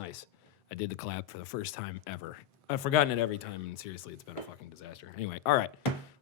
Nice. I did the clap for the first time ever. I've forgotten it every time, and seriously, it's been a fucking disaster. Anyway, all right.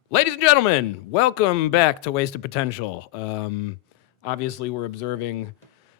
Ladies and gentlemen, welcome back to Wasted Potential. Obviously, we're observing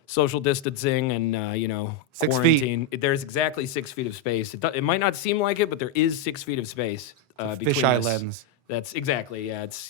social distancing and, 6 quarantine. There's exactly 6 feet of space. It might not seem like it, but there is 6 feet of space between Fisheye us. lens. That's exactly, yeah. It's,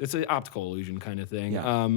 it's an optical illusion kind of thing. Yeah.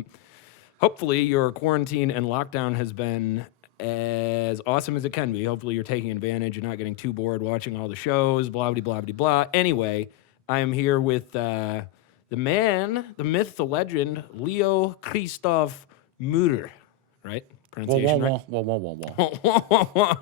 Hopefully, your quarantine and lockdown has been as awesome as it can be. Hopefully, you're taking advantage and not getting too bored watching all the shows, blah, blah, blah, blah, blah. Anyway, I am here with the man, the myth, the legend, Leo Christov Moore, right? Pronunciation right? Whoa.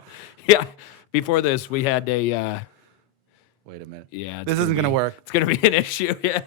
Yeah. Before this, we had a... Wait a minute. Yeah. This isn't going to work. It's going to be an issue, yeah.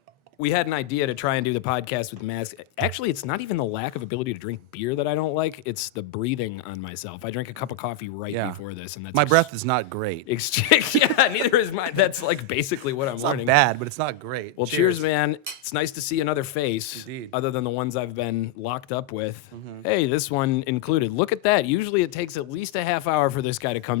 We had an idea to try and do the podcast with masks. Actually, it's not even the lack of ability to drink beer that I don't like. It's the breathing on myself. I drank a cup of coffee before this, and that's My breath is not great. Yeah, neither is mine. That's like basically what I'm It's learning. not bad, but it's not great. Well, cheers, man. It's nice to see another face, Indeed. other than the ones I've been locked up with. Hey, this one included. Look at that. Usually it takes at least a half hour for this guy to come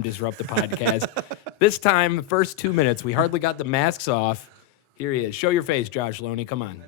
disrupt the podcast. This time, the first 2 minutes, we hardly got the masks off. Here he is. Show your face, Josh Loney. Come on.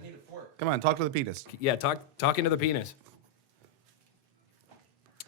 Come on, talk to the penis. Yeah, talk into the penis.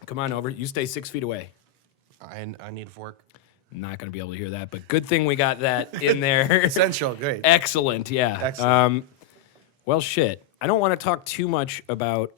Come on over. You stay 6 feet away. I need a fork. Not going to be able to hear that, but good thing we got that in there. Essential, great. Excellent, yeah. Excellent. Well, shit. I don't want to talk too much about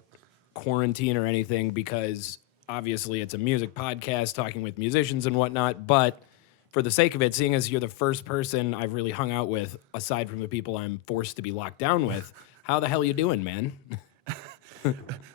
quarantine or anything because obviously it's a music podcast talking with musicians and whatnot, but for the sake of it, seeing as you're the first person I've really hung out with, aside from the people I'm forced to be locked down with, how the hell you doing, man?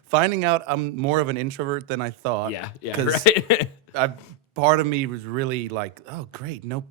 Finding out I'm more of an introvert than I thought. Yeah, 'cause right. part of me was really like, oh, great. No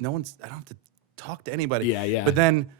one's, I don't have to talk to anybody. Yeah. But then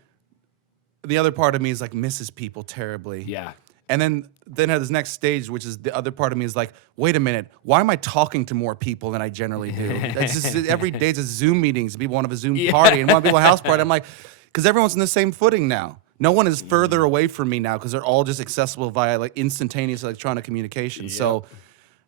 the other part of me is like, misses people terribly. Yeah. And then at this next stage, which is the other part of me is like, wait a minute, why am I talking to more people than I generally do? It's just every day it's Zoom meetings. People want to have a Zoom party and want people a house party. I'm like, because everyone's on the same footing now. No one is further away from me now because they're all just accessible via like instantaneous electronic communication. Yep. So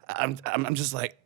I'm just like,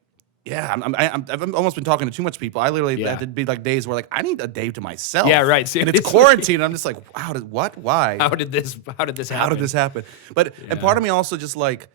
yeah, I've almost been talking to too much people. I literally had to be like days where like I need a day to myself. Yeah, right. And it's quarantine. And I'm just like, why? How did this happen? How did this happen? But and part of me also just like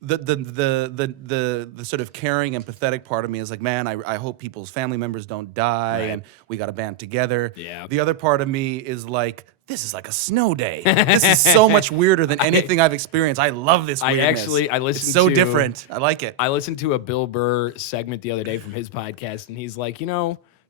the sort of caring and pathetic part of me is like, man, I hope people's family members don't die, Right. and we got to band together. Yeah. The other part of me is like, this is like a snow day. This is so much weirder than anything I've experienced. I love this weirdness. I listened It's so to- different. I like it. I listened to a Bill Burr segment the other day from his podcast, and he's like,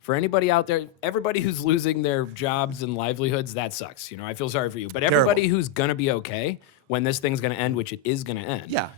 for anybody out there, everybody who's losing their jobs and livelihoods, that sucks. I feel sorry for you. But everybody who's going to be okay when this thing's going to end, which it is going to end. Yeah.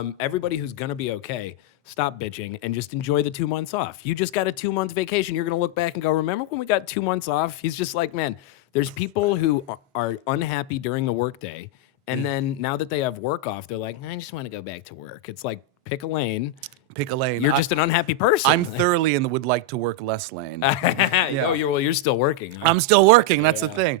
Everybody who's going to be okay, stop bitching and just enjoy the 2 months off. You just got a 2-month vacation. You're going to look back and go, remember when we got 2 months off? He's just like, man, there's people who are unhappy during the workday. And then now that they have work off, they're like, I just want to go back to work. It's like, pick a lane. Pick a lane. You're just an unhappy person. I'm thoroughly in the would like to work less lane. Oh, you're still working. Huh? I'm still working. That's the thing.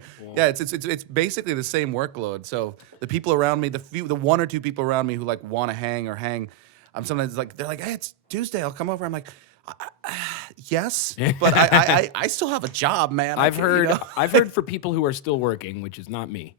Yeah, it's basically the same workload. So the people around me, the 1 or 2 people around me who like want to hang, I'm sometimes like, they're like, hey, it's Tuesday, I'll come over. I'm like, yes, but I still have a job, man. I've heard for people who are still working, which is not me,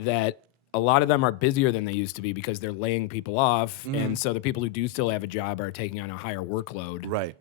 that a lot of them are busier than they used to be because they're laying people off, and so the people who do still have a job are taking on a higher workload. Right.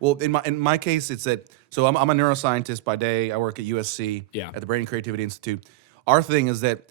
Well, in my case, it's that. So I'm a neuroscientist by day. I work at USC at the Brain and Creativity Institute. Our thing is that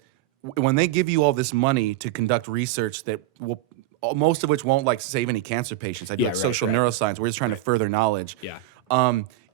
when they give you all this money to conduct research that will, most of which won't like save any cancer patients. I do social neuroscience. We're just trying to further knowledge. Yeah.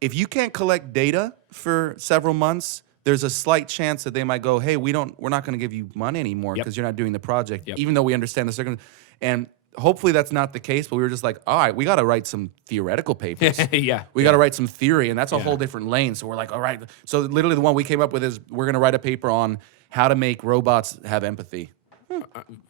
If you can't collect data for several months, there's a slight chance that they might go, hey, we're not going to give you money anymore because you're not doing the project, even though we understand the circumstances. And hopefully that's not the case, but we were just like, all right, we got to write some theoretical papers. We got to write some theory, and that's a whole different lane. So we're like, all right. So literally the one we came up with is we're going to write a paper on how to make robots have empathy.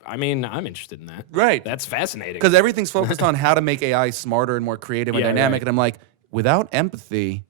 I mean, I'm interested in that. Right. That's fascinating. Because everything's focused on how to make AI smarter and more creative and dynamic. Right. And I'm like, without empathy,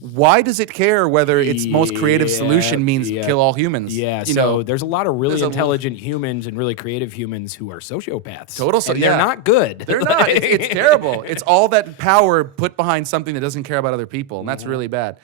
why does it care whether its most creative solution means kill all humans? Yeah, you so know, there's a lot of really there's a- intelligent humans and really creative humans who are sociopaths. Total, and they're not good. They're not. It's terrible. It's all that power put behind something that doesn't care about other people, and that's really bad.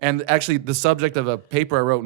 And actually, the subject of a paper I wrote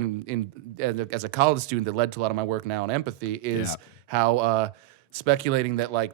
as a college student that led to a lot of my work now on empathy is how speculating that like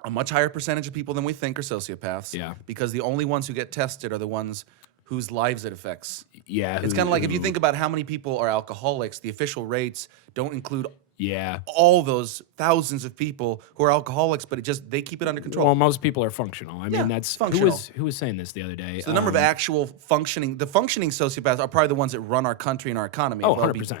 a much higher percentage of people than we think are sociopaths. Yeah. Because the only ones who get tested are the ones whose lives it affects. Yeah, It's kind of like if you think about how many people are alcoholics, the official rates don't include Yeah. all those thousands of people who are alcoholics, but they keep it under control. Well, most people are functional. I Yeah, mean, that's functional. who was saying this the other day. So the number of actual functioning sociopaths are probably the ones that run our country and our economy. Oh, if I'll be 100%.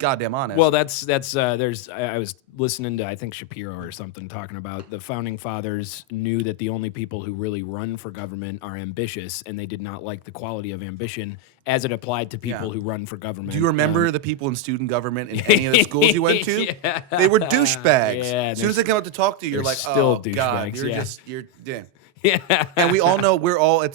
goddamn honest. Well, I was listening to, I think, Shapiro or something talking about the founding fathers knew that the only people who really run for government are ambitious, and they did not like the quality of ambition as it applied to people who run for government. do you remember the people in student government in any of the schools you went to? Yeah. They were douchebags. Yeah, as soon as they come up to talk to you, you're they're like, still oh god, douchebags, you're yeah. Yeah. And we all know we're all at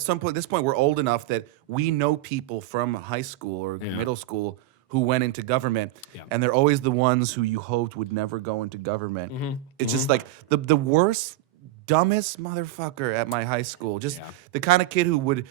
some point. At this point, we're old enough that we know people from high school or middle school who went into government, and they're always the ones who you hoped would never go into government. It's just like the worst, dumbest motherfucker at my high school. Just the kind of kid who would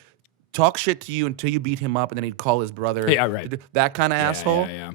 talk shit to you until you beat him up, and then he'd call his brother. Yeah, right. That kind of asshole. Yeah.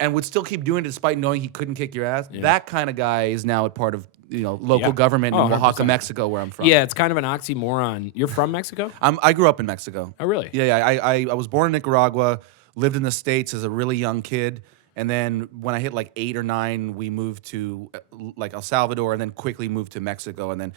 And would still keep doing it despite knowing he couldn't kick your ass. That kind of guy is now a part of local government in Oaxaca, 100%. Mexico, where I'm from. Yeah, it's kind of an oxymoron. You're from Mexico? I grew up in Mexico. Oh, really? Yeah. I was born in Nicaragua, lived in the States as a really young kid, and then when I hit like 8 or 9, we moved to like El Salvador, and then quickly moved to Mexico, and then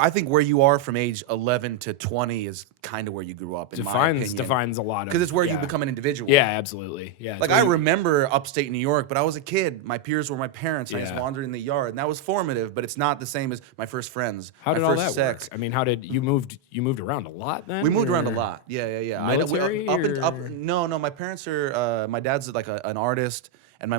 I think where you are from age 11 to 20 is kind of where you grew up. In my opinion, Defines a lot of because it's where you become an individual. Yeah, absolutely. Yeah, Like I remember upstate New York, but I was a kid. My peers were my parents. And I just Yeah. wandered in the yard, and that was formative. But it's not the same as my first friends. How did my all first that sex. work? I mean, how did you moved around a lot then? We moved around a or- lot. Yeah. Military or- No. My parents are. My dad's like an artist, and my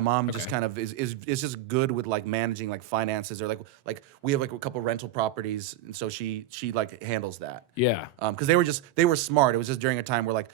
mom just kind of is just good with like managing like finances or like we have like a couple rental properties, and so she like handles that. Yeah. Because they were smart. It was just during a time where like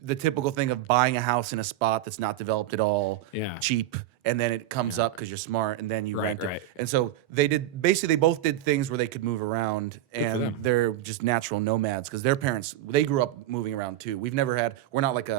the typical thing of buying a house in a spot that's not developed at all, cheap, and then it comes up because you're smart, and then you rent right. it. And so they both did things where they could move around, and they're just natural nomads because their parents, they grew up moving around too. We're not like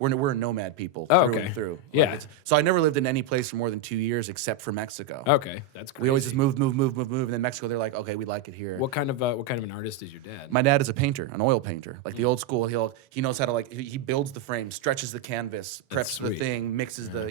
we're nomad people through and through. Yeah. So I never lived in any place for more than 2 years except for Mexico. Okay, that's crazy. We always just move, and then Mexico, they're like, okay, we like it here. What kind of an artist is your dad? My dad is a painter, an oil painter, like the old school. He knows how to he builds the frame, stretches the canvas, preps the sweet. thing, mixes the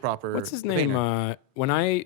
proper. What's his name? When I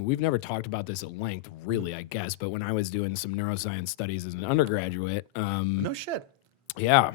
we've never talked about this at length, really, I guess. But when I was doing some neuroscience studies as an undergraduate, No shit. yeah,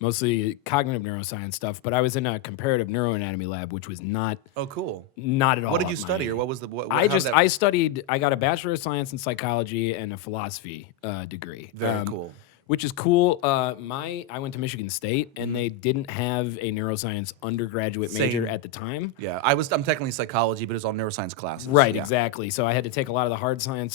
mostly cognitive neuroscience stuff. But I was in a comparative neuroanatomy lab, which was not Oh, cool. not at all. What did up you study, my- or what was the? What, I how did that- I got a Bachelor of Science in Psychology and a philosophy degree. Very cool. Which is cool. I went to Michigan State, and they didn't have a neuroscience undergraduate major Same. at the time. Yeah, I'm technically psychology, but it was all neuroscience classes. Right, Yeah. exactly. So I had to take a lot of the hard science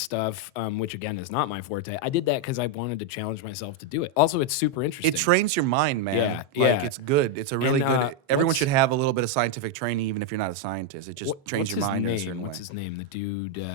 stuff, which again is not my forte. I did that because I wanted to challenge myself to do it. Also, it's super interesting. It trains your mind, man. Yeah, Like yeah. it's good. It's a really And, good. Everyone what's- should have a little bit of scientific training, even if you're not a scientist. It just trains your mind in a certain What's way. his name? The dude.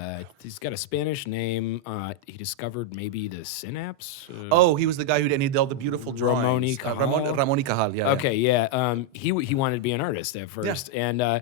He's got a Spanish name. He discovered maybe the synapse. Oh, he was the guy who did all the beautiful drawings. Ramon y Cajal? Ramon y Cajal, yeah. Okay, yeah. He wanted to be an artist at first, and And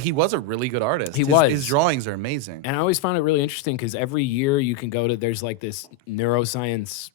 he was a really good artist. He was. His drawings are amazing. And I always found it really interesting because every year you can go to, there's like this neuroscience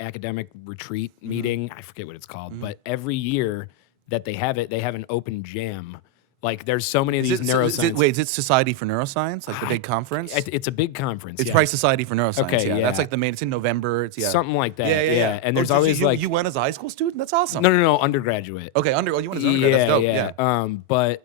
academic retreat meeting. I forget what it's called, but every year that they have it, they have an open jam. Like there's so many of these neuroscience. Is it Society for Neuroscience, like the big conference? It's a big conference. It's yeah. probably Society for Neuroscience. Okay, yeah. yeah. That's like the main. It's in November. It's Something like that. Yeah. And Oh, there's so always you, like you went as a high school student. That's awesome. no, undergraduate. Okay, you went as an undergrad. That's dope. Yeah.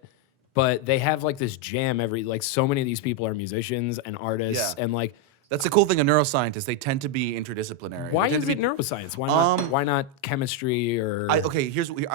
But they have like this jam like so many of these people are musicians and artists Yeah. and like. That's the cool thing of neuroscientists. They tend to be interdisciplinary. Why They tend is to it be- neuroscience? Why not chemistry or? I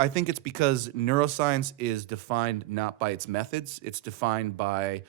think it's because neuroscience is defined not by its methods. It's defined by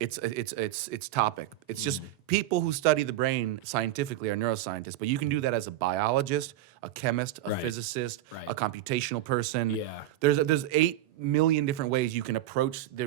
its topic. It's just people who study the brain scientifically are neuroscientists, but you can do that as a biologist, a chemist, a physicist, a computational person. Yeah. There's 8 million different ways you can approach the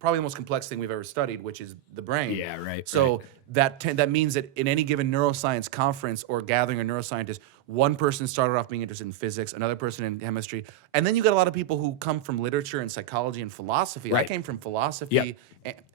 probably the most complex thing we've ever studied, which is the brain. Yeah, right. So that means that in any given neuroscience conference or gathering of neuroscientists, one person started off being interested in physics, another person in chemistry, and then you got a lot of people who come from literature and psychology and philosophy. I came from philosophy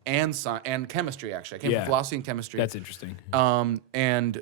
and chemistry, actually. I came from philosophy and chemistry. That's interesting. And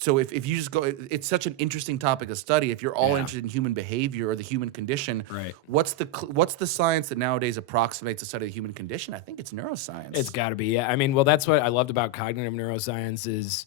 so if you just go, it's such an interesting topic of study. If you're all interested in human behavior or the human condition, what's the science that nowadays approximates the study of the human condition? I think it's neuroscience. It's got to be, yeah. I mean, well, that's what I loved about cognitive neuroscience is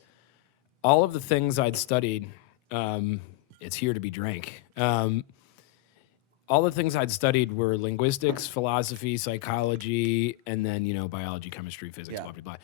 all of the things I'd studied. It's here to be drank. All the things I'd studied were linguistics, philosophy, psychology, and then, biology, chemistry, physics, blah, blah, blah.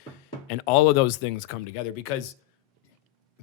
And all of those things come together because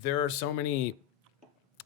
there are so many.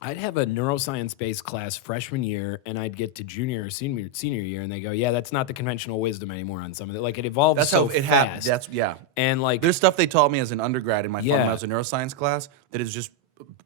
I'd have a neuroscience-based class freshman year, and I'd get to junior or senior year, and they go, "Yeah, that's not the conventional wisdom anymore on some of it. Like it evolves That's so how it fast." happened. And like there's stuff they taught me as an undergrad in my when I was a neuroscience class that is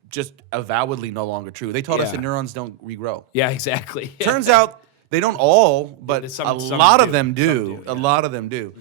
just avowedly no longer true. They taught us that neurons don't regrow. Yeah, exactly. Turns out they don't all, but some a lot do. of them do. Some do, A lot of them do.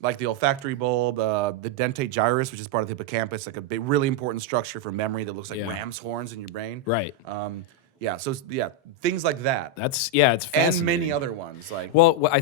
Like the olfactory bulb, the dentate gyrus, which is part of the hippocampus, like a big, really important structure for memory that looks like ram's horns in your brain. Right. Things like that. It's fascinating. And many other ones. Like, well, I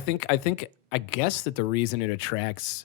guess that the reason it attracts,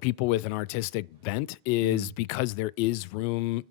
people with an artistic bent is because there is room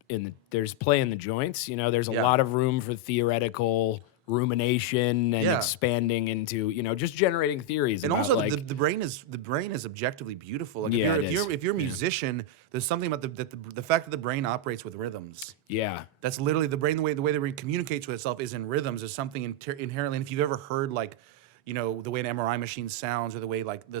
there's play in the joints. There's a lot of room for theoretical rumination and expanding into, just generating theories. And about, also, like, the brain is objectively beautiful. Like if you're a musician, there's something about the fact that the brain operates with rhythms. Yeah, that's literally the brain. The way the brain communicates with itself is in rhythms. There's something inherently. And if you've ever heard the way an MRI machine sounds or the way like the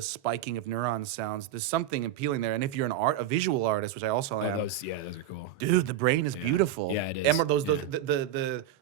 spiking of neurons sounds, there's something appealing there. And if you're a visual artist, which I also am, those are cool. Dude, the brain is beautiful. Yeah, it is.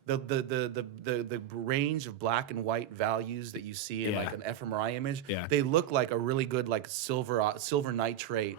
The range of black and white values that you see in like an fMRI image, they look like a really good like silver nitrate.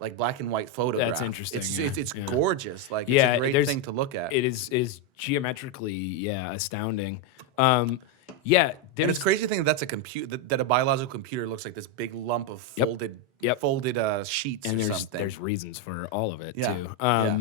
Like black and white photograph. That's interesting. It's gorgeous. Like it's a great thing to look at. It is geometrically astounding. And it's crazy to think that's a that a biological computer looks like this big lump of folded sheets and or something. There's reasons for all of it too.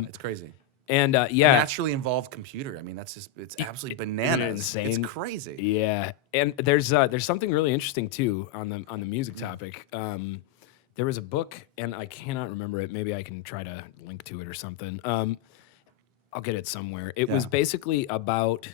It's crazy. And a naturally involved computer. I mean, it's absolutely bananas. Insane. It's crazy. Yeah, and there's something really interesting too on the music topic. There was a book, and I cannot remember it. Maybe I can try to link to it or something. I'll get it somewhere. It was basically about.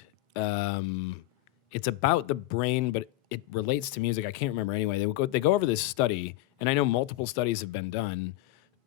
It's about the brain, but it relates to music. I can't remember anyway. They go over this study, and I know multiple studies have been done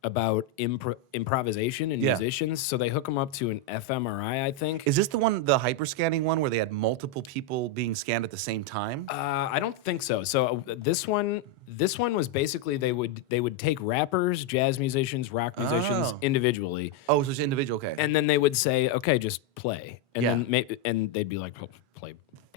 about improvisation in musicians. So they hook them up to an fMRI, I think. Is this the hyperscanning one, where they had multiple people being scanned at the same time? I don't think so. So this one was basically they would take rappers, jazz musicians, rock musicians individually. Oh, so it's individual, okay. And then they would say, okay, just play. And then and they'd be like, oh, play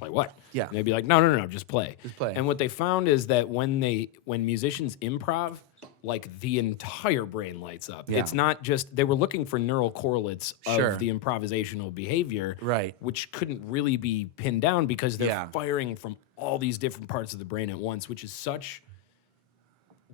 what? Yeah. And they'd be like, no, just play. Just play. And what they found is that when musicians improv, like the entire brain lights up. Yeah. It's not just, they were looking for neural correlates of the improvisational behavior, which couldn't really be pinned down because they're firing from all these different parts of the brain at once, which is such,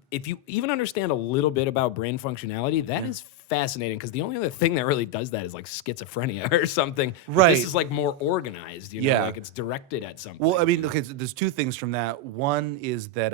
if you even understand a little bit about brain functionality, that is fascinating, because the only other thing that really does that is like schizophrenia or something. Right. This is like more organized, like it's directed at something. Well, I mean, okay, so there's two things from that. One is that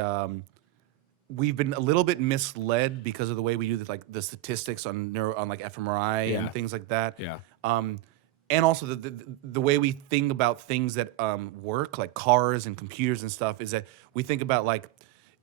we've been a little bit misled because of the way we do the statistics on like fMRI and things like that. Yeah. And also the way we think about things that work, like cars and computers and stuff, is that we think about like,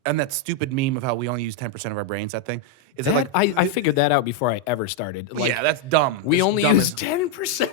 and that stupid meme of how we only use 10% of our brains, that thing. Is that like, I figured that out before I ever started. Like, that's dumb. We only use 10%.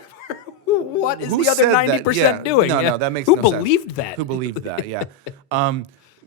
What is the other 90% doing? No, that makes Who no believed sense. that? Who believed that? Yeah.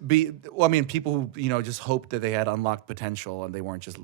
people who just hoped that they had unlocked potential and they weren't just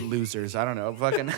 losers. I don't know, fucking.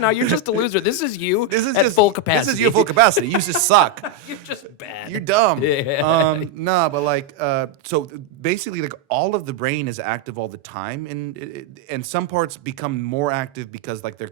No, you're just a loser. This is you. This is at just full capacity. This is you at full capacity. You just suck. You're just bad. You're dumb. Yeah. No, but so basically, all of the brain is active all the time, and some parts become more active because they're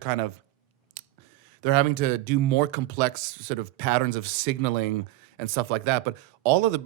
having to do more complex sort of patterns of signaling and stuff like that. But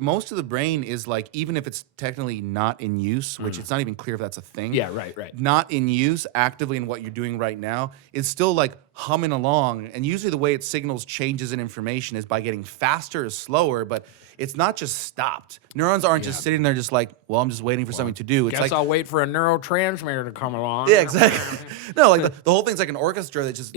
most of the brain is even if it's technically not in use, which it's not even clear if that's a thing. Yeah, right. Not in use actively in what you're doing right now, is still humming along. And usually the way it signals changes in information is by getting faster or slower, but it's not just stopped. Neurons aren't just sitting there I'm just waiting for something to do. It's Guess I'll wait for a neurotransmitter to come along. Yeah, exactly. No, the whole thing's like an orchestra that just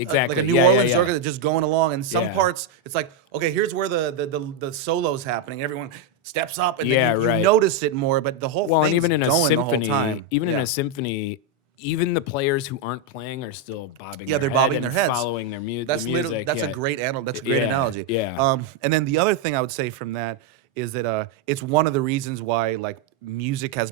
Exactly. like a New Orleans orchestra that's just going along. And some Yeah. parts, it's okay, here's where the solo's happening. Everyone steps up, and Yeah, then you right. notice it more. But the whole Well, thing's and even in a going symphony, the whole time. in a symphony, even the players who aren't playing are still bobbing. Yeah, their they're bobbing head their and heads. following their That's the music. That's yeah. a great analogy. Yeah. And then the other thing I would say from that is that it's one of the reasons why music has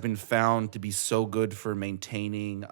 been found to be so good for maintaining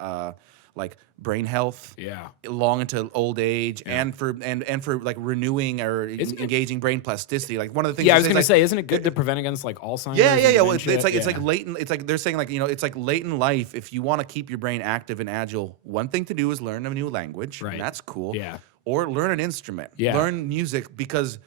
brain health. Yeah. Long into old age, and for renewing or engaging brain plasticity. One of the things. Yeah, I was going to say, isn't it good to prevent against Alzheimer's? Yeah. and Well, it's dementia? like latent. It's they're saying it's like late in life. If you want to keep your brain active and agile, one thing to do is learn a new language. Right. And that's cool. Yeah. Or learn an instrument. Yeah. Learn music, because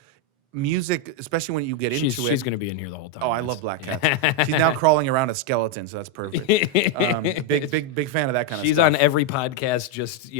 music, especially when you get into it. She's going to be in here the whole time. Oh, I love black cats. She's now crawling around a skeleton, so that's perfect. Big fan of that kind of She's stuff. on every podcast, just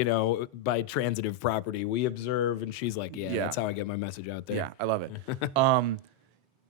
by transitive property. We observe, and she's like, Yeah. that's how I get my message out there. Yeah, I love it.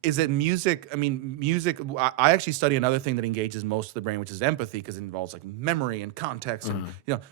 Is it music? I mean, music. I actually study another thing that engages most of the brain, which is empathy, because it involves memory and context, and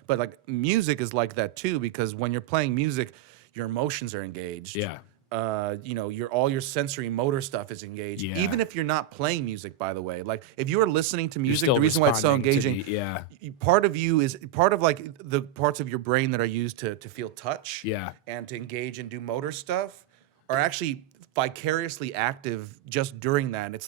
But music is like that too, because when you're playing music, your emotions are engaged. Yeah. All your sensory motor stuff is engaged. Yeah. Even if you're not playing music, by the way. If you are listening to music, still the reason why it's so responding to engaging, part of you is part of the parts of your brain that are used to feel touch, Yeah. and to engage and do motor stuff are actually vicariously active just during that. And it's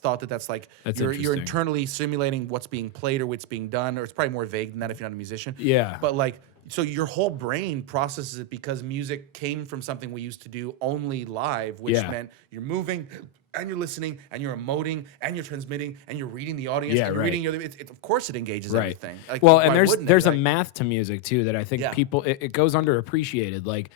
thought that that's you're interesting. internally simulating what's being played or what's being done, or it's probably more vague than that if you're not a musician. Yeah. But so your whole brain processes it because music came from something we used to do only live, which meant you're moving and you're listening and you're emoting and you're transmitting and you're reading the audience and you're reading of course it engages everything. Well, and why wouldn't there's it, a math to music too that I think Yeah. it goes underappreciated.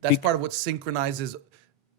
That's part of what synchronizes.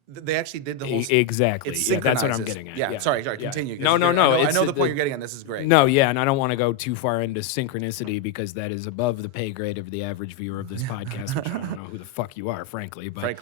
They actually did the whole. Exactly. It Yeah, that's what I'm synchronizes. getting at. Yeah, sorry, continue. 'cause No. I know it's the point you're getting at. This is great. No, yeah, and I don't want to go too far into synchronicity because that is above the pay grade of the average viewer of this podcast, which I don't know who the fuck you are, frankly. But,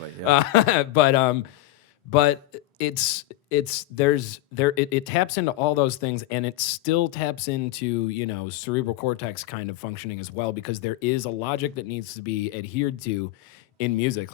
but it taps into all those things, and it still taps into cerebral cortex kind of functioning as well, because there is a logic that needs to be adhered to in music.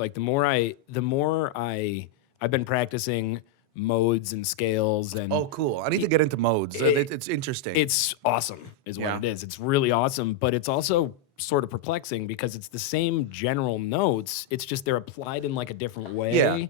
I've been practicing modes and scales and Oh, cool. I need to get into modes. It's interesting. it's awesome is what Yeah. it is. It's really awesome, but it's also sort of perplexing because it's the same general notes. It's just they're applied in a different way. Yeah.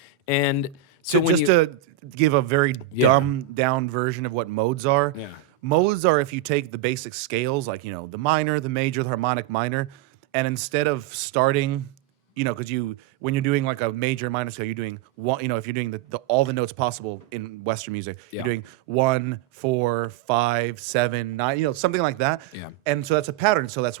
And so when just to give a very dumbed down version of what modes are. Yeah. Modes are if you take the basic scales, the minor, the major, the harmonic minor, and instead of starting, because when you're doing a major and minor scale, you're doing one. If you're doing all the notes possible in Western music, you're doing 1, 4, 5, 7, 9, something like that. Yeah. And so that's a pattern. So that's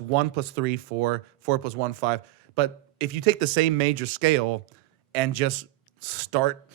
1 plus 3, 4, 4 plus 1, 5. But if you take the same major scale and just start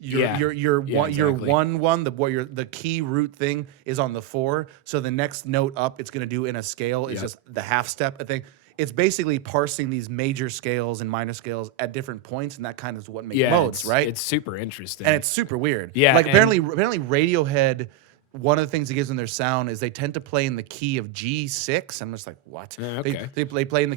your exactly. 1 the key root thing is on the 4. So the next note up it's going to do in a scale is just the half step thing. It's basically parsing these major scales and minor scales at different points, and that kind of is what makes modes, right? It's super interesting. And it's super weird. Yeah, apparently Radiohead, one of the things that gives them their sound is they tend to play in the key of G6. I'm just like, what? Yeah, okay. They play in the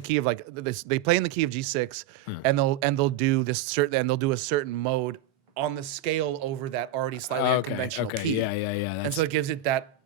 key of they play in the key of G6, and they'll do this certain, and they'll do a certain mode on the scale over that already slightly unconventional key. Yeah. And so it gives it that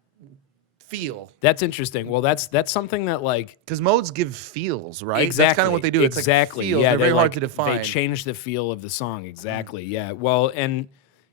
feel. That's interesting. Well, that's something that Because modes give feels, right? Exactly. That's kind of what they do. It's exactly. feels. Yeah, They're very hard to They define. change the feel of the song. Exactly. Yeah. Well, and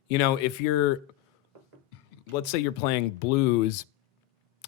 if you're let's say you're playing blues,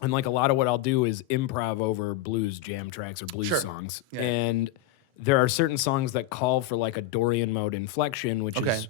and like a lot of what I'll do is improv over blues jam tracks or blues songs. Yeah. And there are certain songs that call for like a Dorian mode inflection, which is,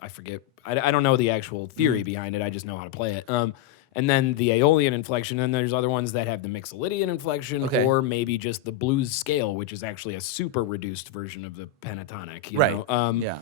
I forget, I don't know the actual theory behind it. I just know how to play it. And then the Aeolian inflection, and there's other ones that have the Mixolydian inflection, or maybe just the blues scale, which is actually a super reduced version of the pentatonic. You know?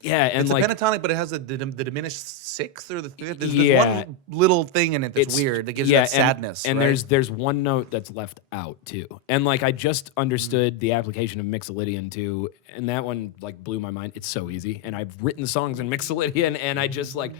Yeah, and It's like a pentatonic, but it has the diminished sixth or the fifth. There's one little thing in it that's weird that gives you that sadness. And right? there's one note that's left out too. And like I just understood the application of Mixolydian too, and that one like blew my mind. It's so easy, and I've written songs in Mixolydian, and I just like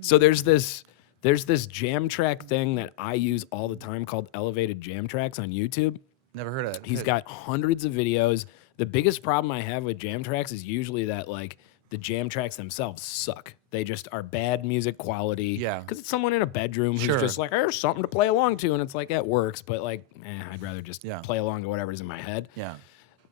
so there's this jam track thing that I use all the time called Elevated Jam Tracks on YouTube. Never heard of it. He's got hundreds of videos. The biggest problem I have with jam tracks is usually that like the jam tracks themselves suck. They just are bad music quality. Yeah. Because it's someone in a bedroom who's just like, there's something to play along to. And it's like, that works. But like, I'd rather just play along to whatever's in my head. Yeah.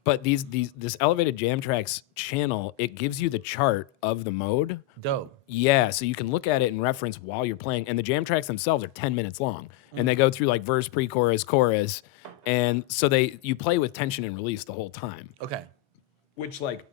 But this Elevated Jam Tracks channel, it gives you the chart of the mode. Dope. Yeah, so you can look at it and reference while you're playing. And the jam tracks themselves are 10 minutes long. And they go through like verse, pre-chorus, chorus. And so you play with tension and release the whole time. Okay. Which like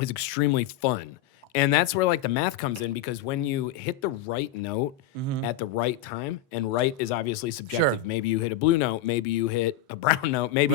is extremely fun. And that's where like the math comes in, because when you hit the right note at the right time, and right is obviously subjective. Maybe you hit a blue note, maybe you hit a brown note, maybe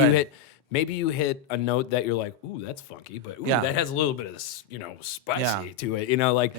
you hit a note that you're like, ooh, that's funky, but ooh, that has a little bit of this, spicy to it. Like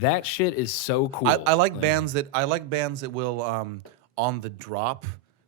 that shit is so cool. I like bands that will on the drop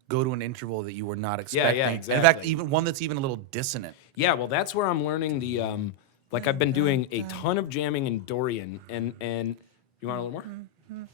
go to an interval that you were not expecting. Yeah, exactly. In fact, even one that's even a little dissonant. Yeah, well, that's where I'm learning the like I've been doing a ton of jamming in Dorian, and you want a little more?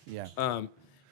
Yeah.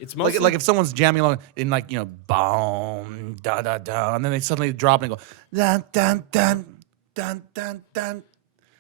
It's mostly like if someone's jamming along in like boom da da da, and then they suddenly drop and go dun dun dun dun dun dun.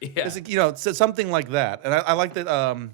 Yeah. It's like, it's something like that, and I like that.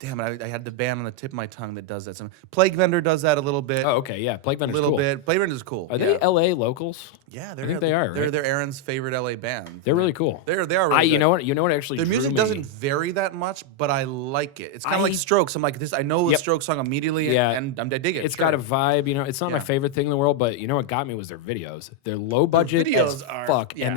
Damn it, I had the band on the tip of my tongue that does that. Plague Vendor does that a little bit. Oh, okay, yeah. Plague Vendor's a little cool. bit. Plague Vendor's cool. Are they LA locals? Yeah, I think they are. Right? They're Aaron's favorite LA band. They're really cool. They are really you good. know what actually Their drew music me? doesn't vary that much, but I like it. It's kind of like Strokes. I'm like this. I know a Strokes song immediately, and I dig it. It's got a vibe. It's not my favorite thing in the world, but you know what got me was their videos. They're low budget as fuck, and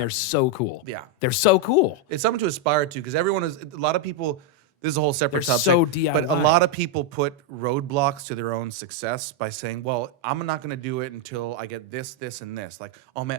they're so cool. Yeah, they're so cool. It's something to aspire to, because everyone is. A lot of people. This is a whole separate They're subject. so DIY. But a lot of people put roadblocks to their own success by saying, well, I'm not going to do it until I get this, this, and this. Like, oh, man,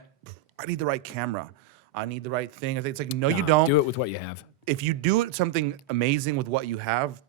I need the right camera. I need the right thing. It's like, no, you don't. Do it with what you have. If you do something amazing with what you have,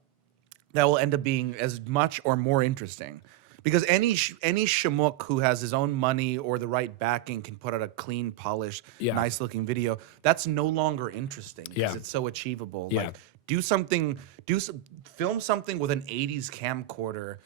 that will end up being as much or more interesting. Because any shamook who has his own money or the right backing can put out a clean, polished, nice-looking video. That's no longer interesting because it's so achievable. Yeah. Like, film something with an 80s camcorder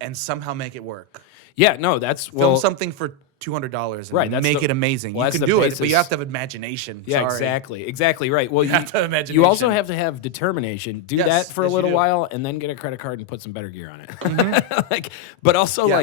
and somehow make it work. Yeah, no, Film something for $200 and make it amazing. You can do it, but you have to have imagination. Yeah, exactly right. Well, you have to have imagination. You also have to have determination. Do that for a little while, and then get a credit card and put some better gear on it. But also,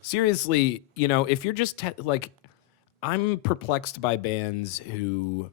seriously, if you're just I'm perplexed by bands who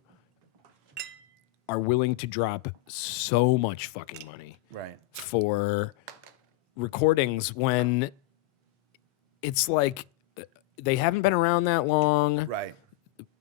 are willing to drop so much fucking money for recordings when it's like they haven't been around that long. Right.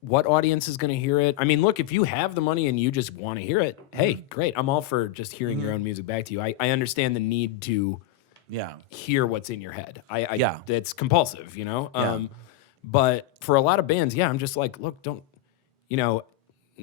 What audience is going to hear it? I mean, look, if you have the money and you just want to hear it, hey, great. I'm all for just hearing your own music back to you. I understand the need to hear what's in your head. It's compulsive, But for a lot of bands, I'm just like, look, don't, no,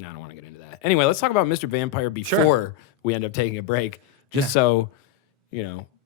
I don't want to get into that. Anyway, let's talk about Mr. Vampire before we end up taking a break, just so,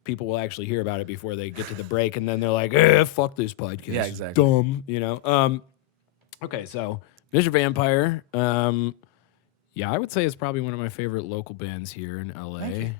people will actually hear about it before they get to the break, and then they're like, fuck this podcast. Yeah, exactly. Dumb, Okay, so Mr. Vampire, I would say it's probably one of my favorite local bands here in LA.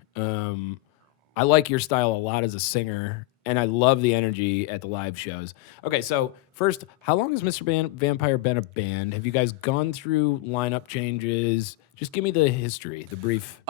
I like your style a lot as a singer, and I love the energy at the live shows. Okay, so first, how long has Mr. Vampire been a band? Have you guys gone through lineup changes? Just give me the history, the brief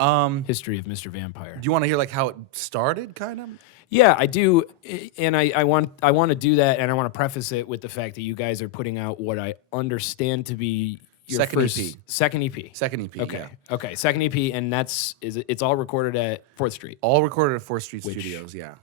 history of Mr. Vampire. Do you want to hear how it started, kind of? Yeah, I do, and I want to do that, and I want to preface it with the fact that you guys are putting out what I understand to be your second first, EP. Second EP. Second EP. Okay. Okay. Second EP, and it's all recorded at 4th Street. All recorded at 4th Street Studios. Yeah.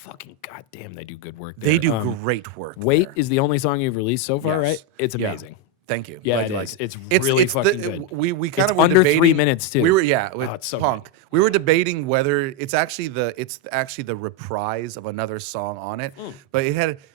fucking goddamn, they do good work. They there. do great work. Wait there. is the only song you've released so far, Yes. right? It's Yeah. amazing. Thank you. Yeah, Like- it like- is. It's really fucking good. We kind It's of were under 3 debating- minutes, too. We were with it's so Punk. We were debating whether it's actually the reprise of another song on it, but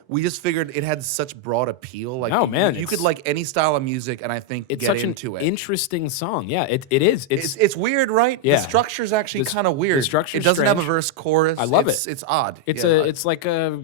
we just figured it had such broad appeal. Like, Oh, man, you could it's- like any style of music, and I think It's get such into an it. interesting song. Yeah, it is. It's weird, right? Yeah. The structure's actually The s- kind of weird. the structure's it doesn't have a strange. verse chorus. I love It's- it. It's odd. It's Yeah. it's like a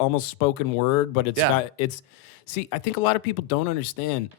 almost spoken word, but it's Yeah. got it's. See, I think a lot of people don't understand.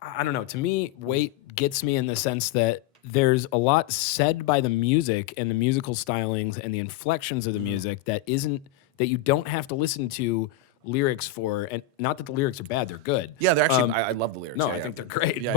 I don't know. To me, Wait gets me in the sense that there's a lot said by the music and the musical stylings and the inflections of the music that you don't have to listen to lyrics for. And not that the lyrics are bad; they're good. Yeah, they're actually. I love the lyrics. No, Yeah, I yeah. think they're great. Yeah,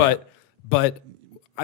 but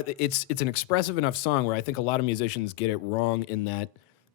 it's an expressive enough song where I think a lot of musicians get it wrong in that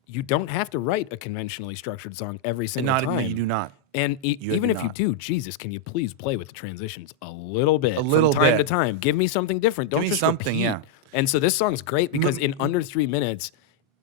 you don't have to write a conventionally structured song every single Not- time. you do not. And You even do if you not. do, Jesus, can you please play with the transitions a little bit? little from time to bit. time. Give me something different. Don't me just something, repeat. yeah. And so this song's great because in under 3 minutes,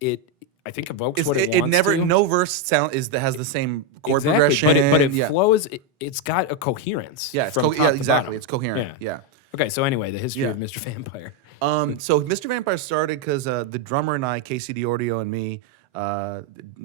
I think evokes what it It wants never to. no verse has the same chord Exactly, progression. but it yeah. flows. It's got a coherence. Yeah, it's from top to exactly. bottom. It's coherent. Yeah. Okay, so anyway, the history Yeah. of Mr. Vampire. So Mr. Vampire started because the drummer and I, Casey DiOrdio and me,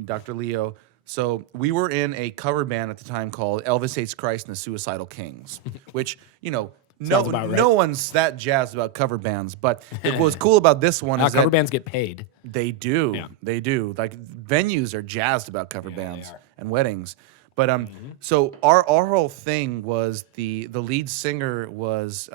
Dr. Leo. So we were in a cover band at the time called Elvis Hates Christ and the Suicidal Kings, which no Sounds about right. no one's that jazzed about cover bands. But what was cool about this one is Cover that bands get paid. they do. Yeah. They do. Like venues are jazzed about cover they bands are. and weddings. But so our whole thing was the lead singer was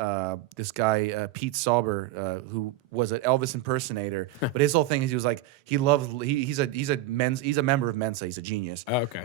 this guy Pete Sauber who was an Elvis impersonator. But his whole thing is he was like he's a member of Mensa. He's a genius. Oh, okay.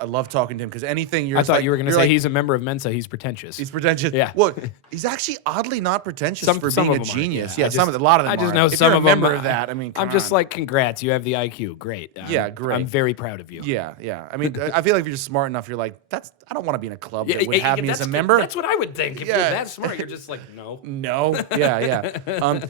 I love talking to him because anything you're I just thought like, you were going to you're say like, he's a member of Mensa. He's pretentious. he's pretentious. Yeah. Well, he's actually oddly not pretentious for some being of a them aren't, genius. yeah. Yeah, a lot of them I just aren't. know If some you're of a member them. of that. I mean, I'm come just on. like, congrats, you have the IQ. Great. Yeah, great. I'm very proud of you. Yeah. I mean, I feel like if you're just smart enough, you're like, I don't want to be in a club that would have me as a that's- member. That's what I would think. If you're Yeah. that smart, you're just like, no. No. Yeah.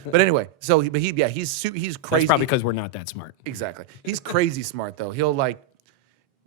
But anyway, so he's crazy. That's probably because we're not that smart. Exactly. He's crazy smart though. He'll like,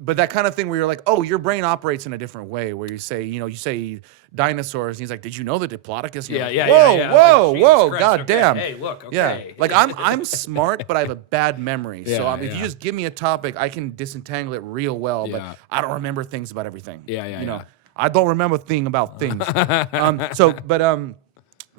but that kind of thing where you're like, oh, your brain operates in a different way. Where you say dinosaurs, and he's like, did you know the Diplodocus? And you're Yeah, like, yeah, Whoa, yeah. whoa, Like, Jesus whoa, Christ, god okay. damn. Hey, look, Yeah, okay. like I'm smart, but I have a bad memory. So Yeah, if you yeah. just give me a topic, I can disentangle it real well. Yeah. But I don't remember things about everything. Yeah, You know, yeah. I don't remember a thing about things.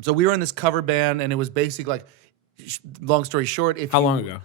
So we were in this cover band, and it was basically like, long story short, How long ago?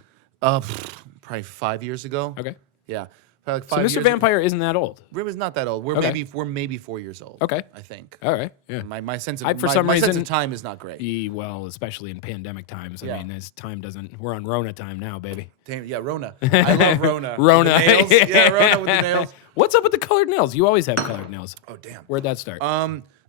Probably 5 years ago. Okay. Yeah. Probably like So 5 years Mr. Vampire isn't that old. Rim's not that old. We're Okay. maybe 4 years old. Okay. I think. All right. Yeah. My sense of For my, some my sense reason- of time is not great. Well, especially in pandemic times. I Yeah. mean, as time doesn't. We're on Rona time now, baby. Damn, yeah, Rona. I love Rona. Rona. The nails. Yeah, Rona with the nails. What's up with the colored nails? You always have colored nails. Oh damn. Where'd that start?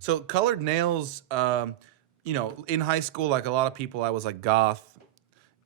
So colored nails. In high school, like a lot of people, I was like goth.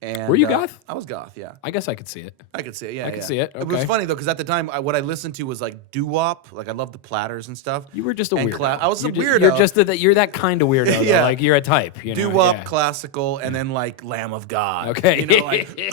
And Were you goth? I was goth. Yeah. I guess I could see it. I could see it. Yeah, I could yeah. see it, It was okay. funny though, because at the time, what I listened to was like doo-wop. Like I loved the Platters and stuff. You were just a And weirdo. I was a You're weirdo. just you're that kind of weirdo. Though. Yeah. Like you're a type. You know? Doo-wop, Yeah. classical, and then like Lamb of God. Okay. You know, like yeah.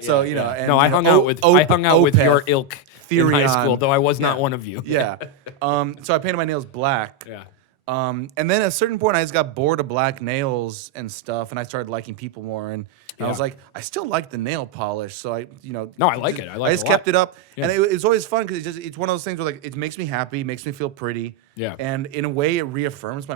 So, yeah, you know, yeah. and, no, I you know, hung out with I hung out with Opeth, your ilk in high Therion. school, though I was not one of you. yeah. So I painted my nails black. Yeah. And then at a certain point, I just got bored of black nails and stuff, and I started liking people more. And I was Yeah. like, I still like the nail polish, so I. No, I like it. I like it just a lot. kept it up, Yeah. and it's always fun because it's one of those things where like it makes me happy, makes me feel pretty. Yeah. And in a way, it reaffirms my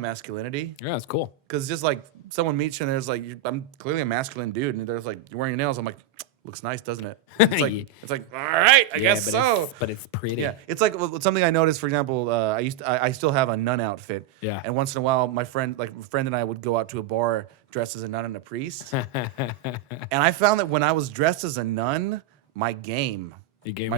masculinity Yeah, it's cool. because just like someone meets you and there's like I'm clearly a masculine dude, and there's like you're wearing your nails. I'm like, looks nice, doesn't it? It's like Yeah. it's like all right, I guess so. But it's pretty. Yeah, it's like something I noticed. For example, I still have a nun outfit. Yeah. And once in a while, my friend and I would go out to a bar dressed as a nun and a priest. And I found that when I was dressed as a nun, my game. Your game My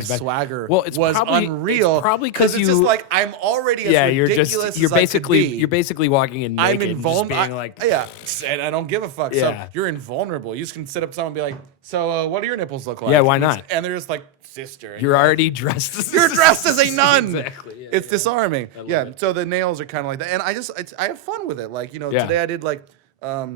was better. swagger Well, it's was probably- unreal. it's probably 'cause it's just you- like I'm already as Yeah, ridiculous you're as I could be. you're basically walking in naked, I'm and just invulnerable. being like, Yeah, and I don't give a fuck. Yeah. So you're invulnerable. You just can sit up to someone and be like, "So, what do your nipples look like?" Yeah, why not? And they're just like, "Sister." And you're already dressed. As You're dressed as a nun. Exactly. Yeah, It's disarming. love Yeah. it. So the nails are kind of like that, and I have fun with it. Like Yeah. today I did like I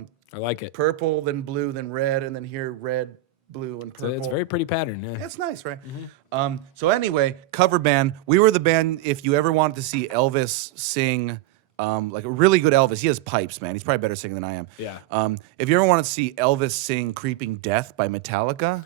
like it. purple, then blue, then red, and then here red, blue and purple. It's a very pretty pattern. Yeah. It's nice, right? So anyway, cover band. We were the band. If you ever wanted to see Elvis sing, like a really good Elvis, he has pipes, man. He's probably better singer than I am. Yeah. If you ever wanted to see Elvis sing "Creeping Death" by Metallica,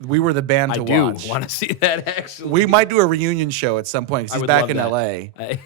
we were the band to watch. I do want to see that, actually. We might do a reunion show at some point because I he's would back love in that. LA.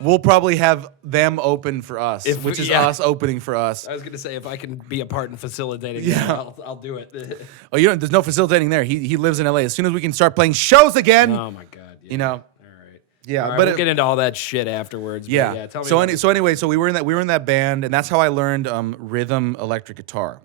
We'll probably have them open for us, which is us opening for us. I was going to say, if I can be a part in facilitating Yeah. that, I'll do it. Oh, there's no facilitating there. He lives in LA. As soon as we can start playing shows again, Oh, my God. Yeah. you know. All right. Yeah, All right, but we'll get into all that shit afterwards. But yeah. tell me So about anyway, we were in that band, and that's how I learned rhythm electric guitar.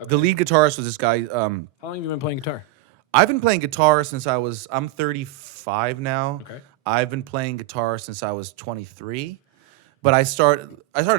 The lead guitarist was this guy. How long have you been playing guitar? I've been playing guitar since I'm 35 now. Okay. I've been playing guitar since I was 23, but I started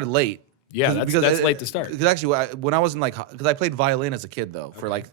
late. Yeah, that's late to start. Because actually, when I was because I played violin as a kid though for like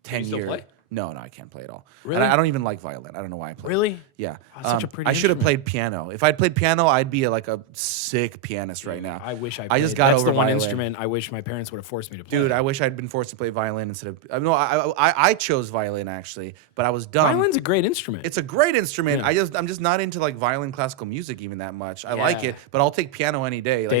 10 still years. play? No, I can't play at all. Really? And I don't even like violin. I don't know why I play. Really? Yeah. Oh, such a pretty I should have instrument. played piano. If I'd played piano, I'd be like a sick pianist right now. I wish I just played. got That's over the one violin. instrument I wish my parents would have forced me to play. Dude, I wish I'd been forced to play violin instead of. No, I chose violin actually, but I was dumb. Violin's a great instrument. It's a great instrument. Yeah. I'm just not into like violin classical music even that much. I like Yeah. it, but I'll take piano any day. Like, Dave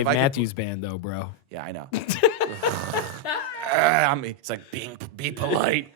if I could- Matthews Band, though, bro. Yeah, I know. It's like be polite.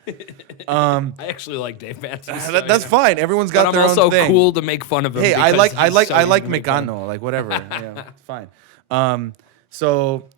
I actually like Dave Matthews. That's fine. Everyone's got But I'm their also own thing. cool to make fun of him. Hey, I because like he's so easy to Mecano, make fun of. like whatever. Yeah, it's fine. So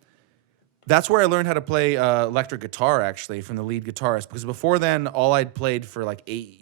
that's where I learned how to play electric guitar actually from the lead guitarist, because before then all I'd played for like 8,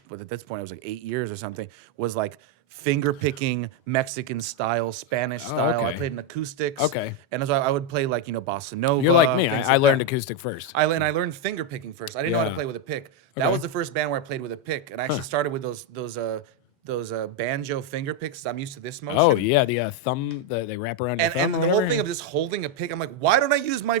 but at this point it was like 8 years or something, was like finger picking Mexican style, Spanish style. I okay. played in acoustics. Okay. And so I would play like bossa nova. You're like me. things I learned that. acoustic first. I learned finger picking first. I didn't know how to Yeah. play with a pick. That Okay. was the first band where I played with a pick, and I actually started with those banjo finger picks. I'm used to this motion. Oh, yeah. The thumb, they wrap around your thumb. And or the whole whatever. thing of just holding a pick, I'm like, why don't I use my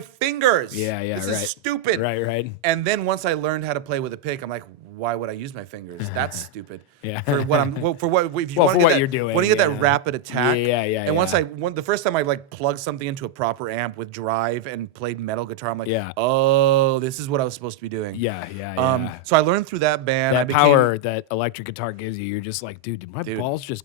fingers? Yeah, This right. is stupid. Right. And then once I learned how to play with a pick, I'm like, why would I use my fingers? That's stupid. Yeah. For what I'm if you Well, want for to what get that, you're doing, when you get yeah. that rapid attack. Yeah. And once the first time I like plugged something into a proper amp with drive and played metal guitar, I'm like, Yeah. oh, this is what I was supposed to be doing. Yeah. So I learned through that band. I That became, power that electric guitar gives you, you're just like, dude, did my balls just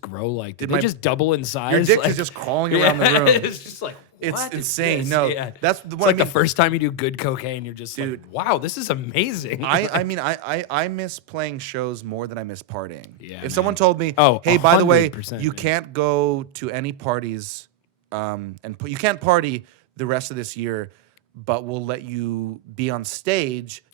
grow? Like, did they my- just double in size? Your dick Like- is just crawling around the room. It's just like, It's what is insane. this? No, Yeah. that's the It's one. like the first time you do good cocaine, you're just Dude. like, wow, this is amazing. I miss playing shows more than I miss partying. Yeah, If someone told me, Oh, hey, by the way, 100%, you man. can't go to any parties, you can't party the rest of this year, but we'll let you be on stage,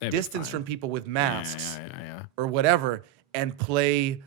That'd be distance fine. from people with masks Yeah. or whatever, and play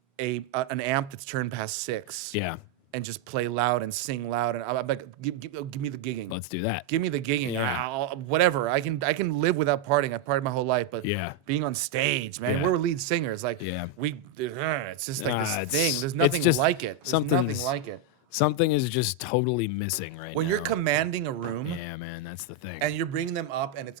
an amp that's turned past 6. Yeah. And just play loud and sing loud, and I'm like, give me the gigging. Let's do that. Give me the gigging. Yeah. Whatever. I can live without partying. I've partied my whole life, but Yeah. being on stage, man, Yeah. we're lead singers. Like, Yeah. it's just like this Nah, thing. it's There's nothing just like it. There's nothing something's- like it. Something is just totally missing right When now. you're commanding a room Yeah, man, that's the thing. and you're bringing them up, and it's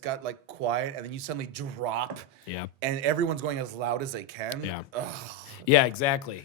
got like quiet, and then you suddenly drop, Yeah. and everyone's going as loud as they can. Yeah. Yeah, exactly.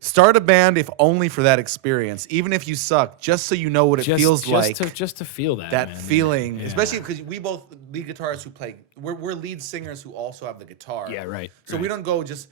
Start a band if only for that experience, even if you suck, just so you know what it feels like. Just to feel that. That man. feeling, Yeah. especially because we both lead guitarists who play. We're lead singers who also have the guitar. Yeah, right, So we don't go just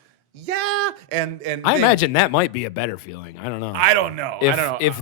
and. I imagine that might be a better feeling. I don't know. I don't know. If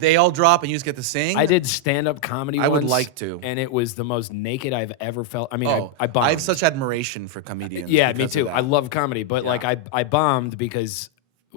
they all drop and you just get to sing. I did stand-up comedy I would once, like to. and it was the most naked I've ever felt. I mean, Oh, I bombed. I have such admiration for comedians. Yeah, me because of too. that. I love comedy, but like I bombed because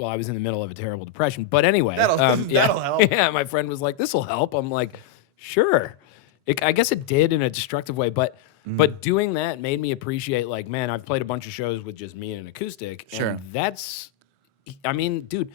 I was in the middle of a terrible depression. But anyway, That'll help. Yeah, my friend was like, "This will help." I'm like, "Sure." I guess it did in a destructive way, but doing that made me appreciate, like, man, I've played a bunch of shows with just me and an acoustic. Sure. And that's, I mean, dude.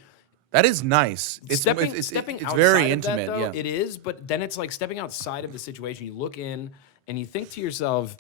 That is nice. Stepping it's outside very of that, intimate. though, Yeah. it is. But then it's like stepping outside of the situation. You look in and you think to yourself,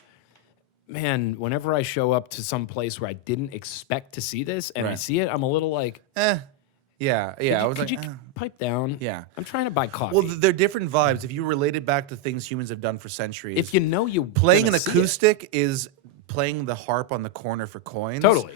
man, whenever I show up to some place where I didn't expect to see this and I Right. see it, I'm a little like, Yeah. I was could like, you pipe down? Yeah. I'm trying to buy coffee. well, they're different vibes. If you relate it back to things humans have done for centuries, if you know you playing an gonna see it. acoustic is playing the harp on the corner for coins. Totally.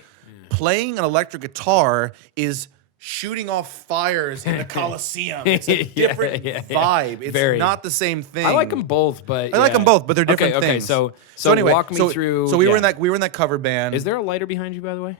Playing an electric guitar is shooting off fires in the Coliseum. It's a different vibe. It's not the same thing. I like them both, but I like them both, but they're different things. Okay, so anyway, walk me through. So we were in that cover band. Is there a lighter behind you, by the way?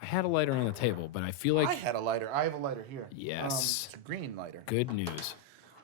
I had a lighter on the table, but I feel like I had a lighter. I have a lighter here. Yes. It's a green lighter. Good news.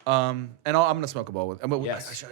And I'm gonna smoke a bowl with. Yes.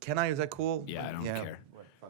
Can I? Is that cool? Yeah, I don't care.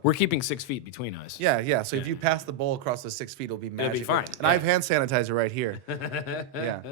We're keeping 6 feet between us. Yeah. So if you pass the bowl across the 6 feet, it'll be magical. It'll be fine. And I have hand sanitizer right here. Yeah.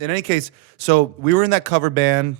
In any case, so we were in that cover band,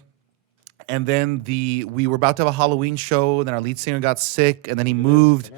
and then we were about to have a Halloween show. Then our lead singer got sick, and then he moved.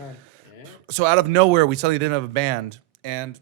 So out of nowhere, we suddenly didn't have a band, and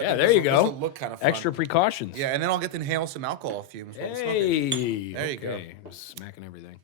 Yeah, there you go. This'll look kind of fun. Extra precautions. Yeah, and then I'll get to inhale some alcohol fumes while I'm smoking. Hey. There you go. I'm smacking everything.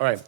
All right.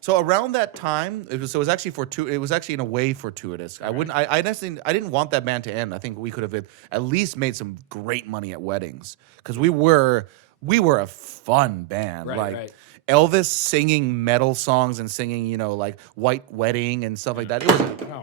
So around that time, it was actually it was actually in a way fortuitous. I didn't want that band to end. I think we could have at least made some great money at weddings because we were a fun band. Right. Elvis singing metal songs and singing, like White Wedding and stuff like that. It was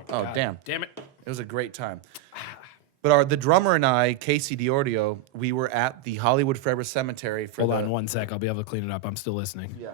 God. damn it. It was a great time. But the drummer and I, Casey Diordio, we were at the Hollywood Forever Cemetery for Hold on 1 sec. I'll be able to clean it up. I'm still listening. Yeah.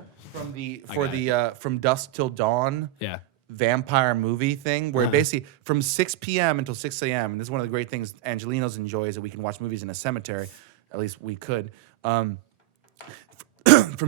From Dusk Till Dawn. Yeah. Vampire movie thing where basically from 6 p.m. until 6 a.m. and this is one of the great things Angelinos enjoys that we can watch movies in a cemetery. At least we could. From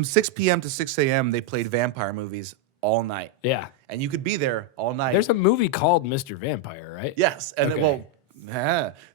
6 p.m. to 6 a.m. they played vampire movies all night. Yeah. And you could be there all night. There's a movie called Mr. Vampire, right? Yes. And Okay.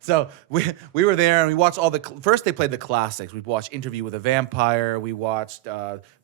So we were there and we watched first they played the classics. We watched Interview with a Vampire. We watched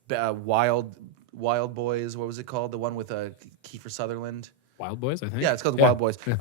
Wild Boys. What was it called? The one with Kiefer Sutherland. Wild Boys, I think. Yeah, it's called Wild Boys. We're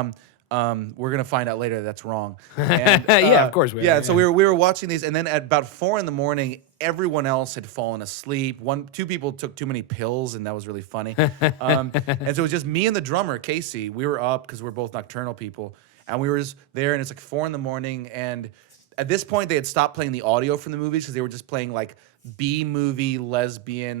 gonna find out later that's wrong. And, Yeah, of course we are. Yeah, so we were watching these, and then at about 4 a.m, everyone else had fallen asleep. Two people took too many pills, and that was really funny. And so it was just me and the drummer, Casey. We were up because we're both nocturnal people, and we were just there, and it's like 4 a.m, and at this point they had stopped playing the audio from the movies because they were just playing like B-movie, lesbian,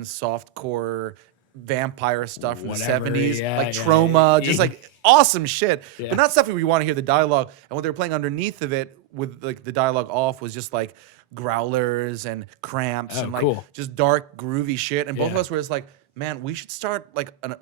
softcore, vampire stuff from Whatever, the 70s, yeah, like yeah. Trauma, just like awesome shit. Yeah. But not stuff where you want to hear the dialogue. And what they were playing underneath of it with like the dialogue off was just like growlers and cramps and like cool. just dark, groovy shit. And both of Yeah. us were just like, man, we should start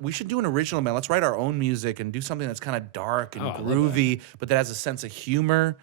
we should do an original, man. Let's write our own music and do something that's kind of dark and I love groovy, but that has a sense of humor.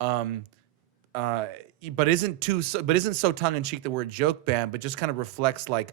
But isn't so tongue in cheek that we're a joke band, but just kind of reflects like,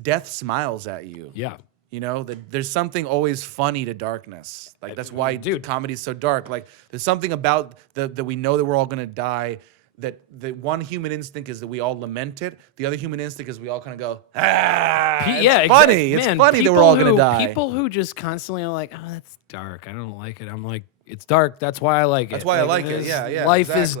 death smiles at you. Yeah. That there's something always funny to darkness. Like that's why comedy's so dark. Like there's something about that we know that we're all gonna die. That the one human instinct is that we all lament it. The other human instinct is we all kind of go, it's funny. It's funny that we're all gonna die. People who just constantly are like, oh, that's dark. I don't like it. I'm like, it's dark. That's why I like it. That's why I like it. Yeah. Life is exactly.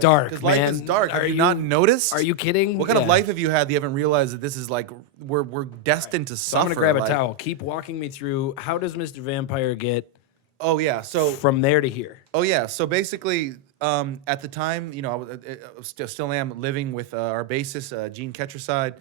dark, 'Cause man. life is dark. Have Are you not noticed? Are you kidding? What kind of Yeah. life have you had that you haven't realized that this is like we're destined to So I'm suffer? gonna grab a like- towel. Keep walking me through. How does Mr. Vampire get Oh yeah. So from there to here? Oh yeah, so basically, at the time, I was still am living with our bassist Gene Ketcherside,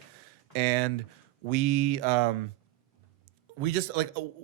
and we just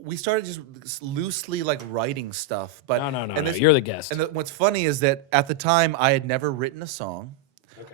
we started just loosely like writing stuff. But No. You're the guest. And what's funny is that at the time I had never written a song,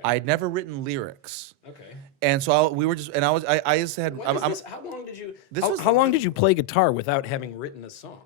I had never written lyrics, Okay. and so we were just and I just had How long did you? This how, was- how long did you play guitar without having written a song?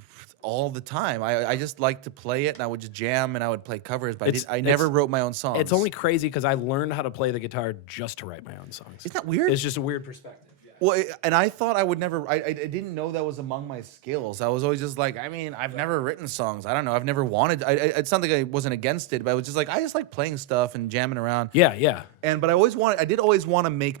all the time. I just liked to play it, and I would just jam, and I would play covers. But It's- I never wrote my own songs. It's only crazy because I learned how to play the guitar just to write my own songs. Isn't that weird? It's just a weird perspective. Yeah. Well, and I thought I would never. I didn't know that was among my skills. I was always just like, I've never written songs. I don't know. I've never wanted. It's not like I wasn't against it, but I was just like, I just like playing stuff and jamming around. Yeah. But I did always want to make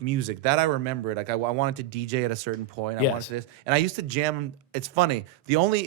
music. That I remember it. Like I wanted to DJ at a certain point. I Yes. wanted this, and I used to jam. It's funny. The only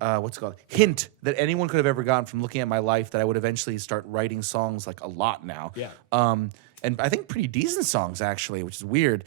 what's it called? Hint that anyone could have ever gotten from looking at my life that I would eventually start writing songs like a lot now. Yeah. And I think pretty decent songs actually, which is weird.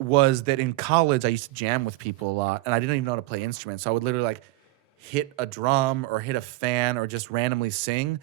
Was that in college I used to jam with people a lot, and I didn't even know how to play instruments. So I would literally like hit a drum or hit a fan or just randomly sing.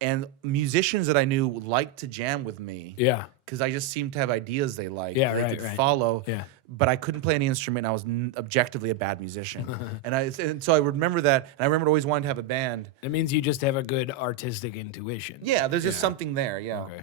and musicians that I knew liked to jam with me. Yeah. Because I just seemed to have ideas they liked. Yeah, they right, could right. follow. Yeah. But I couldn't play any instrument. And I was objectively a bad musician. and so I remember that. And I remember always wanting to have a band. That means you just have a good artistic intuition. Yeah, there's just something there. Yeah. Okay.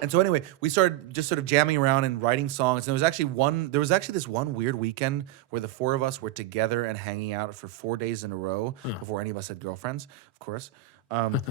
And so anyway, we started just sort of jamming around and writing songs. And there was actually this one weird weekend where the four of us were together and hanging out for 4 days in a row before any of us had girlfriends, of course.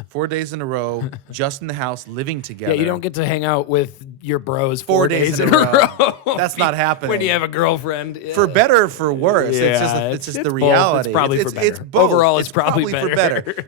4 days in a row, just in the house, living together. Yeah, you don't get to hang out with your bros 4 days in a row. That's not happening. When you have a girlfriend. Yeah. For better or for worse. Yeah, it's just it's the both. reality. It's probably for better. It's both. Overall, it's probably for better. better.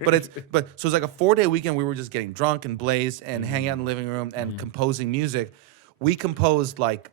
But so it's like a 4 day weekend. We were just getting drunk and blazed and hanging out in the living room and composing music. We composed like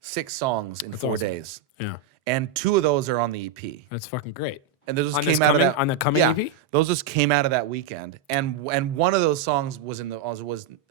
6 songs in 4 awesome. days. Yeah. And 2 of those are on the EP. That's fucking great. And those just On came this out coming- of that on the coming yeah, EP? Those just came out of that weekend, and one of those songs was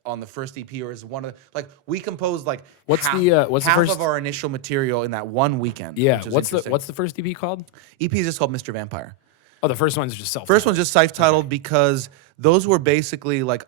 on the first EP, or is one of the, like we composed like What's half, the half first- of our initial material in that one weekend. Yeah. which is What's interesting. the first EP called? EP is just called Mr. Vampire. Oh, the first one's just self. First one's just self-titled because those were basically like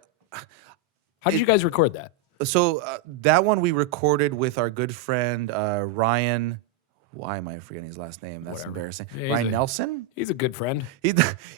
How did you guys record that? so that one we recorded with our good friend Ryan. Why am I forgetting his last name? That's embarrassing. Yeah, Ryan Nelson. He's a good friend.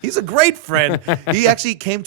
He's a great friend. He actually came up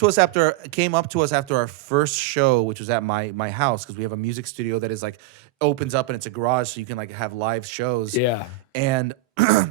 to us after our first show, which was at my house, because we have a music studio that is like opens up and it's a garage, so you can like have live shows. Yeah. And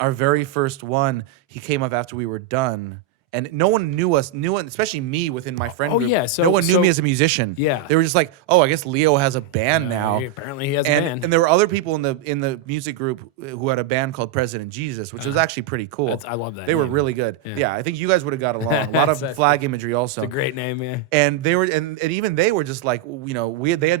our very first one, he came up after we were done. And no one knew us, especially me within my friend group. yeah, no one knew so- me as a musician. Yeah. They were just like, oh, I guess Leo has a band now. Apparently he has a And, band. and there were other people in the music group who had a band called President Jesus, which was actually pretty cool. I love that They were name. really good. Yeah, I think you guys would have got along. A lot of That's flag imagery also. It's a great name, yeah. And they were, and even they were just like, they had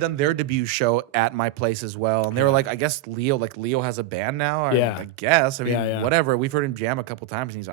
done their debut show at my place as well, and they were like, I guess Leo has a band now. I guess. I mean, Yeah. whatever. We've heard him jam a couple times, and he's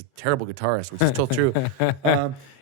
a terrible guitarist, which is still true. And You're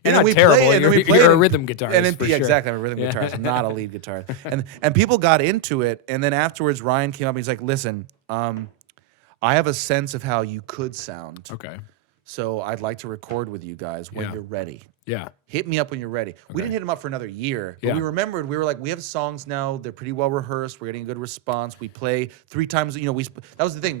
then not we terrible. played, and then we You're played a him- rhythm guitarist, And then, for yeah, sure. exactly. I'm a rhythm guitarist. I'm not a lead guitarist. And people got into it, and then afterwards, Ryan came up and he's like, "Listen, I have a sense of how you could sound. Okay. So I'd like to record with you guys when Yeah. you're ready. Yeah. Hit me up when you're ready." We didn't hit him up for another year, but Yeah. we remembered. We were like, we have songs now. They're pretty well rehearsed. We're getting a good response. We play 3 times. That was the thing.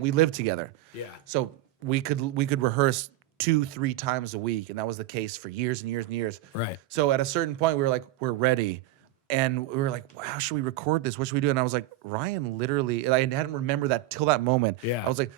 We lived together. Yeah. So we could rehearse 2-3 times a week, and that was the case for years and years and years. Right. So at a certain point, we were like, we're ready. And we were like, how should we record this? What should we do? And I was like, Ryan literally, I hadn't remembered that till that moment. Yeah. I was like,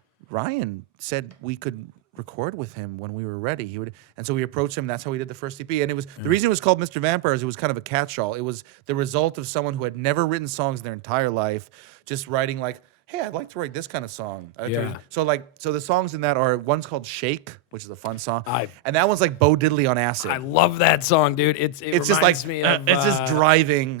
Ryan said we could record with him when we were ready. He would, and so we approached him. That's how we did the first EP. And it was the reason it was called Mr. Vampire is it was kind of a catch-all. It was the result of someone who had never written songs in their entire life, just writing like, hey, I'd like to write this kind of song. Yeah. So the songs in that are, one's called Shake, which is a fun song, I- and that one's like Bo Diddley on acid. I love that song, dude. It It's just like reminds me of it's just driving.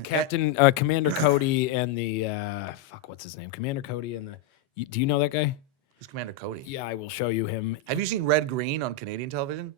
Captain Commander Cody and the what's his name? Commander Cody and do you know that guy? Who's Commander Cody? Yeah, I will show you him. Have you seen Red Green on Canadian television?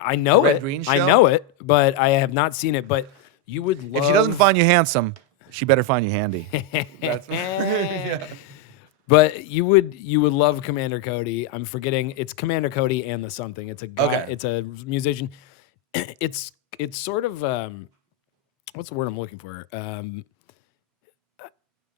I know Red it. Green I Show? know it, but I have not seen it. But you would love. If she doesn't find you handsome, she better find you handy. But you would love Commander Cody. I'm forgetting it's Commander Cody and the something. It's a guy. Okay. It's a musician. It's sort of what's the word I'm looking for?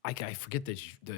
I forget the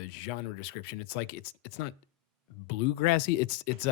genre description. It's like it's not bluegrassy. It's it's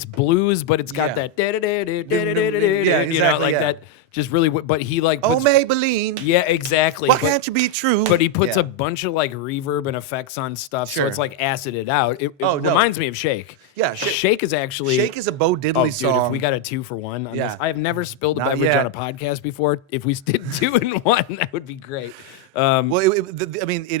blues, but it's got Yeah. that exactly, yeah. that. Just really, but he like Oh, puts, Maybelline. yeah, exactly. Why but- can't you be true? but he puts Yeah. a bunch of like reverb and effects on stuff, so Sure. it's like acided out. It Oh, no. reminds me of Shake. Yeah, Shake is actually Shake is a Bo Diddley oh, dude, song. if we got a 2-for-1 on Yeah. this, I have never spilled a Not beverage yet. on a podcast before. If we did 2-in-1, that would be great. Well, it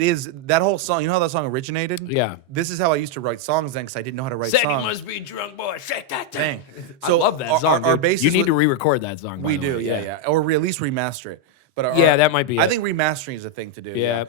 is that whole song. You know how that song originated? Yeah. This is how I used to write songs then, because I didn't know how to write Said you songs. must be drunk, boy. Shake that thing. Dang. I So love that our- song. our dude. bassist you need was- to re-record that song. By We the do, way. yeah, or at least remaster it. But Yeah, that might be I it. think remastering is a thing to do. Yeah.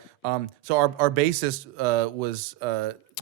So our bassist was.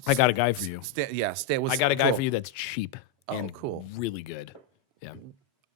I got a guy for you. Was I got a guy cool. for you that's cheap Oh, and cool. really good. Yeah.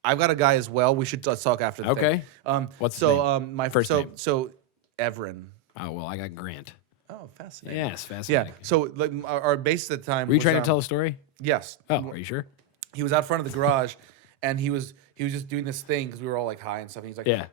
I've got a guy as well. We should let's talk after the Okay. thing. What's his so name? my First name? So Everin. Oh well, I got Grant. Oh, Oh, fascinating. Yes, Yeah. fascinating. So like our bass at the time. Were you was, trying to tell a story? Yes. Oh, are you sure? He was out front of the garage, and he was just doing this thing because we were all like high and stuff. And he's like, Yeah.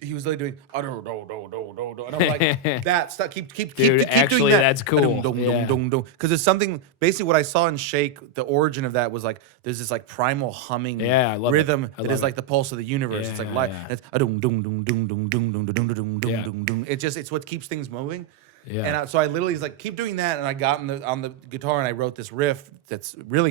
He was like doing, oh, no, and I'm like, that stuff. Keep Dude, doing actually, that. that's cool. Yeah. Because there's something. Basically, what I saw in Shake, the origin of that was like there's this like primal humming Yeah, I love rhythm it. I that love is like it. the pulse of the universe. Yeah, It's like yeah, light. yeah. It's dum dum dum dum dum dum dum dum dum dum Yeah. dum dum. It's what keeps things moving. Yeah. And so I literally was like, keep doing that, and I got on the guitar and I wrote this riff that's really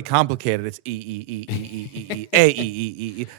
complicated. It's E.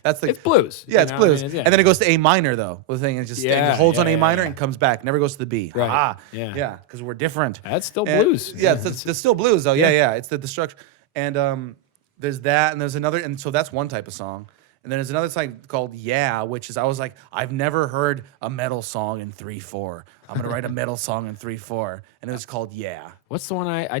That's the It's blues. Yeah, you it's know? blues. I mean, yeah. And then it goes to A minor though. The thing is just Yeah, it holds on yeah, A minor yeah. and comes back. Never goes to the B. Right. Ah, Yeah. yeah, because we're different. That's still And- blues. Yeah, it's still blues though. Yeah. It's the structure. And there's that, and there's another, and so that's one type of song. And then there's another song called Yeah, which is I was like, I've never heard a metal song in 3/4. I'm gonna write a metal song in 3/4, and it was called Yeah. What's the one I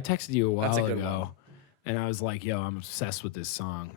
texted you a while That's a good ago, one. and I was like, "Yo, I'm obsessed with this song."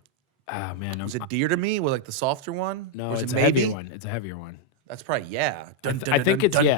Oh man, Was it Dear to Me? Was like the softer one? no, Or was it's it a Maybe? heavier one. It's a heavier one. That's probably Yeah. I think it's Yeah.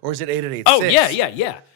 Or is it 888? Oh yeah.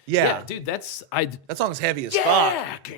Yeah. dude, that's That song's heavy as Yeah. fuck.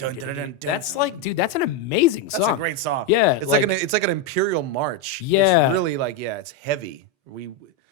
That's like, dude, that's an amazing song. That's a great song. Yeah, it's like an imperial march. Yeah. It's really like it's heavy.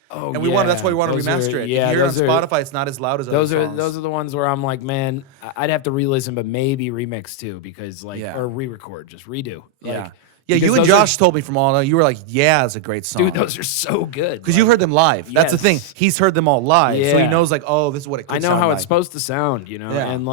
Oh, And we wanted. That's why we wanted to Those are- remaster it. yeah, if you hear it on those are- Spotify, it's not as loud as Those other are songs. those are the ones where I'm like, man, I'd have to re-listen, but maybe remix too, because like Yeah. or re-record, just redo. Yeah. Like, Yeah, because you and those are- Josh told me from all. You were like, "Yeah, it's a great song." dude, those are so good. because you've heard them live. That's the thing. Yes. He's heard them all live, so he Yeah. knows like, oh, this is what it could I know sound how like. it's supposed to sound, you know, Yeah. and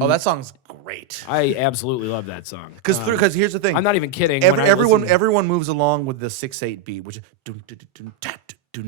Oh, that song's great. I absolutely love that song. Because here's the thing. I'm not even kidding. when I Everyone listen- everyone moves along with the 6/8 beat, which is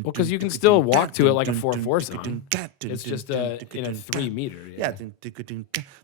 Well, 'cause you can still walk to it like a 4/4 song. It's just in a 3 meter. Yeah.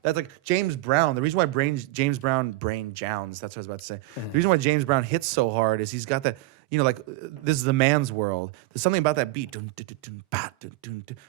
That's like James Brown. The reason why James Brown, Brain Jones, that's what I was about to say. The reason why James Brown hits so hard is he's got that, like, this is the man's world. There's something about that beat.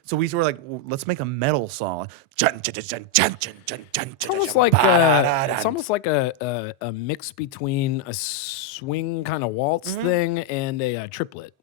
So we were like, well, let's make a metal song. It's almost like a mix between a swing kind of waltz thing and a triplet.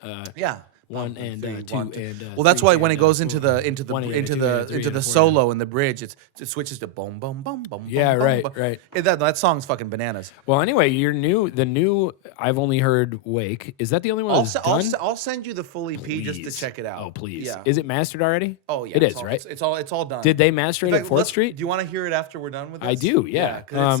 Yeah. One and three, two one, two. and Well, that's three why when and, it goes four. into the 1 and 2 and 3 into and the 4. solo and the bridge, it switches to boom boom boom boom. Yeah, boom, right, boom. right. That song's fucking bananas. Well, anyway, the new. I've only heard "Wake." Is that the only one that's done? I'll send you the full EP just to Please. check it out. Oh, please. Yeah. Is it mastered already? Oh yeah. It it's is, all, right? It's all done. Did they master it In at fact, 4th let's- Street? Do you want to hear it after we're done with this? I do, yeah. 'cause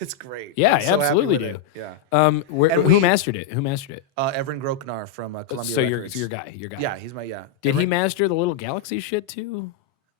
it's great. Yeah, I'm so happy absolutely with do. it. Yeah. And we- who mastered it? Who mastered it? Everin Groknar from Columbia So Records. your guy. Yeah, he's my Did he Everin- master the little Galaxy shit too?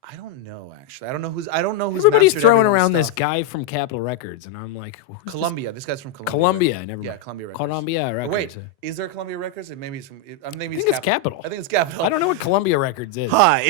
I don't know actually. I don't know who's. Everybody's mastered throwing everyone's around this stuff. guy from Capitol Records, and I'm like, who's this? Columbia. This guy's from Columbia. Columbia. Records. Never mind. Yeah, Columbia Records. Columbia Oh, Records. wait, is there Columbia Records? It maybe it's from. I think it's Capitol. I think it's Capitol. I don't know what Columbia Records is. Hi,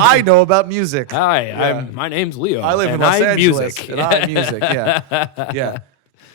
I know about music. Hi, Yeah. my name's Leo. I live in and Los I'm Angeles, music. and I'm music. Yeah, yeah.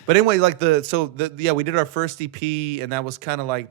But anyway, like we did our first EP, and that was kind of like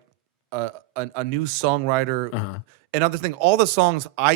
a new songwriter. Uh-huh. Another thing, all the songs I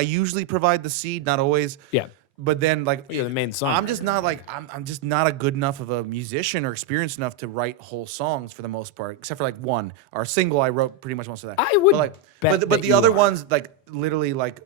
usually provide the seed, not always. Yeah. But then, like, You're the main songwriter. I'm just not like I'm just not a good enough of a musician or experienced enough to write whole songs for the most part, except for like one. Our single, I wrote pretty much most of that. I would but like, bet but that the you other are. ones, like literally, like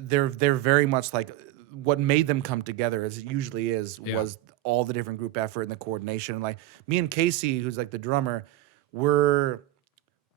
they're very much like what made them come together, as it usually is, Yeah. was all the different group effort and the coordination. And like me and Casey, who's like the drummer,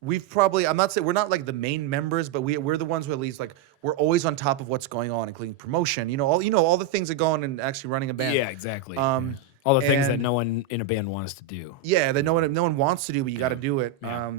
we've probably, I'm not saying we're not like the main members, but we're the ones who at least like we're always on top of what's going on, including promotion. All the things that go on and actually running a band. Yeah, exactly. All the things that and- no one in a band wants to do. Yeah, that no one wants to do, but you got to do it. Yeah.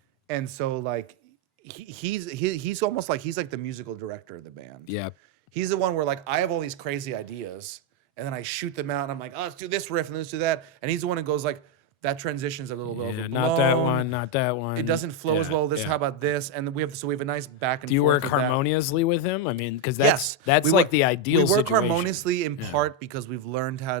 And so like he's almost like he's like the musical director of the band. Yeah. He's the one where like I have all these crazy ideas, and then I shoot them out, and I'm like, oh, let's do this riff and let's do that, and he's the one who goes like, that transition's a little bit Yeah, overblown. not that one, not that one. It doesn't flow as Yeah, well. yeah. How about this? And we have a nice back and forth. Do you work with that. harmoniously with him? I mean, because Yes, that's we like work- the ideal We work situation. harmoniously in part because we've learned how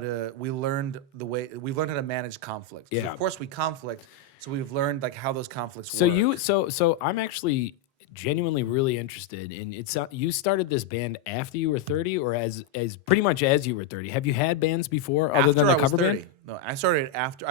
to manage conflict. So Yeah. of course we conflict, so we've learned like how those conflicts So work. so I'm actually genuinely really interested in it's. You started this band after you were 30, or as pretty much as you were 30. Have you had bands before other than After the I was cover 30. band? No, I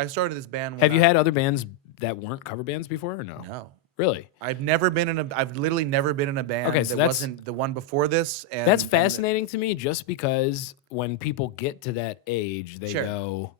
started this band. Have you had other bands that weren't cover bands before, or no? No. Really? I've literally never been in a band Okay, so that wasn't the one before this. And That's fascinating to me just because when people get to that age, they Sure. go,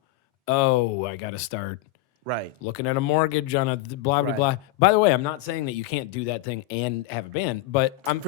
oh, I got to start Right. looking at a mortgage on a blah, blah, Right. blah. By the way, I'm not saying that you can't do that thing and have a band, but I'm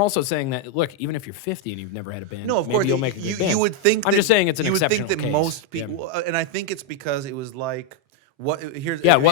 also saying that, look, even if you're 50 and you've never had a band, No, of maybe course you'll make a good band. You would think I'm just saying it's an you would exceptional think that case. most people, and I think it's because it was like, what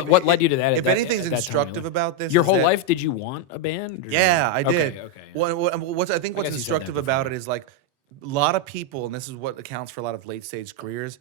What led you to that? If anything's at that time, instructive about this, your is whole that- life, did you want a band? Or- Yeah, I did. Okay. What's guess you said instructive that about before. it is like a lot of people, and this is what accounts for a lot of late stage careers.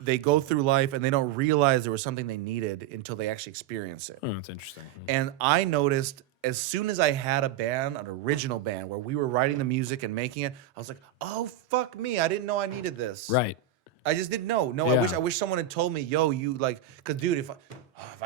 They go through life and they don't realize there was something they needed until they actually experience it. Oh, that's interesting. And I noticed as soon as I had a band, an original band, where we were writing the music and making it, I was like, oh, fuck me. I didn't know I needed this. Right. I just didn't know. No, Yeah. I wish someone had told me, yo, you like, because dude,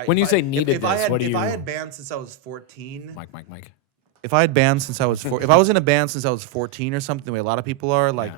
When you say needed if I this, had, what do if I you- had bands since I was 14, Mike. if I had bands since I was if I was in a band since I was 14 or something, the way a lot of people are, like,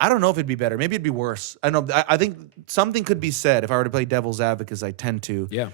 I don't know if it'd be better. Maybe it'd be worse. I don't know. I think something could be said if I were to play devil's advocate, as I tend to. Yeah.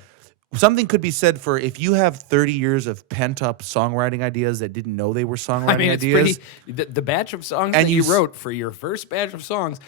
Something could be said for if you have 30 years of pent up songwriting ideas that didn't know they were songwriting I mean, it's ideas. pretty. The batch of songs And that you you s- wrote for your first batch of songs,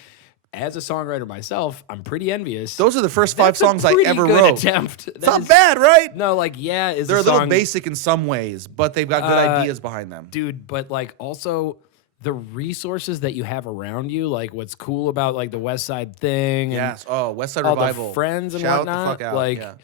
as a songwriter myself, I'm pretty envious. Those are the first 5 That's a songs I pretty ever good wrote. Attempt. It's not bad, right? No, like is They're a a little song, basic in some ways, but they've got good ideas behind them. dude. But like also the resources that you have around you, like what's cool about like the West Side thing, Yes. Oh, West Side all Revival. the friends and Shout whatnot. the fuck out. Like yeah.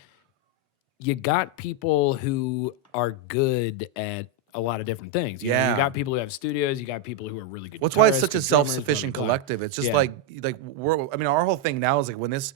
you got people who are good at a lot of different things. You know, Yeah. you got people who have studios. You got people who are really good. What's why it's guitarists, such a good drummers, self-sufficient blah, blah, blah. collective. It's just Yeah. like our whole thing now is like when this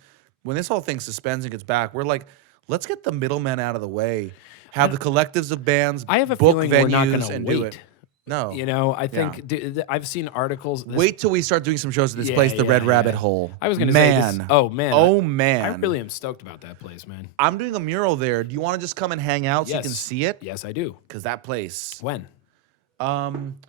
whole thing suspends and gets back, we're like, let's get the middlemen out of the way. Have the collectives of bands. I have a book feeling venues we're not going to and do wait. it. No, You know, I think I've seen articles. wait till we start doing some shows at this Yeah, place, the yeah, Red yeah. Rabbit Hole. I was going to say man. this. Oh man. Oh man. I really am stoked about that place, man. I'm doing a mural there. Do you want to just come and hang out so you Yes. can see it? Yes, I do. Because that place. When?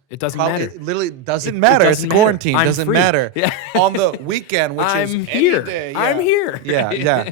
It doesn't Probably, matter. it literally doesn't It matter. doesn't It's matter. quarantine. I'm Doesn't free. matter. Yeah. On the weekend, which is I'm any here. day, I'm here. Yeah, yeah.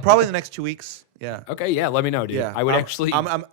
Probably the next 2 weeks. Yeah. Okay, yeah. Let me know, dude. Yeah. I would actually. I'm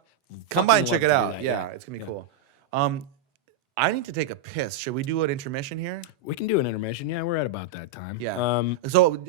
come by and fucking check it love to out. do that, Yeah, yeah. it's gonna be cool. I need to take a piss. Should we do an intermission here? We can do an intermission. Yeah, we're at about that time. Yeah. So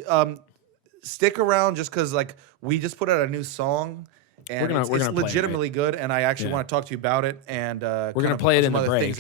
stick around just because like we just put out a new song. And We're gonna it's play it, legitimately good, and I actually Yeah. want to talk to you about it. And we're gonna play it in the break.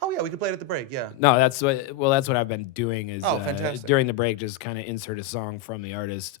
Oh yeah, we can play it at the break. Yeah. No, that's what I've been doing is fantastic. during the break, just kind of insert a song from the artist,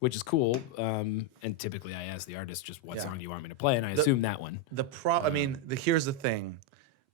which is cool. And typically, I ask the artist just what song do you want me to play, and I assume that one. I mean, here's the thing.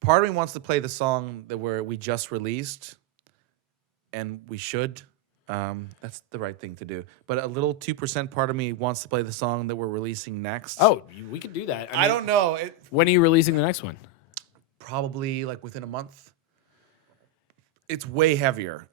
Part of me wants to play the song that we just released, and we should. That's the right thing to do. But a little 2% part of me wants to play the song that we're releasing next. Oh, we could do that. I don't know. When are you releasing the next one? Probably like within a month. It's way heavier.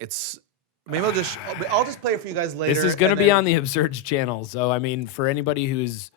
Maybe I'll just play it for you guys later. This is going to and be then- on the Absurds channel, so I mean, for anybody who's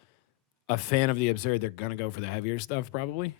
a fan of the Absurd, they're going to go for the heavier stuff, probably.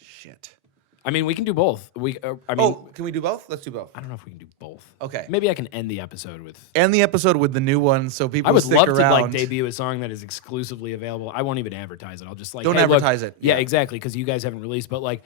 Shit. I mean, we can do both. I mean, Can we do both? Let's do both. I don't know if we can do both. Okay. Maybe I can end the episode with. End the episode with the new one so people I would stick love around. to like debut a song that is exclusively available. I won't even advertise it. I'll just like Don't hey, look- advertise it. Yeah, Yeah. exactly, because you guys haven't released. But like,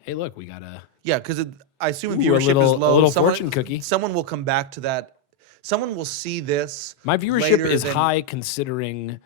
hey, look, we got a. Yeah, because I assume Ooh, viewership a is low. little fortune cookie. Someone will come back to that. Someone will see this. My viewership later is than- high considering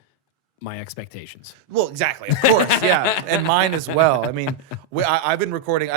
my expectations. Well, exactly, of course, yeah, and mine as well. I mean, I've been recording.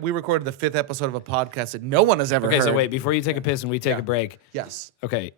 We recorded the 5th episode of a podcast that no one has ever Okay, heard. so wait, before you take a piss and we take a break. Yes. Okay,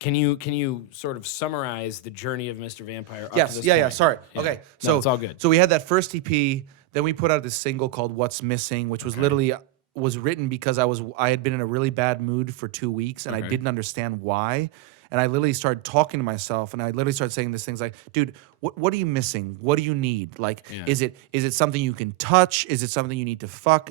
can you sort of summarize the journey of Mr. Vampire? Up Yes. To this Yeah. point? Sorry. Yeah. Okay. No, So it's all good. So we had that first EP. Then we put out this single called "What's Missing," which was literally was written because I had been in a really bad mood for 2 weeks and I didn't understand why. And I literally started talking to myself, and I literally started saying these things like, "Dude, what are you missing? What do you need? Like, is it something you can touch? Is it something you need to fuck?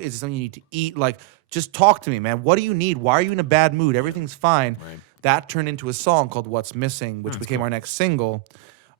Is it something you need to eat? Like, just talk to me, man. What do you need? Why are you in a bad mood? Everything's fine." Right. That turned into a song called "What's Missing," which became our next single.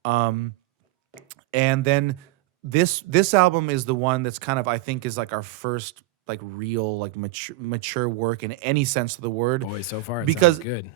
And then this album is the one that's kind of, I think, is like our first like real like mature work in any sense of the word. Boy, so far it because sounds good.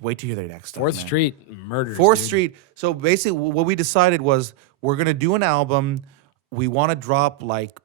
Wait till you hear their next stuff. Fourth man. Street murders. Fourth dude. Street. So basically, what we decided was we're gonna do an album. We want to drop like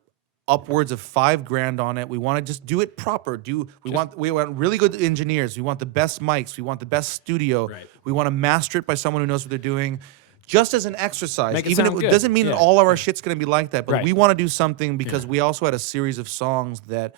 upwards of $5,000 on it. We want to just do it proper. We want really good engineers. We want the best mics. We want the best studio. Right. We want to master it by someone who knows what they're doing. Just as an exercise, Make it even if sound it good. doesn't mean Yeah. that all of our shit's gonna be like that, but Right. we want to do something because we also had a series of songs that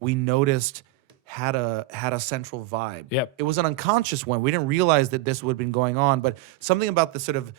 we noticed had a central vibe. Yep. It was an unconscious one. We didn't realize that this would have been going on, but something about the sort of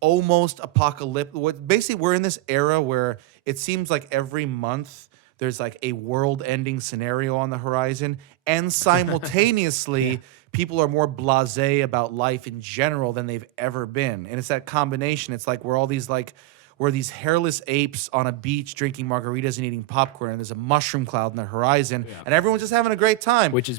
almost apocalyptic. Basically, we're in this era where it seems like every month there's like a world-ending scenario on the horizon, and simultaneously, people are more blasé about life in general than they've ever been. And it's that combination. It's like we're these hairless apes on a beach drinking margaritas and eating popcorn, and there's a mushroom cloud in the horizon, and everyone's just having a great time. Which is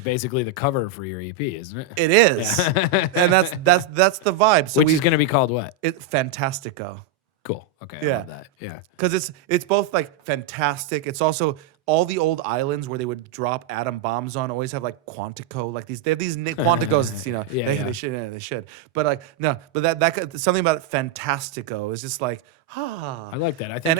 basically the cover for your EP, isn't it? It is, and that's the vibe. So Which is going to be called what? Fantastico. Cool. Okay. I Yeah. love that. Yeah. Because it's both like fantastic. It's also all the old islands where they would drop atom bombs on always have like Quantico, like they have these Quanticos. They should. But like no, but that something about it fantastico is just like I like that. I and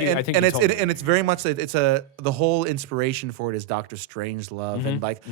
think it's very much the whole inspiration for it is Doctor Strangelove and like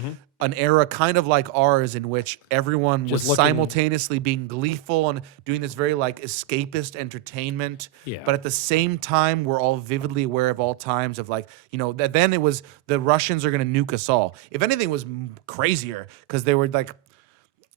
an era kind of like ours in which everyone was Just looking- simultaneously being gleeful and doing this very like escapist entertainment, Yeah. but at the same time we're all vividly aware of all times of like that then it was the Russians are going to nuke us all. If anything, it was crazier because they were like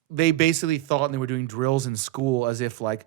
they basically thought and they were doing drills in school as if like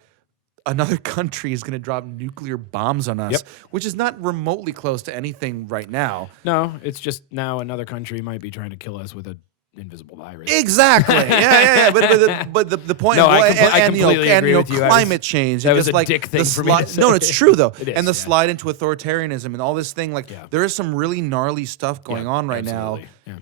another country is going to drop nuclear bombs on us, Yep. which is not remotely close to anything right now. No, it's just now another country might be trying to kill us with an invisible virus. Exactly. Yeah. But the point. No, well, I completely agree with you. Climate change. that and was just a like dick the thing for me to say. No, it's true though. It is, and the yeah. slide into authoritarianism and all this thing. Like Yeah. there is some really gnarly stuff going Yeah, on right absolutely. now. Yeah.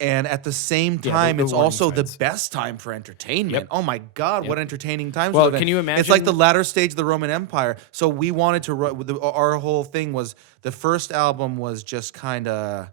And at the same the time, it's warning also the signs. best time for entertainment. Yep. Oh my God, what entertaining times! Well, we live in. can you It's like imagine- the latter stage of the Roman Empire. So we wanted to. Our whole thing was the first album was just kind of.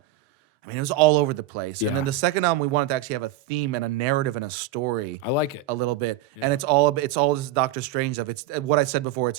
I mean, it was all over the place. And then Yeah. the second album, we wanted to actually have a theme and a narrative and a story. I like it. A little bit, and it's all this Doctor Strange stuff. It's what I said before.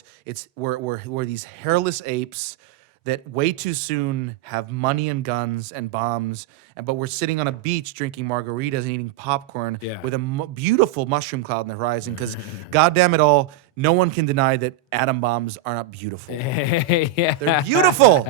We're these hairless apes that way too soon have money and guns and bombs, but we're sitting on a beach drinking margaritas and eating popcorn Yeah. with a beautiful mushroom cloud in the horizon. Because, goddamn it all, no one can deny that atom bombs are not beautiful. yeah. They're beautiful.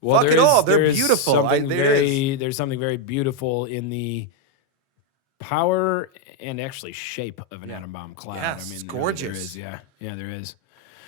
Well, Fuck there it all. is- They're there is beautiful. something There it is. there's something very beautiful in the power and actually shape of an atom bomb cloud. Yes, I mean, it's really, gorgeous. there is. Yeah, there is.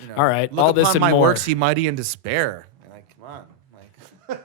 You know, All right, look all upon this and my more. works, ye mighty in despair. Like, come on. Like,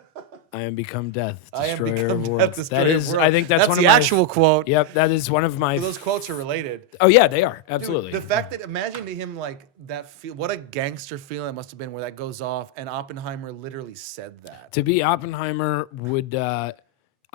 I am become death, I am destroyer become of death, worlds. destroyer That of is, worlds. I think that's one the of my actual quote. Yep, that is one of my. Those quotes are related. Oh yeah, they are Dude, absolutely. the fact that imagine to him like that what a gangster feeling it must have been where that goes off and Oppenheimer literally said that. To be Oppenheimer would I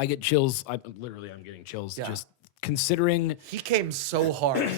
get chills. I'm getting chills Yeah. just considering He came so hard.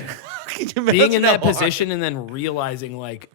Can you being imagine in how that hard? position and then realizing like,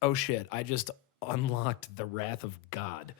oh shit, I just unlocked the wrath of God.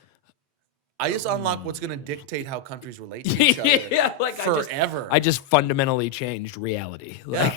I just unlocked what's gonna dictate how countries relate to each other. Yeah, like forever. I just fundamentally changed reality. Like,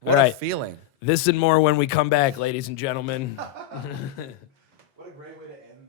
What all a right, feeling. this and more when we come back, ladies and gentlemen. What a great way to end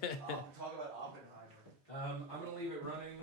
that. Talk about Oppenheimer. I'm gonna leave it running.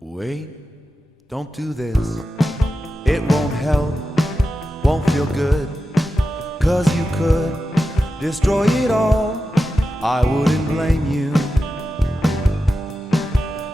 Wait, don't do this. It won't help, won't feel good. 'Cause you could destroy it all. I wouldn't blame you.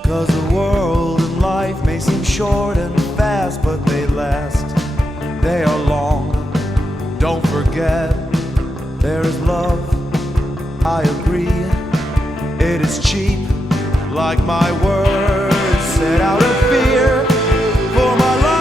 'Cause the world and life may seem short and fast, but they last. They are long. Don't forget, there is love. I agree. It is cheap, like my words. Set out of fear for my life.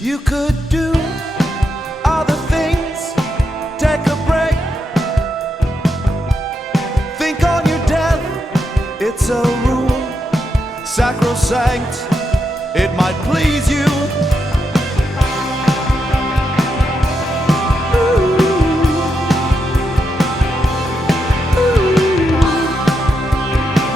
You could do other things, take a break, think on your death. It's a rule, sacrosanct, it might please you.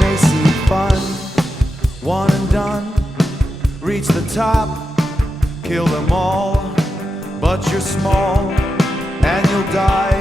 May seem fun, one and done, reach the top, kill them all, but you're small and you'll die.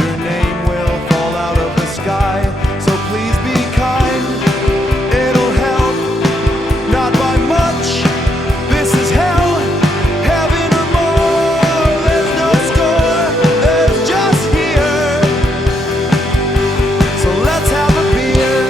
Your name will fall out of the sky, so please be kind. It'll help, not by much. This is hell, heaven or more. There's no score, there's just here. So let's have a beer.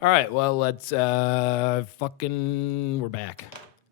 All right, well, let's we're back,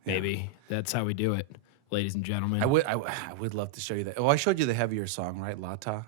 baby. That's how we do it, ladies and gentlemen. I would love to show you that. Oh, I showed you the heavier song, right? Lata.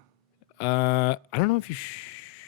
I don't know if you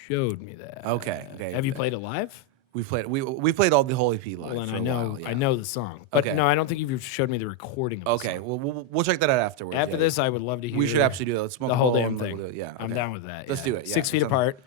showed me that. Okay. Have you played it live? We played all the whole EP live. Well, then for I a know while, yeah. I know the song, but Okay. no, I don't think you've showed me the recording of the Okay, song. well, we'll check that out afterwards. After yeah. this, I would love to hear. We should absolutely do that. Let's smoke the a whole bowl damn and thing. we'll do it. Yeah, I'm okay. down with that. Let's yeah. do it, yeah. 6 feet Sounds- apart.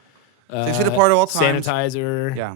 6 feet apart at all times. Sanitizer. Yeah.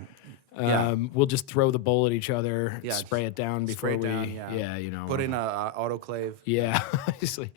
We'll just throw the bowl at each other. Yeah, Spray it down before spray it we. down, yeah. You know. Put in a autoclave. Yeah, obviously.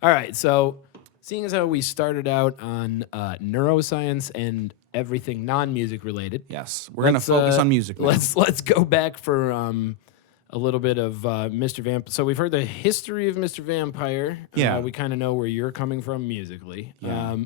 All right, so seeing as how we started out on neuroscience and everything non-music related. Yes, we're gonna let's, focus on music now. Let's go back for a little bit of Mr. Vamp. So we've heard the history of Mr. Vampire. Yeah. We kind of know where you're coming from musically. Yeah.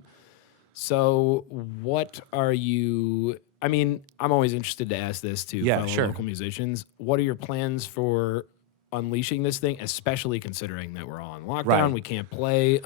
So what are you? I mean, I'm always interested to ask this to Yeah, fellow sure. local musicians. What are your plans for unleashing this thing, especially considering that we're all on lockdown, Right. we can't play?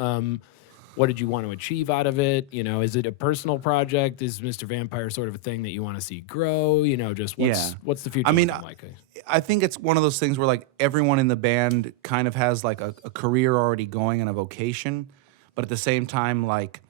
What did you want to achieve out of it? You know, is it a personal project? Is Mr. Vampire sort of a thing that you want to see grow? You know, just what's the future I mean, looking like? I think it's one of those things where like everyone in the band kind of has like a career already going and a vocation, but at the same time, like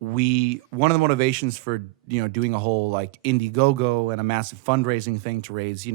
one of the motivations for doing a whole like Indiegogo and a massive fundraising thing to raise,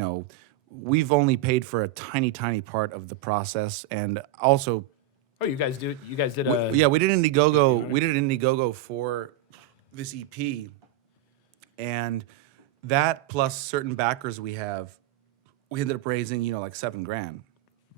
we've only paid for a tiny part of the process, and also. Oh, you guys did We did Indiegogo. We did Indiegogo for this EP, and that plus certain backers we have, we ended up raising like $7,000.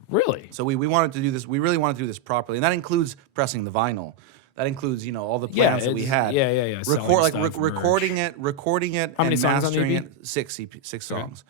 Really? So we wanted to do this. We really wanted to do this properly, and that includes pressing the vinyl. That includes all the plans that we had. Yeah. Recording it, How many and songs on the mastering EP? it. Six songs.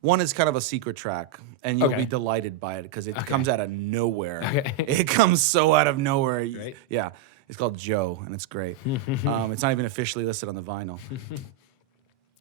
One is kind of a secret track, and you'll Okay. be delighted by it because it comes out of nowhere. Okay. It comes so out of nowhere. Right. Yeah. It's called Joe, and it's great. It's not even officially listed on the vinyl.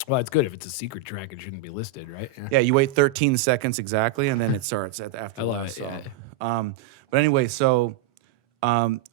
Well, it's good if it's a secret track. It shouldn't be listed, right? Yeah, you wait 13 seconds exactly, and then it starts after I the love last it, song. But anyway, so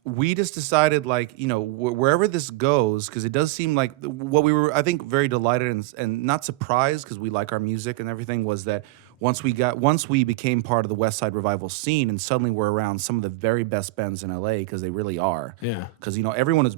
we just decided, like, wherever this goes, because it does seem like what we were, I think, very delighted and not surprised, because we like our music and everything, was that once we became part of the West Side Revival scene, and suddenly we're around some of the very best bands in LA, because they really are. Yeah. Because everyone is,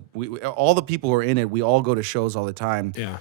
all the people who are in it, we all go to shows all the time. Yeah.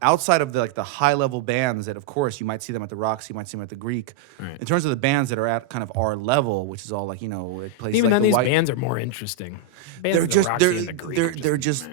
Outside of the high level bands that, of course, you might see them at the Roxy, you might see them at the Greek. Right. In terms of the bands that are at kind of our level, which is all like places Even like then, the these White. bands are more interesting. Bands They're at the just Roxy and the Greek they're just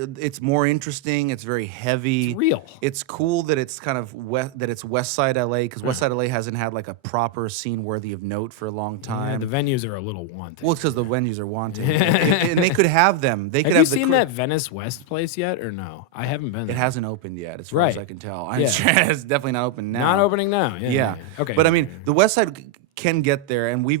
it's more interesting. It's very heavy. It's real. It's cool that it's kind of it's West Side LA, because West Side LA hasn't had like a proper scene worthy of note for a long Yeah, time. the venues are a little wanting. Well, it's because the venues are wanting, and they could have them. They could Have you have the seen cr- that Venice West place yet, or no? I haven't been It there. hasn't opened yet, as far as Right. I can tell. I'm Yeah. sure it's definitely not open now. Not opening now. Yeah. Okay. But I mean, the West Side can get there, and we've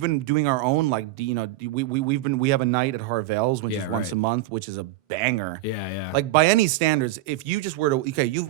been doing our own, like, we have a night at Harvell's, which Yeah, is once right. a month, which is a banger. Yeah. Like, by any standards, if you just were to you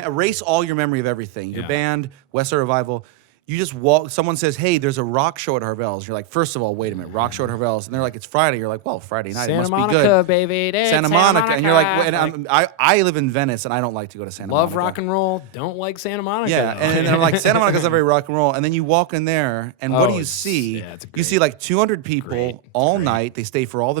erase all your memory of everything, your Yeah. band, West Side Revival. You just walk. Someone says, "Hey, there's a rock show at Harvell's." You're like, first of all, wait a minute, rock show at Harvell's, and they're like, "It's Friday." You're like, "Well, Friday night, it must Monica, be good." baby, Santa Monica, and you're like, and I live in Venice, and I don't like to go to Santa Monica. love rock and roll. Don't like Santa Monica. Yeah, though. and I'm like, Santa Monica's not very rock and roll. And then you walk in there, and what do you it's- see? yeah, it's You see like 200 people great. all night. They stay for all the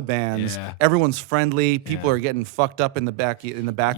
bands. Yeah. Everyone's friendly. People are getting fucked up in the back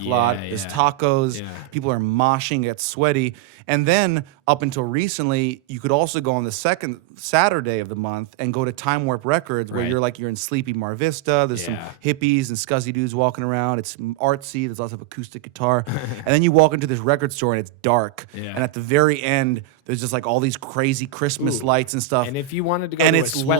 lot. There's yeah. tacos. Yeah. People are moshing. It's sweaty. And then up until recently, you could also go on the second Saturday of the month and go to Time Warp Records, where Right. you're in sleepy Mar Vista. There's some Yeah. hippies and scuzzy dudes walking around. It's artsy. There's lots of acoustic guitar. And then you walk into this record store and it's dark. Yeah. And at the very end, there's just like all these crazy Christmas lights and stuff. And if you wanted to go and to it's a sweat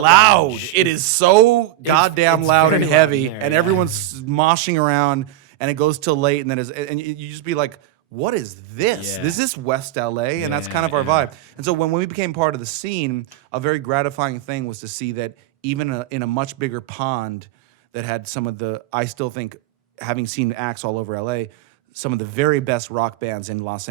loud. lounge, It is so goddamn it's loud very and loud heavy. in there, And yeah. everyone's moshing around, and it goes till late. And then and you just be like, what is this? Yeah. This is West LA, and that's Yeah, kind of our yeah. vibe. And so when we became part of the scene, a very gratifying thing was to see that even in a much bigger pond that had some of the, I still think, having seen acts all over LA, some of the very best rock bands in Los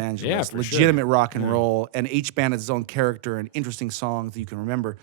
Angeles, Yeah, for sure. legitimate rock and roll, and each band has its own character and interesting songs that you can remember.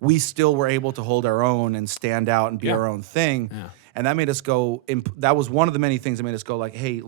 We still were able to hold our own and stand out and be Yeah. our own thing. Yeah. And that made us go, that was one of the many things that made us go like, hey,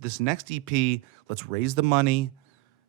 this next EP, let's raise the money.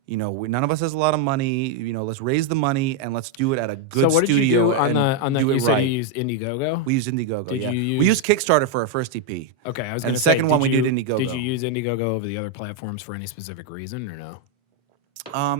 You know, none of us has a lot of money. You know, let's raise the money and let's do it at a good so what did studio. you do on and the? do You it said right. you used Indiegogo. We used Indiegogo. Did yeah. you We use- used Kickstarter for our first EP. Okay, I was And going to the say. second one we did Indiegogo. Did you use Indiegogo over the other platforms for any specific reason or no?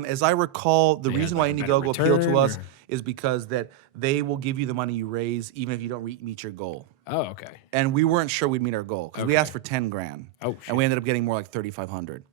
As I recall, the reason why like a better Indiegogo appealed to return, us or- is because that they will give you the money you raise even if you don't meet your goal. Oh, okay. And we weren't sure we'd meet our goal because we Okay. asked for 10 grand. Oh, shit. And we ended up getting more like 3,500,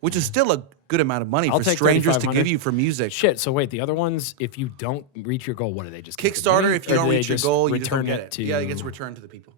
which is still a good amount of money I'll for take strangers to 3,500. give you for music. Shit. So wait, the other ones, if you don't reach your goal, what do they just keep it Kickstarter, brief, if you or don't do they reach your just goal, you just don't return get it. to? Yeah, it gets returned to the people.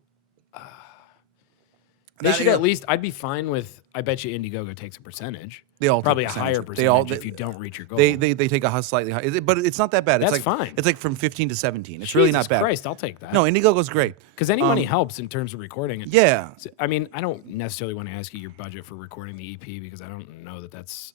They That- should yeah. at least. I'd be fine with. I bet you Indiegogo takes a percentage. They all take probably a percentage. higher They percentage all- if you don't reach your goal. They take a slightly high, but it's not that bad. It's That's like, fine. It's like from 15 to 17. It's really not Jesus bad. Christ, I'll take that. No, Indiegogo's great. because any money helps in terms of recording it. Yeah. I mean, I don't necessarily want to ask you your budget for recording the EP because I don't know that that's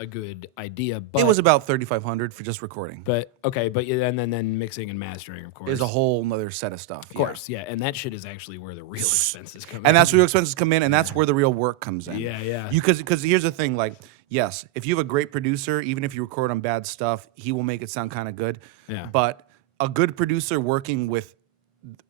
a good idea. But It was about 3,500 for just recording. But okay, but yeah, and then mixing and mastering, of course. There's a whole other set of stuff. Of course, yeah, and that shit is actually where the real expenses come in. And that's where real expenses come in, and that's where the real work comes in. Yeah, yeah. Because here's the thing, like, yes, if you have a great producer, even if you record on bad stuff, he will make it sound kind of good. Yeah. But a good producer working with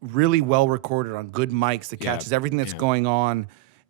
really well recorded on good mics that catches everything that's going on.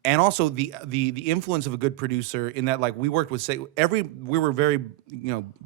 And also the influence of a good producer in that, like, we worked with we were very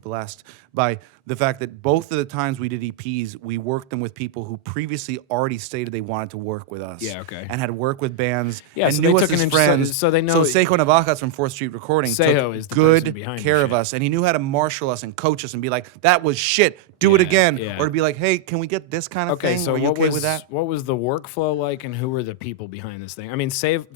blessed by the fact that both of the times we did EPs, we worked them with people who previously already stated they wanted to work with us. Yeah, okay. And had worked with bands Yeah, and so knew they us took as an friends. so they know- So Seiko Navajas from 4th Street Recording Sejo took is the person good behind the care of shit. us, and he knew how to marshal us and coach us and be like, "That was shit. Do it Yeah, again," yeah. or to be like, "Hey, can we get this kind of Okay, thing? so Are you what okay was with that?" what was the workflow like, and who were the people behind this thing? I mean, Sejo.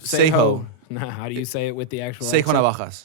Sejo. Nah, how do you say it with the actual Seiko accent? Navajas.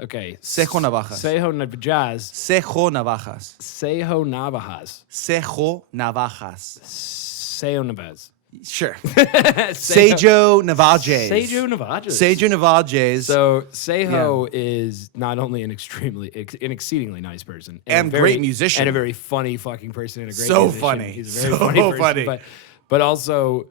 Okay, Sejo Navajas. Sejo Navajas. Sejo Navajas. Sejo Navajas. Sejo Navajas. Sejo Navas. Sure. Sejo Sejo Navajes. Sejo Navajas. Sejo Navajes. So Sejo is not only an exceedingly nice person And a very, great musician. and a very funny fucking person and a great So musician. funny. He's a very So funny person, funny. but also,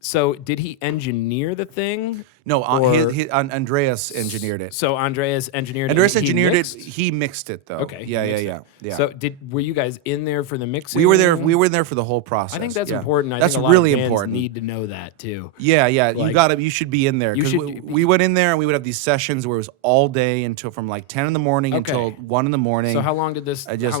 so did he engineer the thing? no, Or- Andreas engineered it. So Andreas engineered Andreas it. and he engineered mixed? it. He mixed it though. Okay. he Yeah, mixed yeah. it. So were you guys in there for the mixing? we were there. We were there for the whole process. I think that's yeah. important. I That's think a lot really of bands important. Need to know that too. Yeah, yeah. Like- You should be in there. You 'Cause should- we went in there and we would have these sessions where it was all day until from like 10 in the morning Okay. until 1 in the morning. So how long did this? just- how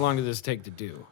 long did this take to do?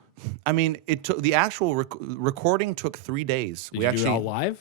I mean, it took the actual recording took 3 days. Did you do it all live?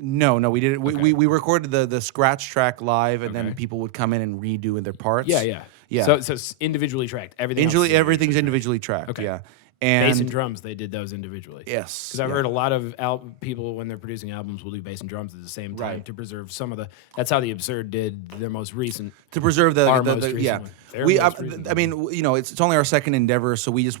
No, we didn't. We recorded the scratch track live, and then Okay. people would come in and redo their parts. Yeah. Yeah. So it's individually tracked. Everything. else is Everything's individually tracked. Okay. Yeah, bass and and drums. They did those individually. yes, Because I've yeah. heard a lot of people when they're producing albums will do bass and drums at the same time Right. to preserve some of the. That's how the Absurd did their most recent. to preserve Our the most recent yeah. one. Their We most recent I mean, it's only our second endeavor, so we just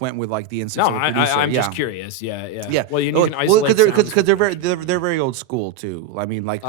went with like the instincts No, of the producer. I'm yeah. just curious. Yeah. Yeah. Well, you can isolate because sounds they're very old school too. I mean, like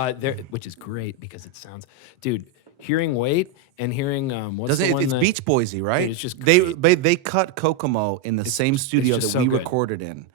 which is great because it sounds, dude. hearing Wait and hearing what's Doesn't the one it's that, Beach Boysy, right? Dude, it's just they cut Kokomo in the same studio just that so we good. recorded in.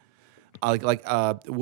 What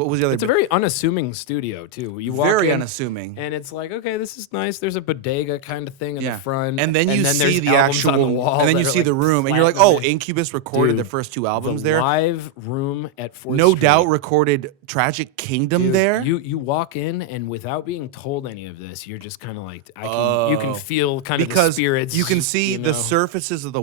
was the other? It's a very unassuming studio too. You walk Very in, unassuming. and it's like, okay, this is nice. There's a bodega kind of thing in the front, and then you see there's the albums on actual, the wall and then that you are, see like, the room, and you're like, flat in oh, the- Incubus recorded Dude, their first 2 albums the there. live room at 4th No Street. doubt recorded Tragic Kingdom Dude, there. You walk in, and without being told any of this, you're just kind of like, you can feel kind of the because spirits. you can see you the know? surfaces of the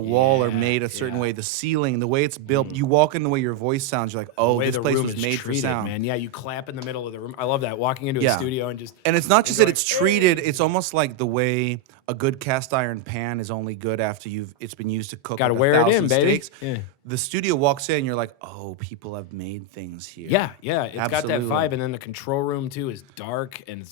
wall are Yeah, made a certain yeah. way. The ceiling, the way it's built. You walk in, the way your voice sounds. You're like, oh, The way this the place room was is made treated, for sound. man. Yeah, you clap in the middle of the room. I love that. Walking into a Yeah. studio and just And it's not just that going, it's treated; it's almost like the way a good cast iron pan is only good after it's been used to cook. Gotta like wear it 1,000 in, baby. steaks. Yeah. The studio walks in, you're like, oh, people have made things here. Yeah, it's got that Absolutely. vibe, and then the control room too is dark, and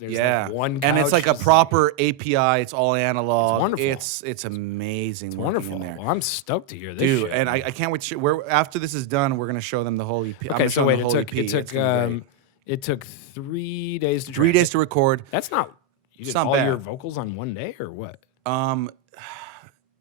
there's Yeah, like one, and it's couch, like a just proper API. It's all analog. It's wonderful. It's amazing. It's wonderful. in there. Well, I'm stoked to hear this, Dude, shit, and man. I can't wait. After this is done, we're gonna show them the whole EP. I'm Okay, gonna so show them wait, the whole EP. it took It's gonna be great. it took 3 days to 3 track days it. to record. That's not. You did not all your bad. vocals on one day, or what?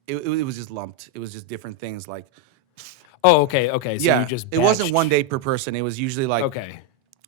It was just lumped. It was just different things. Like Oh, okay. So yeah, you just it wasn't batched. 1 day per person. It was usually like Okay.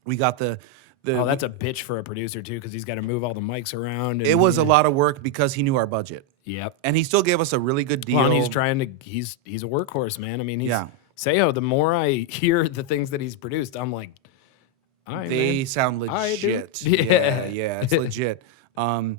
we got the. Oh, that's a bitch for a producer too, because he's got to move all the mics around. And, It was a lot of work because he knew our budget, Yep. and he still gave us a really good deal. Well, and he's trying to. He's a workhorse, man. I mean, he's Yeah. Seho. The more I hear the things that he's produced, I'm like, all right, They man. sound I do. legit. Yeah. Yeah, it's legit. By the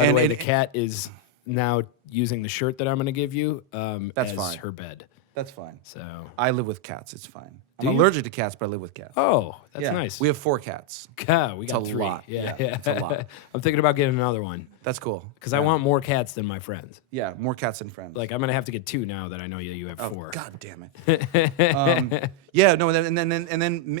and- way, and- the cat is now using the shirt that I'm going to give you That's as fine. her bed. That's fine. So, I live with cats. It's fine. I'm you? allergic to cats, but I live with cats. oh, that's Yeah. nice. We have 4 cats. God, we got a 3. lot. Yeah, Yeah, it's a lot. I'm thinking about getting another one That's cool. because I want more cats than my friends. Yeah, more cats and friends. Like I'm gonna have to get 2 now that I know you have 4. God damn it. Yeah, no, and then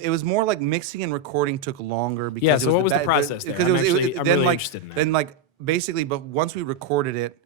it was more like mixing and recording took longer because Yeah, it so what was the ba- process there? Because I'm it was actually- I'm then really like interested in that. then like basically, but once we recorded it,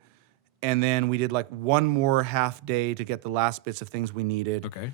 and then we did like one more half day to get the last bits of things we needed. Okay.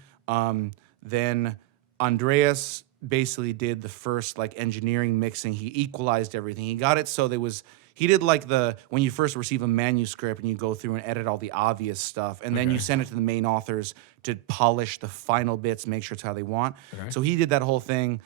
Then Andreas basically did the first like engineering mixing. He equalized everything. He got it so there was. He did like when you first receive a manuscript and you go through and edit all the obvious stuff, and then you send it to the main authors to polish the final bits, make sure it's how they want. Okay. So he did that whole thing.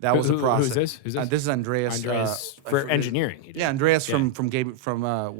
That was the Who's process. this? Who's this? This is Andreas. Andreas I for forget- engineering. He did. Yeah, Andreas from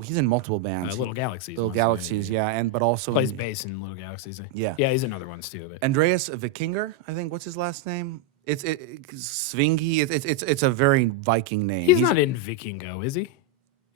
he's in multiple bands. Little Galaxies. Little mostly, Galaxies, yeah, and but also Plays in- bass in Little Galaxies. Yeah. Yeah, he's in other ones too. But Andreas Vikinger, I think. What's his last name? It's Svingi. It's a very Viking name. he's not in Vikingo, is he?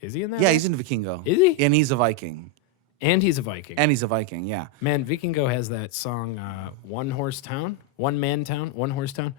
Is he in that? Yeah, one? he's in Vikingo. Is he? And he's a Viking. And he's a Viking. And he's a Viking. Yeah. Man, Vikingo has that song, One Horse Town, One Man Town, One Horse Town.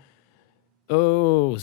Oh,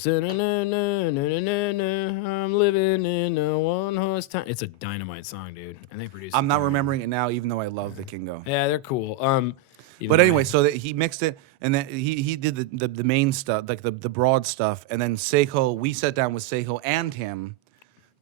I'm living in a one horse town. It's a dynamite song, dude. And they produce I'm not remembering it now, even though I love Vikingo. Yeah, they're cool. Even But though anyway, I- so that he mixed it, and then he did the main stuff, like the broad stuff, and then Seiko. We sat down with Seiko and him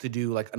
to do like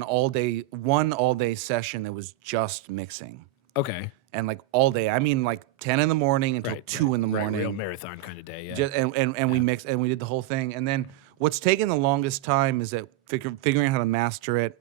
one all day session that was just mixing, okay. and like all day. I mean, like 10 in the morning until 2 in the Right, morning. real marathon kind of day, yeah. Just, and we mixed and we did the whole thing. And then what's taken the longest time is that figuring out how to master it,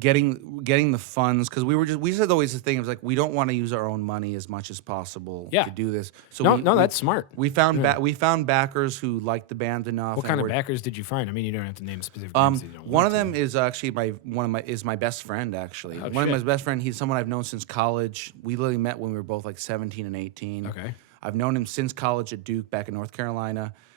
getting the funds, because we said always the thing, it was like we don't want to use our own money as much as possible Yeah. to do this. So No, that's smart. We found we found backers who liked the band enough. What and kind of were- backers did you find? I mean, you don't have to name specific names if you don't One want of to. them is actually my best friend actually. Oh, One of shit. my best friend. He's someone I've known since college. We literally met when we were both like 17 and 18. Okay. I've known him since college at Duke back in North Carolina,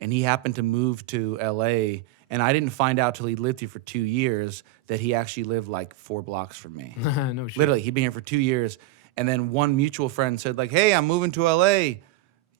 and he happened to move to LA. And I didn't find out till he lived here for 2 years that he actually lived like 4 blocks from me. No shit. Literally, he'd been here for 2 years. And then one mutual friend said like, "Hey, I'm moving to LA.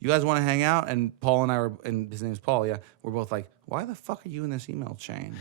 You guys want to hang out?" And Paul and I were, and his name is Paul. Yeah, we're both like, "Why the fuck are you in this email chain?"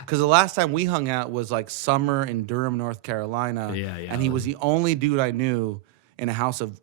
Because the last time we hung out was like summer in Durham, North Carolina. Yeah, yeah. And he was the only dude I knew in a house of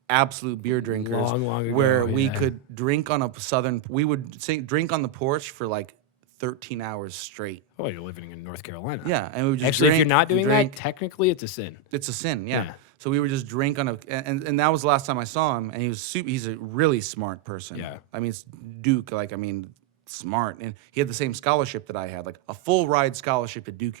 absolute beer drinkers, Long ago, where we yeah. could drink on a southern. We would drink on the porch for like 13 hours straight. Oh, you're living in North Carolina. Yeah, and we would just Actually, if drink you're not and doing drink. that, technically it's a sin. It's a sin, yeah. Yeah. So we would just drink on and that was the last time I saw him, and he's a really smart person. Yeah. I mean, it's Duke, like, I mean, smart, and he had the same scholarship that I had, like a full ride scholarship at Duke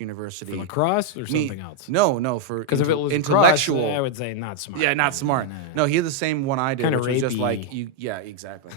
University. For lacrosse or something else? No, for Because if it was intellectual. lacrosse, I would say not smart. Yeah, not smart. No, he had the same one I did, Kinda which was just rapey. like yeah, exactly.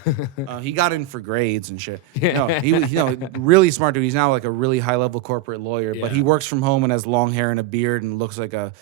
He got in for grades and shit. No, he was really smart dude. He's now like a really high level corporate lawyer, but he works from home and has long hair and a beard and looks like a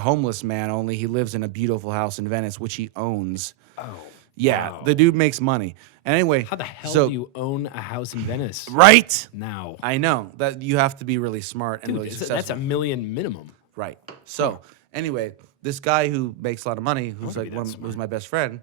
homeless man. Only he lives in a beautiful house in Venice, which he owns. Oh, yeah, wow. The dude makes money. Anyway, How the hell so, do you own a house in Venice? Right Now. I know that you have to be really smart and really successful. That's $1 million minimum. Right. So anyway, this guy who makes a lot of money, who's like who's my best friend,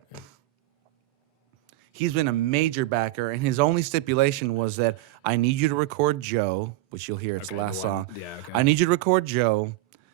he's been a major backer, and his only stipulation was that I need you to record Joe, which you'll hear. It's the last song. Yeah, okay. I need you to record Joe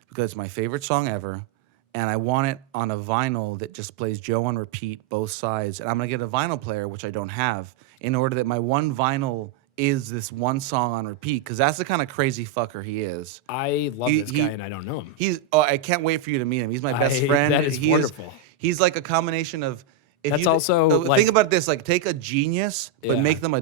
because it's my favorite song ever, and I want it on a vinyl that just plays Joe on repeat, both sides. And I'm gonna get a vinyl player, which I don't have, in order that my one vinyl is this one song on repeat, because that's the kind of crazy fucker he is. I love this guy, and I don't know him. I can't wait for you to meet him. He's my best friend. That is wonderful. He's like a combination of. That's also like, think about this: like, take a genius, but make them a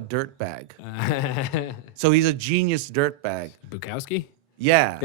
dirtbag. So he's a genius dirtbag. Bukowski? Yeah.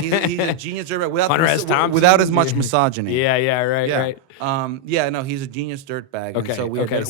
He's a genius dirtbag Hunter S. Thompson? without as much misogyny. Right. He's a genius dirtbag. Okay, And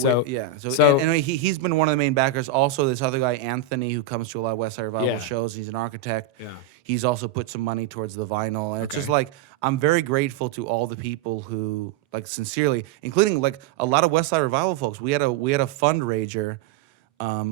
so So anyway, he's been one of the main backers. Also, this other guy, Anthony, who comes to a lot of West Side Revival Yeah. shows. He's an architect. Yeah. He's also put some money towards the vinyl. And it's just like, I'm very grateful to all the people who, like, sincerely, including like a lot of West Side Revival folks. We had a fundraiser,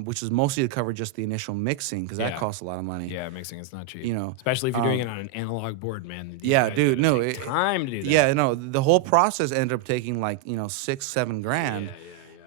which was mostly to cover just the initial mixing, because that costs a lot of money. Yeah, mixing is not cheap. You know, especially if you're doing it on an analog board, man. These Yeah, guys dude, gotta no, take time to do that. Yeah, no, the whole process ended up taking like, $6-7 grand.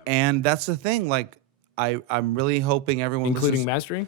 And that's the thing, like, I'm really hoping everyone Including listens- mastering?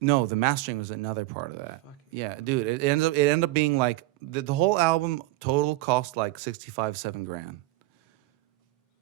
No, the mastering was another part of that. Yeah, dude, it ended up being like the whole album total cost like 65-7 grand.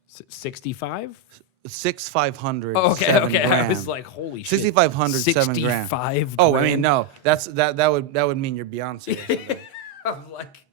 65? 6,500. Oh, okay. 7 grand. I was like, holy shit. 6,500, 7 grand. 65 Oh, I grand? mean, no, that would mean you're Beyonce. Or something. I'm like,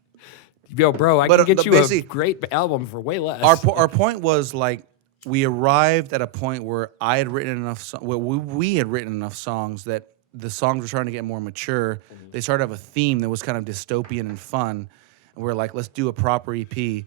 yo, bro, I But, can get but you a basically, great album for way less. Our point was like we arrived at a point where I had written enough. We had written enough songs that the songs were starting to get more mature. They started to have a theme that was kind of dystopian and fun. And we're like, let's do a proper EP.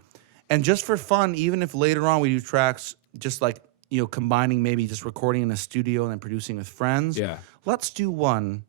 And just for fun, even if later on we do tracks, just like combining, maybe just recording in a studio and then producing with friends. Yeah. Let's do one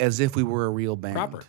as if we were a real band. Proper.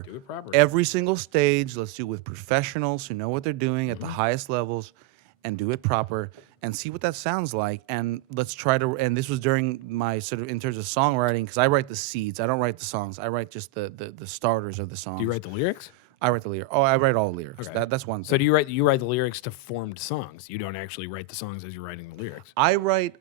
Do it proper. Every single stage, let's do it with professionals who know what they're doing at the highest levels, and do it proper and see what that sounds like. And let's try to, and this was during my sort of, in terms of songwriting, because I write the seeds. I don't write the songs. I write just the starters of the songs. Do you write the lyrics? I write the lyrics. Oh, I write all the lyrics. Okay. That's one thing. So do you write the lyrics to formed songs? You don't actually write the songs as you're writing the lyrics. I write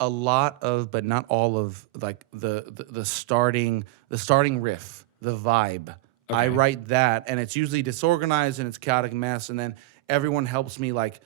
a lot of, but not all of, like the starting riff, the vibe. I write that, and it's usually disorganized and it's chaotic mess, and then everyone helps me, like,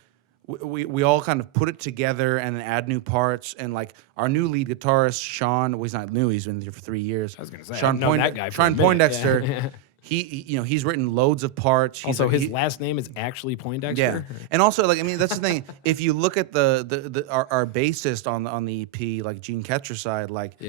we all kind of put it together and then add new parts. And like our new lead guitarist, Sean, well, he's not new, he's been here for 3 years. I was gonna say, Sean I've known that guy for a Sean minute. Poindexter. Yeah. He's written loads of parts. Also, his last name is actually Poindexter. Yeah, and also, like, I mean, that's the thing. If you look at our bassist on the EP, like Gene Ketcherside, like,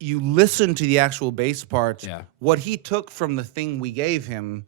you listen to the actual bass parts. Yeah. What he took from the thing we gave him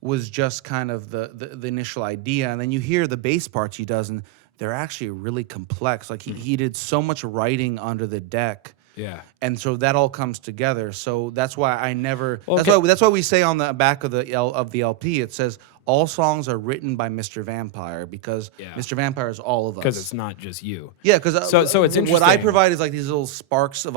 was just kind of the initial idea, and then you hear the bass parts he does, and they're actually really complex. Like he did so much writing under the deck. Yeah. And so that all comes together. So that's why I never. Okay. That's why we say on the back of the LP it says all songs are written by Mr. Vampire, because Mr. Vampire is all of us. Because it's not just you. Yeah, because so it's interesting. What I provide is like these little sparks of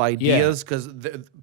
ideas, because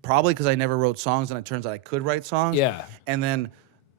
probably because I never wrote songs, and it turns out I could write songs. Yeah. And then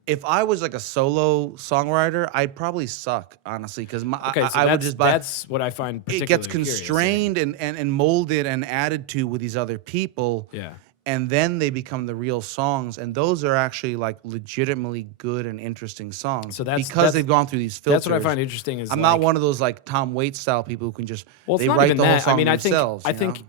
if I was like a solo songwriter, I'd probably suck, honestly, because I would just buy. That's what I find particularly It gets curious, constrained and molded and added to with these other people. Yeah. And then they become the real songs, and those are actually like legitimately good and interesting songs. So that's because they've gone through these filters. That's what I find interesting. Is I'm not one of those like Tom Waits style people who can just Well, it's they not write even the whole that. song I mean, themselves. I think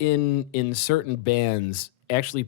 in certain bands, actually,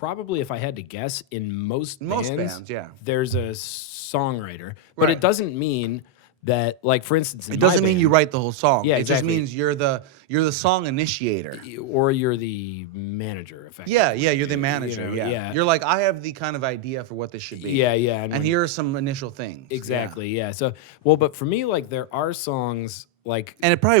probably if I had to guess, in most bands, yeah. there's a songwriter, but it doesn't mean that, like, for instance, in It doesn't my mean band, you write the whole song. Yeah, it exactly. just means you're the song initiator. or you're the manager, effectively. Yeah, you're the manager. know, yeah. yeah. You're like, I have the kind of idea for what this should be. Yeah, And when- here are some initial things. exactly, yeah. So, well, but for me, like, there are songs like, And it probably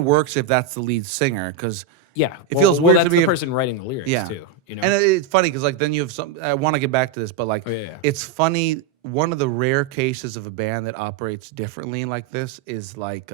works if that's the lead singer, because yeah, it feels well, weird that's to be the a- person writing the lyrics too. You know, And it's funny because like then you have some. I want to get back to this, but like yeah. it's funny. One of the rare cases of a band that operates differently like this is like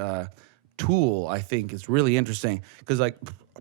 Tool. I think is really interesting because like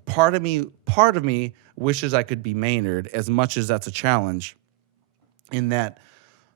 part of me wishes I could be Maynard as much as that's a challenge. In that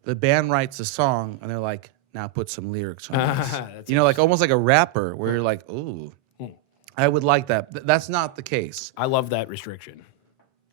the band writes a song and they're like, now put some lyrics on this. You know, like almost like a rapper where you're like, ooh, I would like that. That's not the case. I love that restriction.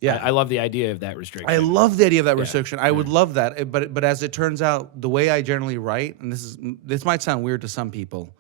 Yeah. I love the idea of that restriction. I love the idea of that restriction. I would love that, but as it turns out, the way I generally write, and this might sound weird to some people,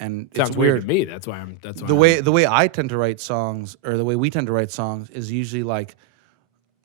and Sounds it's weird to me. That's why I'm. the way I tend to write songs, or the way we tend to write songs, is usually like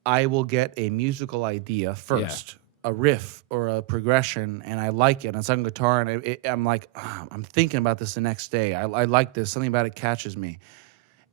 I will get a musical idea first, a riff or a progression, and I like it. And it's on guitar, and I'm like, I'm thinking about this the next day. I like this. Something about it catches me.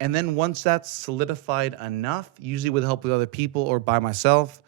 And then once that's solidified enough, usually with the help of other people or by myself,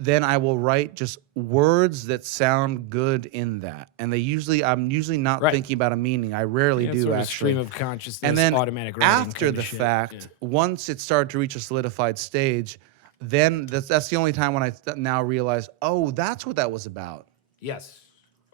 then I will write just words that sound good in that. And I'm usually not thinking about a meaning. I rarely do, sort of actually. stream of consciousness, And then automatic writing after kind the of shit. fact, once it started to reach a solidified stage, then that's the only time when I now realize, oh, that's what that was about. Yes.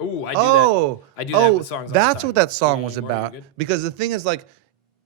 Ooh, I do Oh, that. I do that with songs all the that's time. what that song Yeah, was you more, you about. good? Because the thing is, like,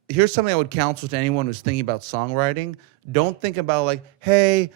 here's something I would counsel to anyone who's thinking about songwriting. Don't think about like, hey,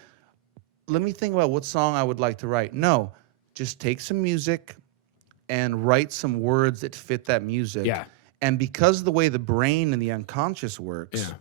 let me think about what song I would like to write. No, just take some music and write some words that fit that music. Yeah. And because of the way the brain and the unconscious works,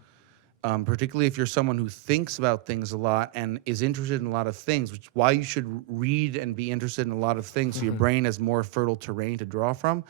particularly if you're someone who thinks about things a lot and is interested in a lot of things, which is why you should read and be interested in a lot of things so your brain has more fertile terrain to draw from.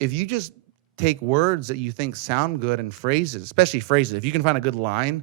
If you just take words that you think sound good and phrases, especially phrases, if you can find a good line,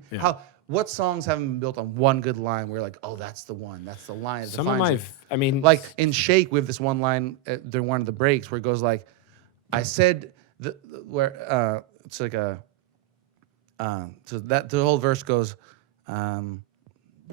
what songs haven't been built on one good line where you're like, oh, that's the one, that's the line that Some of defines my, it. Like in Shake, we have this one line during one of the breaks where it goes like, I said, it's like a, so that the whole verse goes, damn,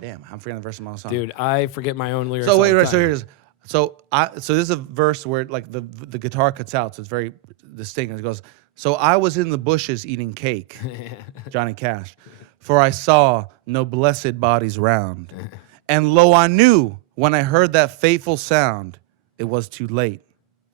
I'm forgetting the verse of my own song. dude, I forget my own lyrics. So all wait, the right. So time. here's so this is a verse where like the guitar cuts out, so it's very distinct. And it goes, so I was in the bushes eating cake, Johnny Cash, for I saw no blessed bodies round, and lo, I knew when I heard that fateful sound, it was too late.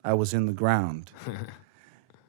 I was in the ground.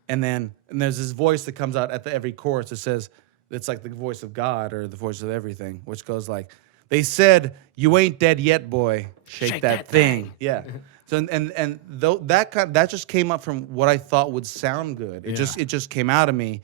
And there's this voice that comes out at every chorus that says, it's like the voice of God or the voice of everything, which goes like, they said, you ain't dead yet, boy. Shake that thing. Yeah. So and that just came up from what I thought would sound good. It just came out of me,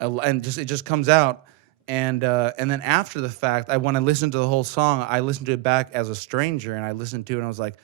and it just comes out. And then after the fact, when I listened to the whole song, I listened to it back as a stranger, and I listened to it and I was like,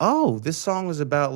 oh, this song is about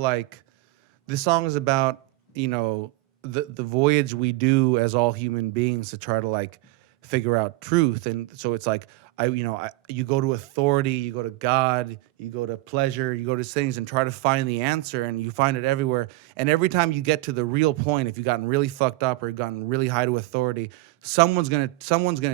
you know, the voyage we do as all human beings to try to like figure out truth. And so it's like you go to authority, you go to God, you go to pleasure, you go to things and try to find the answer, and you find it everywhere. And every time you get to the real point, if you've gotten really fucked up or gotten really high to authority, someone's gonna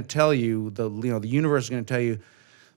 tell you, the universe is gonna tell you,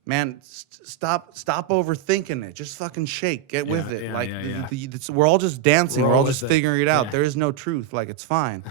man, stop overthinking it. Just fucking shake. Get with it. We're all just dancing. We're all just figuring it out. Yeah. There is no truth. Like, it's fine.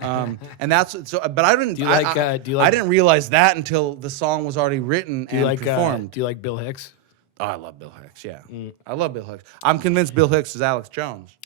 And that's so. But I didn't. I didn't realize that until the song was already written and performed. Do you like Bill Hicks? Oh, I love Bill Hicks. Yeah, I love Bill Hicks. I'm convinced Bill Hicks is Alex Jones.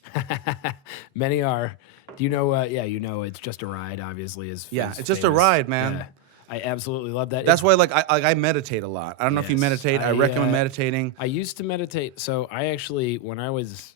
Many are. Do you know? It's just a ride. Obviously, is It's just a famous. ride, man. Yeah. I absolutely love that. That's why, I meditate a lot. I don't know if you Yes, meditate. I recommend meditating. I used to meditate. So I actually, when I was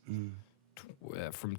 from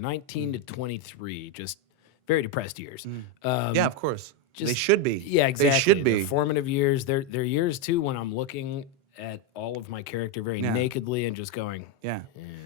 19 to 23, just very depressed years. Yeah, of course. They just- should be. Yeah, exactly. They should be. The formative years. They're years too when I'm looking at all of my character very nakedly and just going, Yeah.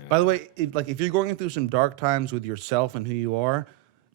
By the way, if you're going through some dark times with yourself and who you are,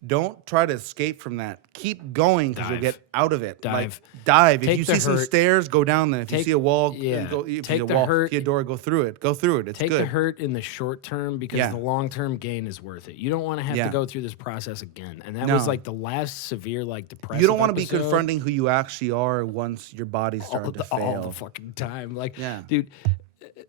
Don't try to escape from that. Keep going because you'll Dive. get out of it. Dive. Like, dive. If Take you the see some hurt. stairs, go down them. If you Take- see a wall, yeah. go. If you Take see a the wall, hurt. see a door, go through it. Go through it. It's Take good. the hurt in the short term because Yeah. the long term gain is worth it. You don't want to have Yeah. to go through this process again. And that No. was like the last severe, like depressive. You don't want to be episode. confronting who you actually are once your body's starting to fail. all the fucking time. Like, Yeah. dude,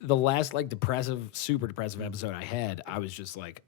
the last like depressive, super depressive episode I had, I was just like,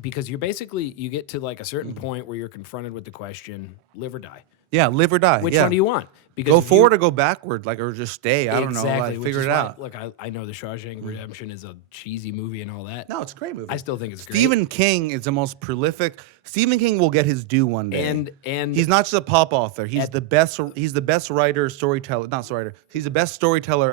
because you're basically, you get to like a certain point where you're confronted with the question, live or die. Yeah, live or die. Which yeah. one do you want? Because Go if you- forward or go backward, like, or just stay. I don't know. Exactly, Like, which figure is it why- out. Look, I know The Shawshank Redemption is a cheesy movie and all that. No, it's a great movie. I still think it's great. Stephen King is the most prolific. Stephen King will get his due one day. And he's not just a pop author. He's the best. He's the best writer, storyteller. Not storyteller. He's the best storyteller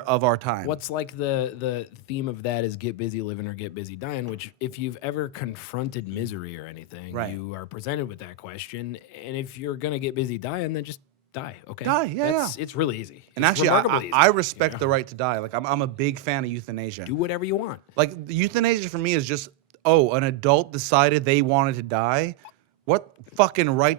of our time. what's like the theme of that is get busy living or get busy dying, which if you've ever confronted misery or anything, Right. you are presented with that question. And if you're gonna get busy dying, then just die. Okay. Die, yeah, It's really easy. And It's actually, remarkably easy. I respect the right to die. Like, I'm a big fan of euthanasia. Do whatever you want. Like, euthanasia for me is just, an adult decided they wanted to die. What fucking right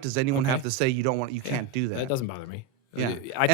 does anyone have to say you don't want? You can't do that. That doesn't bother me. Yeah. I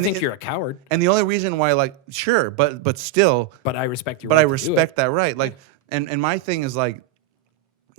think you're a coward, And the only reason why, like, sure, but still, but I respect your. but right I to do respect it. that right. Like, and my thing is like,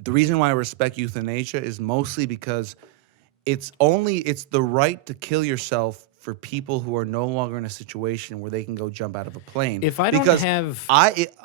the reason why I respect euthanasia is mostly because it's the right to kill yourself for people who are no longer in a situation where they can go jump out of a plane. If I don't because have-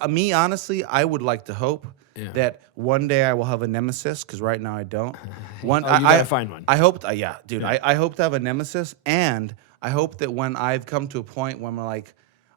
me honestly, I would like to hope Yeah. that one day I will have a nemesis, because right now I don't. One, Oh, you gotta find one. I hope, yeah, dude. I hope to have a nemesis, and I hope that when I've come to a point when I'm like,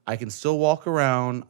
I can still walk around,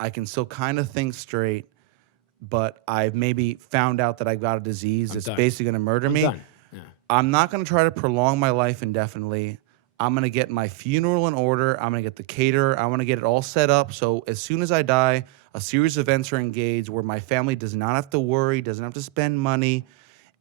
I can still kind of think straight, but I've maybe found out that I've got a disease that's done. basically going to murder me. Done. Yeah. I'm not going to try to prolong my life indefinitely. I'm going to get my funeral in order. I'm going to get the caterer. I want to get it all set up. So as soon as I die, a series of events are engaged where my family does not have to worry, doesn't have to spend money.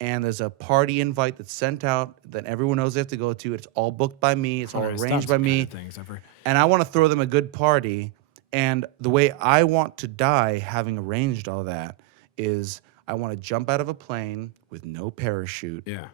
And there's a party invite that's sent out that everyone knows they have to go to. It's all booked by me. It's all Alright, stop arranged by some kind me. of things ever. And I want to throw them a good party. And the way I want to die, having arranged all that, is I want to jump out of a plane with no parachute Yeah.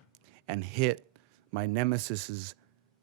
and hit my nemesis's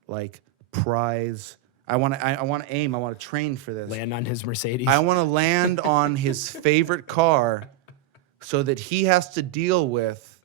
like prize. I want to aim. I want to train for this. Land on his Mercedes. I want to land on his favorite car, so that he has to deal with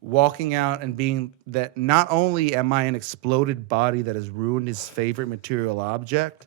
walking out and being that not only am I an exploded body that has ruined his favorite material object,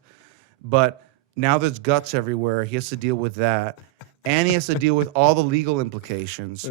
but now there's guts everywhere. He has to deal with that. And he has to deal with all the legal implications.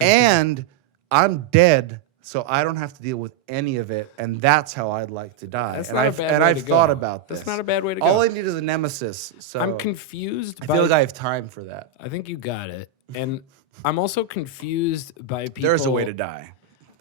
And I'm dead, so I don't have to deal with any of it. And that's how I'd like to die. That's and not a I've, bad and way I've to thought go. about this. That's not a bad way to All go. I need is a nemesis. So I'm confused I by. feel like I have time for that. I think you got it. And I'm also confused by people. There's a way to die.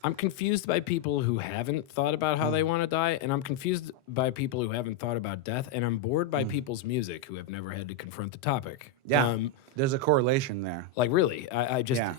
I'm confused by people who haven't thought about how Hmm. they want to die, and I'm confused by people who haven't thought about death, and I'm bored by people's music who have never had to confront the topic. Hmm. Yeah, there's a correlation there. Like really, I just Yeah.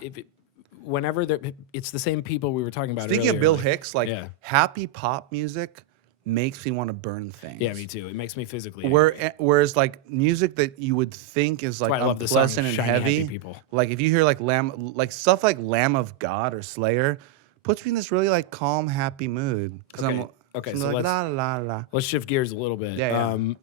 whenever it's the same people we were talking about. Speaking earlier, of Bill like- Hicks, like yeah. happy pop music makes me want to burn things. Yeah, me too. It makes me physically. Whereas like music that you would think is like why I love the song unpleasant and Shiny heavy, Happy People. like if you hear like stuff like Lamb of God or Slayer, puts me in this really like calm, happy mood. Okay, I'm so like let's- la la la. Let's shift gears a little bit. Yeah, yeah.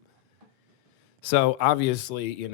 So obviously,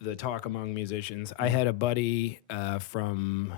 the talk among musicians. I had a buddy from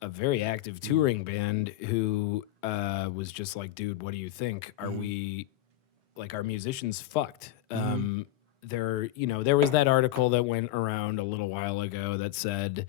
a very active touring band who was just like, dude, what do you think? Are we, like, are musicians fucked? There was that article that went around a little while ago that said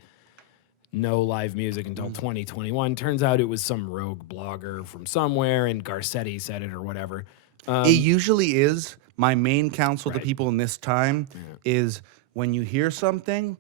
no live music until 2021. Turns out it was some rogue blogger from somewhere, and Garcetti said it or whatever. It usually is. My main counsel to Right. people in this time is when you hear something,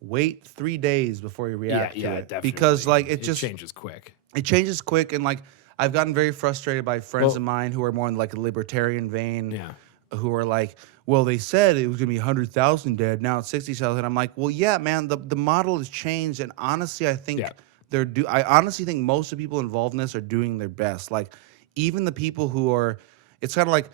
wait 3 days before you react to it. definitely. Because like it just changes quick. It changes quick, and like I've gotten very frustrated by friends of mine who are more in like a libertarian vein, Yeah. who are like, well, they said it was gonna be 100,000 dead, now it's 60,000. I'm like, well, yeah, man, the model has changed, and honestly, I think Yeah. I honestly think most of the people involved in this are doing their best. Like, even the people who are, it's kind of like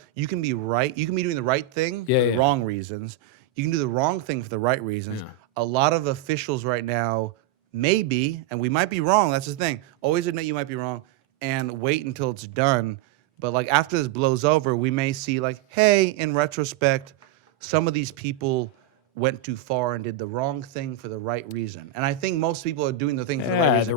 you can be doing the right thing for the wrong reasons. You can do the wrong thing for the right reasons. Yeah. A lot of officials right now maybe, and we might be wrong. That's the thing. Always admit you might be wrong, and wait until it's done. But like after this blows over, we may see like, hey, in retrospect, some of these people went too far and did the wrong thing for the right reason. And I think most people are doing the thing for the right Yeah, reason. the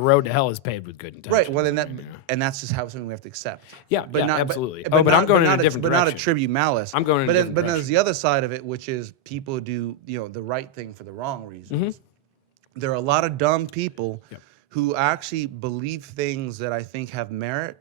road to hell is paved with good intentions. Right. Well, then and that's just how something we have to accept. Yeah, but yeah, not, absolutely. But I'm going in a not different But not direction. attribute malice. I'm going in a different But then direction. there's the other side of it, which is people do the right thing for the wrong reasons. Mm-hmm. There are a lot of dumb people who actually believe things that I think have merit,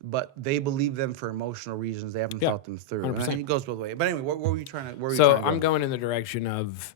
but they believe them for emotional reasons. They haven't thought them through. 100%. And I think it goes both ways. But anyway, what were you trying to? So I'm going in the direction of,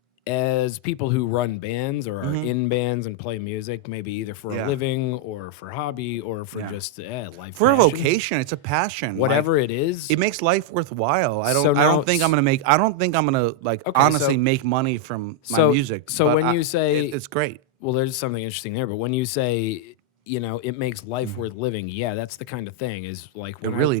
as people who run bands or are in bands and play music, maybe either for a living or for hobby or for just life. For a passion, vocation, it's a passion. whatever Like, it is. it makes life worthwhile. I don't. So I now don't think I'm gonna make. I don't think I'm gonna like honestly so- make money from my so- music. so but when you say- it's great. Well, there's something interesting there, but when you say, it makes life worth living, yeah, that's the kind of thing. Is like It when really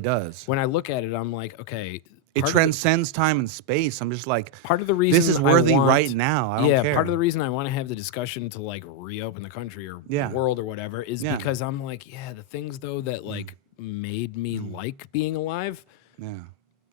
does. When I look at it, I'm like, okay, It part of transcends time and space. I'm just like, part of the reason this is I worthy want- right now. I don't care. part of the reason I want to have the discussion to like reopen the country or Yeah. the world or whatever is Yeah. because I'm like, the things though that like made me like being alive Yeah.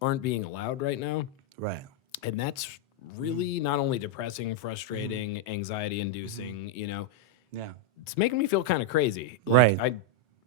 aren't being allowed right now, Right. and that's really not only depressing, frustrating, anxiety inducing. Yeah. It's making me feel kind of crazy. Right.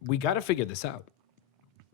We got to figure this out.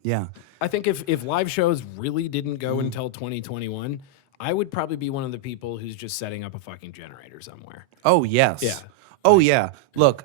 Yeah. I think if live shows really didn't go until 2021, I would probably be one of the people who's just setting up a fucking generator somewhere. Oh yes. Yeah. Oh yeah. Look,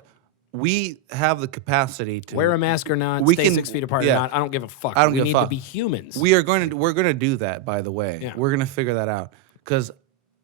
we have the capacity to Wear a mask or not, We stay can- 6 feet apart yeah. or not, I don't give a fuck. I don't we give a need fuck. to be humans. We're going to do that, by the way. Yeah. We're going to figure that out. Because,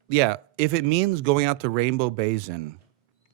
if it means going out to Rainbow Basin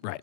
right.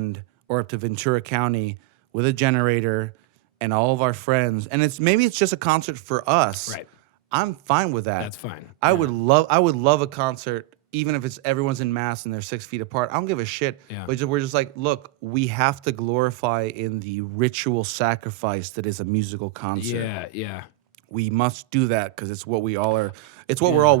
or up to Ventura County with a generator and all of our friends, and maybe it's just a concert for us. Right. I'm fine with that. That's fine. I would love a concert, even if it's everyone's in mass and they're 6 feet apart. I don't give a shit. Yeah. But we're just like, look, we have to glorify in the ritual sacrifice that is a musical concert. Yeah, yeah. We must do that because it's what we all are. It's what we're all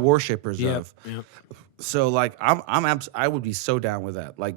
worshippers of. Yep. So like, I would be so down with that. Like,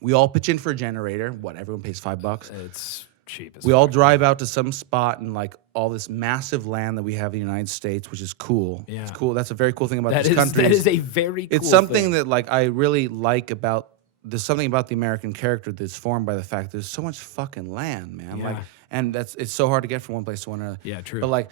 we all pitch in for a generator. What? Everyone pays $5. It's cheap as We all drive out to some spot in like all this massive land that we have in the United States, which is cool. Yeah. It's cool. That's a very cool thing about that this is country. that is a very cool It's something thing. that like I really like about. There's something about the American character that's formed by the fact there's so much fucking land, man. Yeah. Like, and it's so hard to get from one place to another. Yeah, true. But like,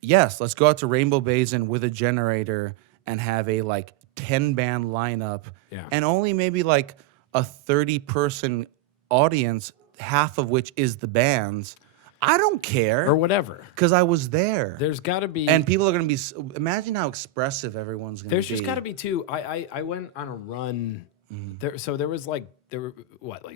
yes, let's go out to Rainbow Basin with a generator and have a like 10-band lineup, Yeah. and only maybe like a 30-person audience, half of which is the bands. I don't care. or whatever. Because I was there. There's got to be And people are going to be. Imagine how expressive everyone's going to be. There's just got to be two. I went on a run. There was like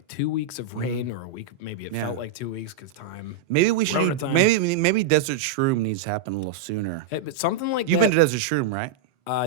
2 weeks of rain or a week. Maybe it felt like 2 weeks because time. Maybe we should Rona do. time. Maybe Desert Shroom needs to happen a little sooner. Hey, but something like You've that. been to Desert Shroom, right?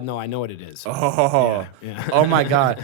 No, I know what it is. Oh, Yeah. oh my God!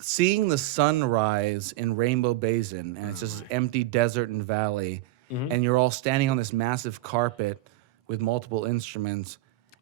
Seeing the sunrise in Rainbow Basin, and it's just empty desert and valley, and you're all standing on this massive carpet with multiple instruments,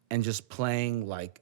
and just playing like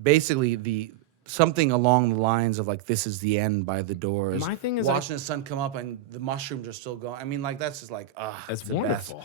basically something along the lines of like "This Is the End" by The Doors. My thing is, watching the sun come up and the mushrooms are still going. I mean, like that's just like That's it's the best. wonderful.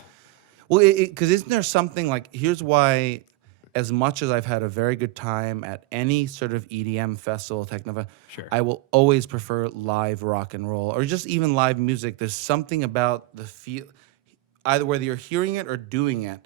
Well, because isn't there something like, here's why, as much as I've had a very good time at any sort of EDM festival, techno, Sure. I will always prefer live rock and roll or just even live music. There's something about the feel, either whether you're hearing it or doing it,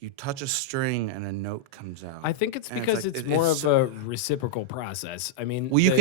you touch a string and a note comes out. I think it's And because like- it's more of a reciprocal process. I mean, Well, you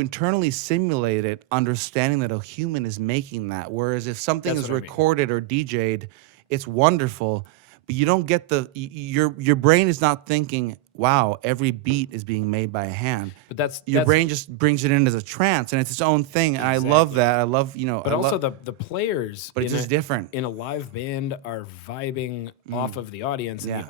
internally simulate it, understanding that a human is making that. Whereas if something That's is what I mean. recorded or DJ'd, it's wonderful, but you don't get your brain is not thinking, wow, every beat is being made by a hand. But that's Your brain just brings it in as a trance, and it's its own thing. And I love that. I love But also the players, But it's just different. in a live band are vibing off of the audience, and Yeah. the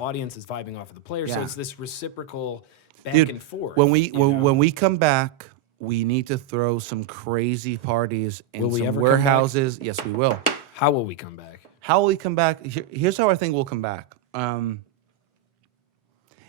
audience is vibing off of the players. So Yeah. it's this reciprocal back Dude, and forth. when we you know? when we come back, we need to throw some crazy parties in Will we some ever come back? warehouses. Yes, we will. How will we come back? How will we come back? Here's how I think we'll come back.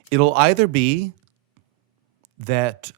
It'll either be that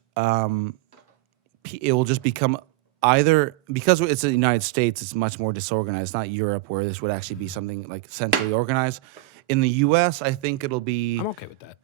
it will just become either, because it's the United States, it's much more disorganized, not Europe where this would actually be something like centrally organized. In the U.S., I think it'll be... I'm okay with that.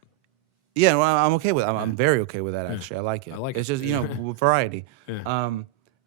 Yeah, well, I'm okay with it. I'm very okay with that, actually. I like it. I like it's it. just, variety.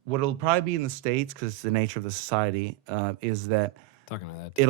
What it'll probably be in the States, because it's the nature of the society, is that Talking about that.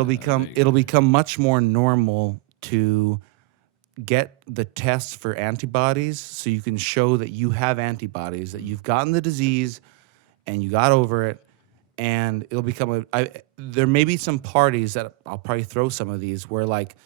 it'll become much more normal to get the tests for antibodies, so you can show that you have antibodies, that you've gotten the disease and you got over it, and it'll become there may be some parties that I'll probably throw some of these where like,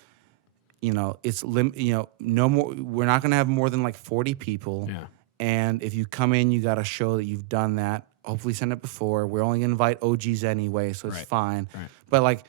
it's no more. We're not gonna have more than like 40 people. Yeah. And if you come in, you got to show that you've done that. Hopefully, send it before. We're only gonna invite OGs anyway, so it's fine. Right. But like,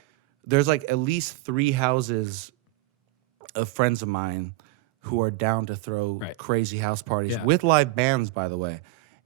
there's like at least 3 houses of friends of mine who are down to throw crazy house parties with live bands, by the way,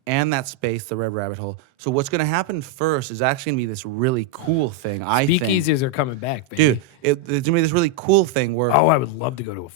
and that space, the Red Rabbit Hole. So what's going to happen first is actually going to be this really cool thing, I think. Speakeasies are coming back, baby. Dude, it's going to be this really cool thing where... Oh, I would love to go to a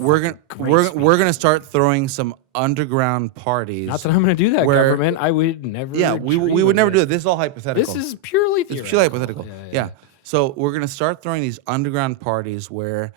we're gonna start throwing some underground parties. Not that I'm going to do that, where- government. I would never. Yeah, we dream would never of do it. This is all hypothetical. This is purely It's theoretical. purely hypothetical. Yeah. So we're gonna start throwing these underground parties where,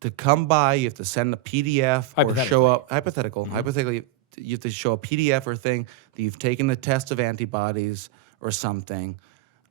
to come by, you have to send a PDF or show up. Hypothetically, you have to show a PDF or thing that you've taken the test of antibodies or something.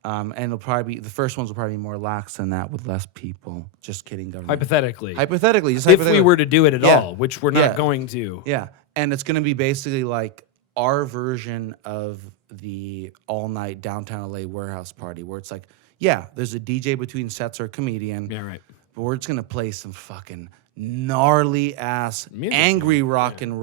And it'll probably be, the first ones will probably be more lax than that with less people. Just kidding, government. Hypothetically. Just If hypothetically. we were to do it at Yeah. all, which we're not going to. Yeah, and it's going to be basically like our version of the all-night downtown LA warehouse party, where it's like, yeah, there's a DJ between sets or a comedian. Yeah, right. But we're just going to play some fucking gnarly-ass, angry rock and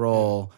roll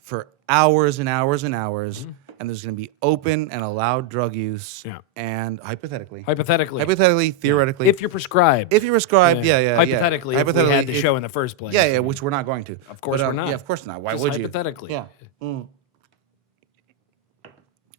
for hours and hours and hours. And there's going to be open and allowed drug use. Yeah. And hypothetically, Yeah. theoretically. If you're prescribed. If you're prescribed, yeah. Hypothetically, if we had the show in the first place. Yeah, which we're not going to. Of course we're not. Yeah, of course not. Why Just would you? hypothetically. Yeah.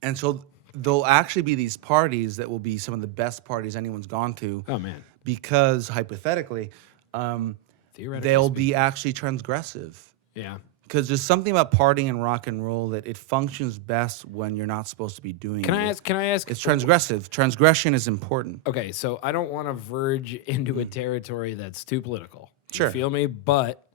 And so there'll actually be these parties that will be some of the best parties anyone's gone to. Oh, man. Because hypothetically, they'll be actually transgressive. Yeah. Because there's something about partying and rock and roll that it functions best when you're not supposed to be doing Can it. I ask? It's transgressive. Transgression is important. Okay, so I don't want to verge into a territory that's too political. Sure. You feel me? But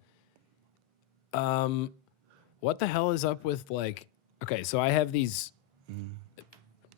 what the hell is up with, like, okay, so I have these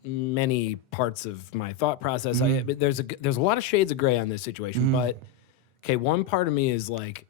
many parts of my thought process. There's a lot of shades of gray on this situation, but okay, one part of me is like,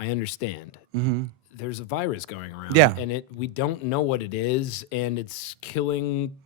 I understand. There's a virus going around, and we don't know what it is, and it's killing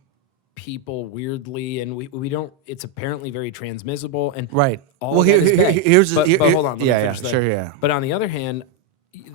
people weirdly, and we don't. It's apparently very transmissible, and all of that is bad. But hold on, let me finish that. Sure, yeah. But on the other hand,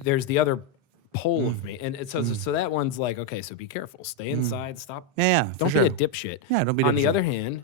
there's the other pole of me, and so that one's like, okay, so be careful, stay inside, stop, don't be a dipshit. Yeah, don't be. On the other hand,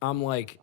I'm like,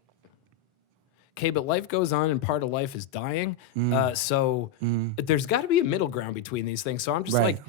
okay, but life goes on, and part of life is dying. So there's got to be a middle ground between these things. So I'm just like,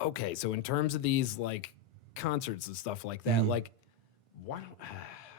okay, so in terms of these like concerts and stuff like that, like, why don't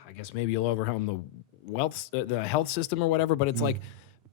I guess maybe you'll overwhelm the health system or whatever, but it's like,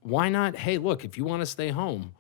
why not? Hey, look, if you want to stay home,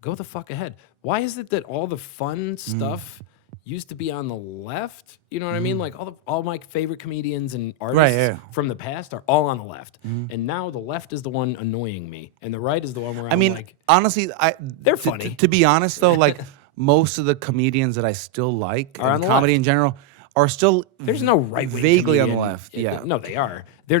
go the fuck ahead. Why is it that all the fun stuff used to be on the left? You know what I mean? Like all my favorite comedians and artists from the past are all on the left. And now the left is the one annoying me. And the right is the one where I'm like... honestly, they're funny. To be honest, though, like, most of the comedians that I still like, and comedy in general, are still... There's no right-wing vaguely comedian. on the left, yeah. No, they are. They're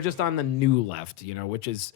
just on the new left, which is...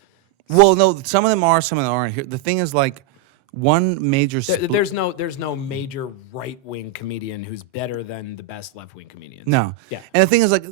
Well, no, some of them are, some of them aren't. The thing is, like, one major... There's no major right-wing comedian who's better than the best left-wing comedians. No. Yeah. And the thing is, like,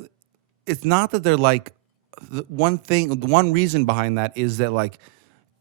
it's not that they're, like... The one reason behind that is that, like...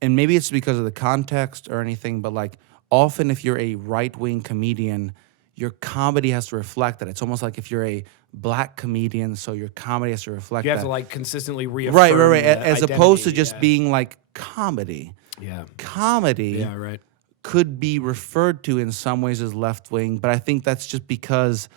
And maybe it's because of the context or anything, but, like, often if you're a right-wing comedian, your comedy has to reflect that. It's almost like if you're a black comedian, so your comedy has to reflect that. You have to, like, consistently reaffirm Right. As identity, opposed to just being, like, comedy. Yeah. Comedy... Yeah, right. could be referred to in some ways as left wing, but I think that's just because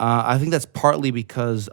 I think that's partly because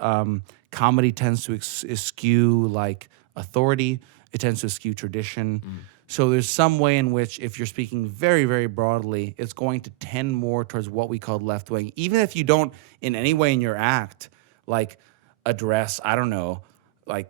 comedy tends to eschew like authority. It tends to eschew tradition. So there's some way in which, if you're speaking very, very broadly, it's going to tend more towards what we call left wing. Even if you don't in any way in your act, like address, I don't know, like,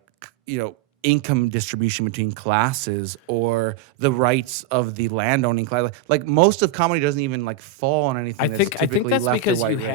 income distribution between classes or the rights of the landowning class. Like most of comedy doesn't even like fall on anything. I think that's left because or you right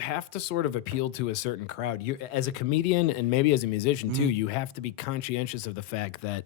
have to sort of appeal to a certain crowd. You, as a comedian and maybe as a musician too, you have to be conscientious of the fact that,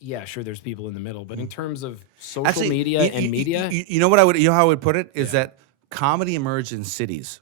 yeah, sure, there's people in the middle, but in terms of social media and media, you know what I would, how I would put it is that comedy emerged in cities.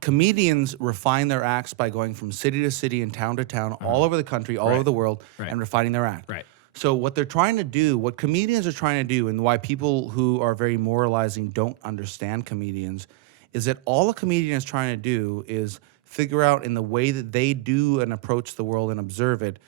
Comedians refine their acts by going from city to city and town to town, all over the country, all over the world, and refining their act. Right. So what they're trying to do, what comedians are trying to do, and why people who are very moralizing don't understand comedians, is that all a comedian is trying to do is figure out in the way that they do and approach the world and observe it,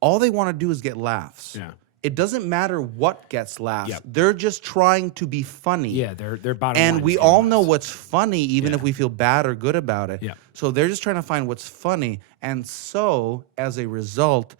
all they want to do is get laughs. Yeah. It doesn't matter what gets laughs. Yep. They're just trying to be funny. yeah, they're bottom And line we is all getting know laughs. what's funny, even if we feel bad or good about it. Yeah. So they're just trying to find what's funny. And so, as a result,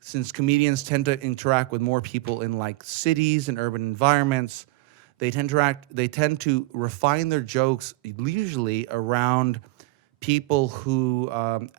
since comedians tend to interact with more people in like cities and urban environments, they tend to refine their jokes usually around people who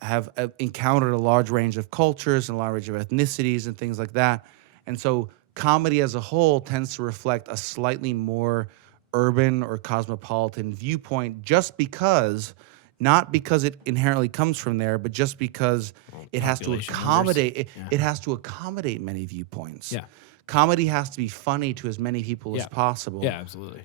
have encountered a large range of cultures and a large range of ethnicities and things like that. And so comedy as a whole tends to reflect a slightly more urban or cosmopolitan viewpoint, just because, not because it inherently comes from there, but just because it has to population accommodate it has to accommodate many viewpoints. Yeah. Comedy has to be funny to as many people as possible. Yeah, absolutely.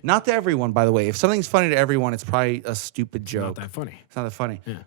Not to everyone, by the way. If something's funny to everyone, it's probably a stupid joke. Not that funny. It's not that funny. Yeah.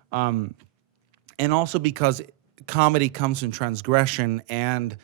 And also because comedy comes from transgression, and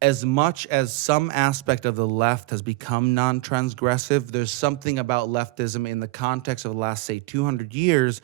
as much as some aspect of the left has become non-transgressive, there's something about leftism in the context of the last, say, 200 years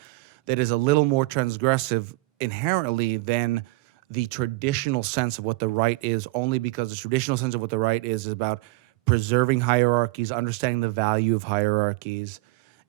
that is a little more transgressive inherently than the traditional sense of what the right is, only because the traditional sense of what the right is about preserving hierarchies, understanding the value of hierarchies,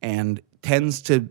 and tends to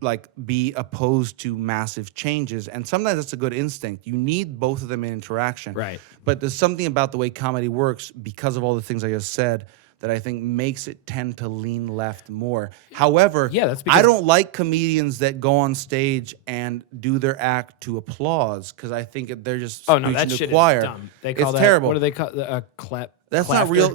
like be opposed to massive changes. And sometimes that's a good instinct. You need both of them in interaction. Right. But there's something about the way comedy works, because of all the things I just said, that I think makes it tend to lean left more. However, that's I because don't like comedians that go on stage and do their act to applause, because I think they're just Oh no, that preaching to shit choir. is dumb. They call it's that terrible. What do they call clap? That's not clafter? real.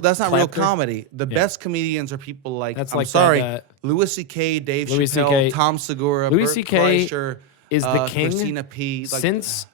That's not real Clafter? comedy. The best comedians are people like, That's I'm like sorry, that, Louis C.K., Dave Louis Chappelle, C.K. Tom Segura, Louis Bert C.K. Kreischer, is the king Christina P. Like,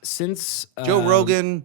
since Joe Rogan,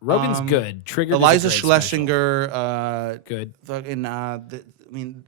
Rogan's good. Triggered Eliza is a great special. Schlesinger, Good. fucking.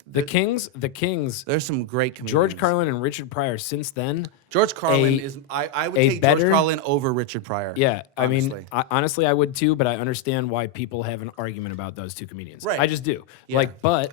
The Kings. There's some great comedians. George Carlin and Richard Pryor. Since then, George Carlin a- is. I would a take better- George Carlin over Richard Pryor. yeah. I honestly. mean, honestly, I would too. But I understand why people have an argument about those two comedians. Right. I just do. Yeah. Like, but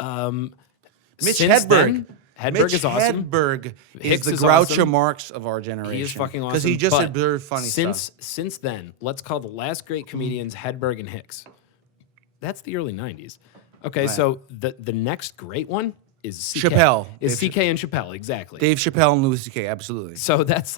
Mitch since Hedberg. then, Hedberg Mitch is awesome. Hedberg Hicks is the is Groucho awesome. Marx of our generation. He is fucking awesome. Because he just but observed funny stuff. Since then, let's call the last great comedians Hedberg and Hicks. That's the early '90s. Okay, so the next great one is CK. Chappelle. Is Dave CK and Chappelle, exactly. Dave Chappelle and Louis C.K. Absolutely. So that's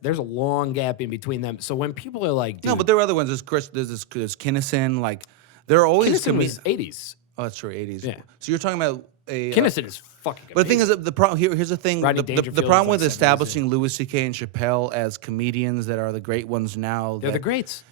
there's a long gap in between them. So when people are like, dude, No, but there are other ones. There's Kinnison. Like there are always Kinnison was comedians. '80s. Oh, that's true. 80s. Yeah. So you're talking about a. Kinnison is fucking. But the thing amazing. is, the problem here's the thing. Rodney The Dangerfield problem was with like 70s, establishing Louis C.K. and Chappelle as comedians that are the great ones now. they're the greats.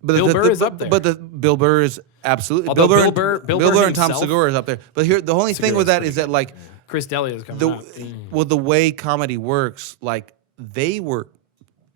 But Bill Burr is up there. But Bill Burr is absolutely. Although Bill Burr and Tom himself- Segura is up there. But here, the only thing with that is that like Chris D'Elia is coming out. the way comedy works, like they were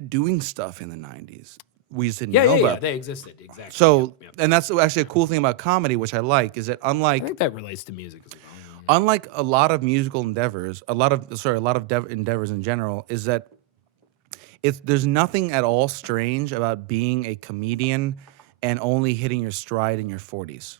doing stuff in the '90s. We just didn't know about. They existed exactly. So, Yep. and that's actually a cool thing about comedy, which I like, is that I unlike think that relates to music as well. unlike a lot of musical endeavors, a lot of endeavors in general, is that there's nothing at all strange about being a comedian and only hitting your stride in your 40s.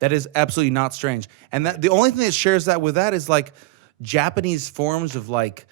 That is absolutely not strange. And that the only thing that shares that with that is like Japanese forms of like,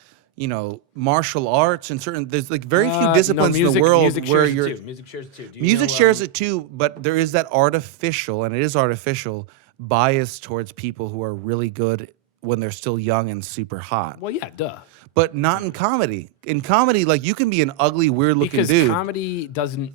martial arts and certain, there's like very few disciplines in the world where you're. Music shares it too. Do you Music know, shares it too, but there is that artificial, and it is artificial, bias towards people who are really good when they're still young and super hot. Well, yeah, duh. But not in comedy. In comedy, like you can be an ugly, weird-looking Because dude. comedy doesn't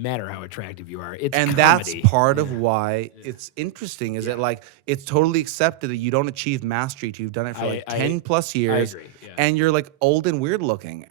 matter how attractive you are. It's And comedy. that's part of why it's interesting is that like it's totally accepted that you don't achieve mastery till you've done it for like 10 plus years. agree, yeah. And you're like old and weird looking.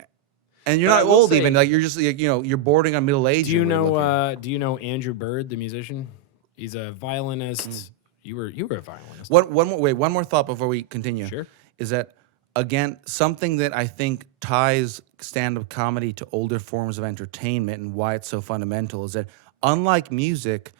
And you're But I not will old say- even. Like you're just you're bordering on middle age. Do you and weird know? looking. Do you know Andrew Bird, the musician? He's a violinist. You were a violinist. One more thought before we continue. Sure. Is that again something that I think ties stand-up comedy to older forms of entertainment and why it's so fundamental is that unlike music,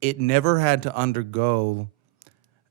it never had to undergo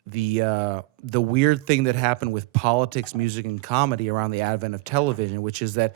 the weird thing that happened with politics, music, and comedy around the advent of television, which is that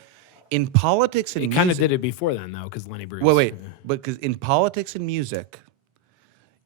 in politics and He music, kind of did it before then, though, because Lenny Bruce. wait, because in politics and music,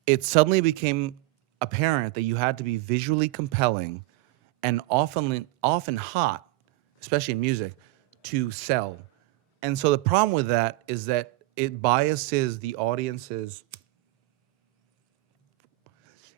it suddenly became apparent that you had to be visually compelling and often hot, especially in music, to sell. And so the problem with that is that it biases the audiences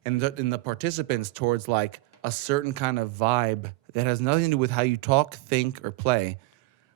and the participants towards like a certain kind of vibe that has nothing to do with how you talk, think, or play.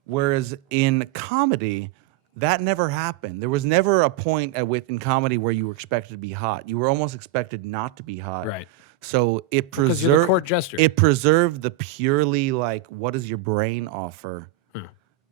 Whereas in comedy, that never happened. There was never a point in comedy where you were expected to be hot. You were almost expected not to be hot. Right. So it Because you're the court jester. It preserved the purely like what does your brain offer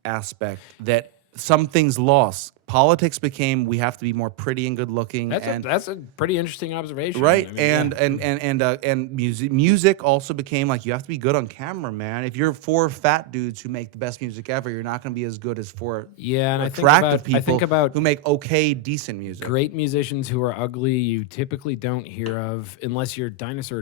aspect that some things lost. Politics became we have to be more pretty and good looking. That's a pretty interesting observation. Right, I mean, and music also became like you have to be good on camera, man. If you're four fat dudes who make the best music ever, you're not going to be as good as four and attractive people I think about who make okay, decent music. great musicians who are ugly. You typically don't hear of unless you're Dinosaur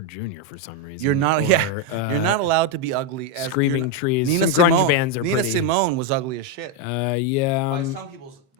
Jr. for some reason. You're not, or, you're not allowed to be ugly. Screaming Trees. Nina Some grunge Simone, bands are Nina pretty. Simone was ugly as shit. By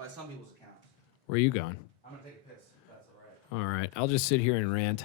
some people's accounts. Where are you going? I'm gonna take a piss. If that's all right. All right, I'll just sit here and rant.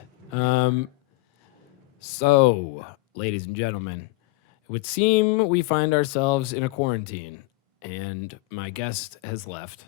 So, ladies and gentlemen, it would seem we find ourselves in a quarantine, and my guest has left.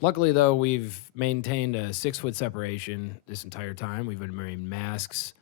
Luckily, though, we've maintained a 6-foot separation this entire time. We've been wearing masks.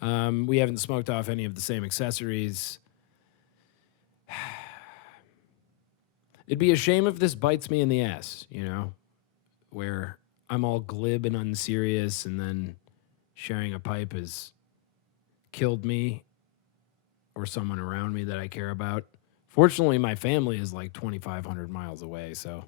We haven't smoked off any of the same accessories. It'd be a shame if this bites me in the ass, where I'm all glib and unserious, and then sharing a pipe has killed me or someone around me that I care about. Fortunately, my family is like 2,500 miles away, so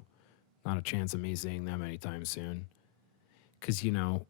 not a chance of me seeing them anytime soon. Because, that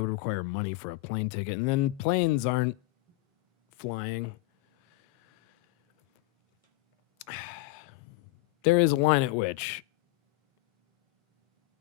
would require money for a plane ticket, and then planes aren't flying. There is a line at which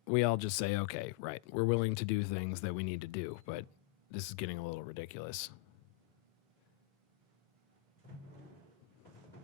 we all just say, okay, right, we're willing to do things that we need to do, but this is getting a little ridiculous.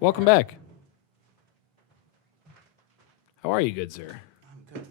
Welcome back. How are you, good sir? I'm good.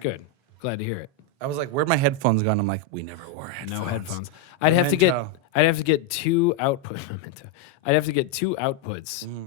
Good. Glad to hear it. I was like, where'd my headphones gone? I'm like, we never wore headphones. No headphones. I'd have to get two outputs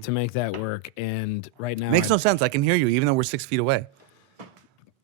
to make that work, and right now Makes no sense. I can hear you even though we're 6 feet away.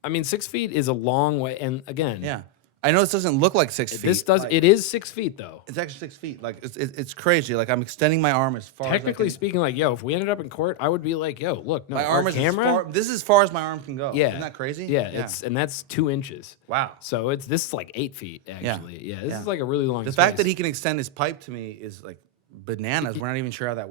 I mean, 6 feet is a long way, and again, Yeah. I know this doesn't look like 6 feet. this does. It is 6 feet though. It's actually 6 feet. Like it's crazy. Like I'm extending my arm as far Technically as I can. speaking, like, yo, if we ended up in court, I would be like, yo, look, no, My our arm is camera. as far. This is as far as my arm can go. Yeah, Isn't that crazy? Yeah, and that's 2 inches. Wow. So this is like 8 feet actually. Yeah, this Yeah. is like a really long. The fact that he can extend his pipe to me is like bananas. We're not even sure how that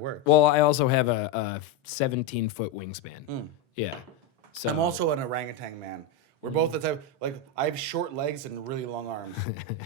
works. Well, I also have a 17-foot wingspan. Yeah. So I'm also an orangutan man. We're both the type, like, I have short legs and really long arms.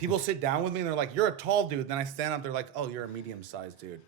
People sit down with me and they're like, you're a tall dude. Then I stand up, they're like, oh, you're a medium-sized dude.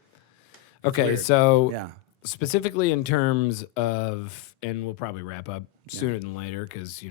okay. weird. So Yeah. specifically in terms of, and we'll probably wrap up sooner than later because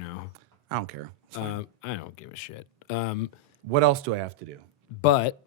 I don't care. I don't give a shit. What else do I have to do? But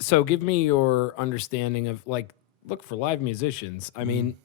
so give me your understanding of like, look, for live musicians. I mean,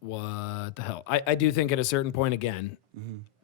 what the hell? I do think at a certain point again,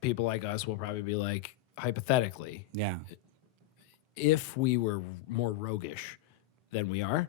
people like us will probably be like, hypothetically, Yeah. if we were more roguish than we are,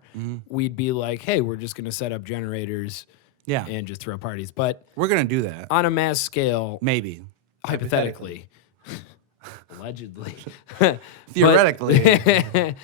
we'd be like, hey, we're just going to set up generators Yeah. and just throw parties. But We're going to do that. on a mass scale, Maybe. hypothetically, Allegedly. Theoretically.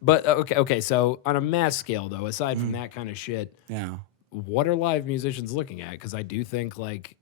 But okay. So on a mass scale, though, aside from that kind of shit, Yeah. what are live musicians looking at? Because I do think like.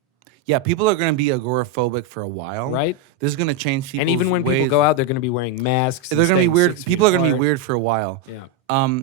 Yeah, people are going to be agoraphobic for a while. Right. This is going to change people's And even when people ways. go out, they're going to be wearing masks. They're going to be weird. People are going to be weird. weird for a while. Yeah.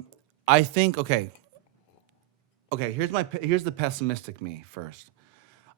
I think okay, here's the pessimistic me first.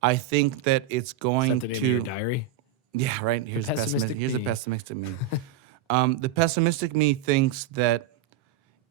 I think that it's going Is that the name of your to diary? yeah, right. Here's the pessimistic Here's the me. pessimistic me. The pessimistic me thinks that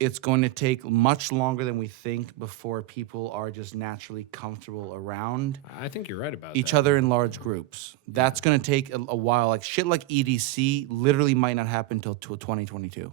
it's going to take much longer than we think before people are just naturally comfortable around I think you're right about each that. other in large groups. That's going to take a while. Like shit like EDC literally might not happen until 2022.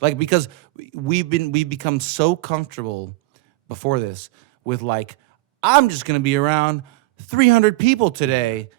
Like because we've become so comfortable before this with like I'm just going to be around 300 people today,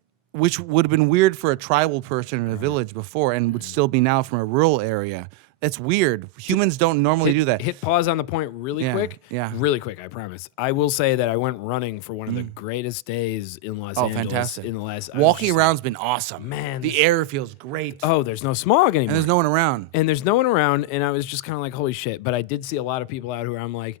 which would have been weird for a tribal person in a village before and would still be now from a rural area. That's weird. Humans don't normally do that. Hit pause on the point really quick. Yeah. Really quick, I promise. I will say that I went running for one of the greatest days in Los Angeles. Fantastic. In the last Walking around's been awesome. Man, The air feels great. Oh, there's no smog anymore. And there's no one around. And there's no one around, and I was just kind of like, holy shit. But I did see a lot of people out who I'm like,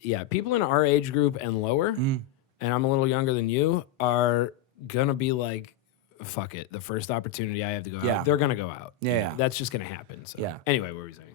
yeah, people in our age group and lower, and I'm a little younger than you, are gonna be like, fuck it. The first opportunity I have to go Yeah. out, they're gonna go out. Yeah. That's just gonna happen. So Yeah. Anyway, what were we saying?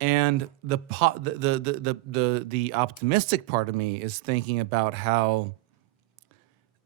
And the optimistic part of me is thinking about how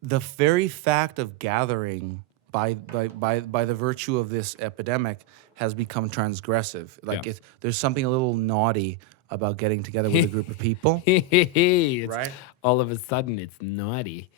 the very fact of gathering by the virtue of this epidemic has become transgressive. Like Yeah. there's something a little naughty about getting together with a group of people. It's Right? all of a sudden it's naughty.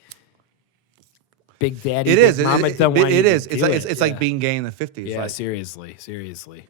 Big Daddy, It Big is. Mama don't want you It to is. do It's it. like being gay in the 50s. Yeah, Like, seriously.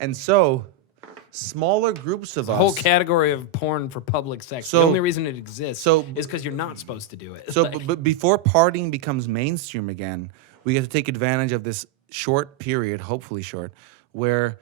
and so smaller groups of us. Whole category of porn for public sex. So- the only reason it exists so- is because you're not supposed to do it. So, Like, but before partying becomes mainstream again, we get to take advantage of this short period, hopefully short, where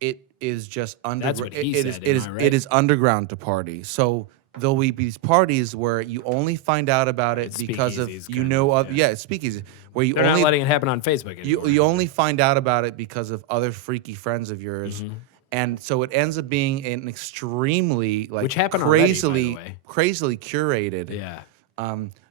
it is just That's what he said, It am I right? is underground to party. So there'll be these parties where you only find out about it It's because of speakeasies, you kind know of, of it's speakeasy where you they're only not letting it happen on Facebook anymore. you only find out about it because of other freaky friends of yours. Mm-hmm. And so it ends up being an extremely like Which happened already, by the crazily way. crazily curated Yeah.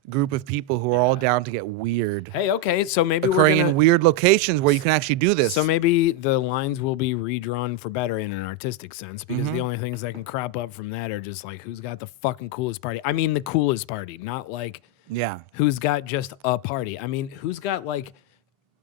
group of people who are all down to get weird, Hey, okay, so maybe we're occurring gonna, in weird locations where you can actually do this. So maybe the lines will be redrawn for better in an artistic sense because the only things that can crop up from that are just like who's got the fucking coolest party. I mean the coolest party, not like yeah, who's got just a party. I mean, who's got like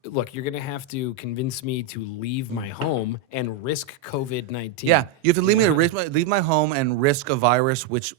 look, you're gonna have to convince me to leave my home and risk COVID-19. yeah. You have to leave me to leave my home and risk a virus which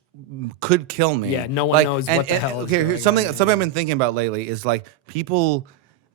could kill me. Yeah, no one knows what the hell is Okay, going here's something on. something I've been thinking about lately is like people,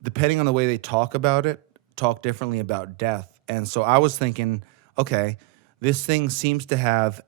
depending on the way they talk about it, talk differently about death. And so I was thinking, okay, this thing seems to have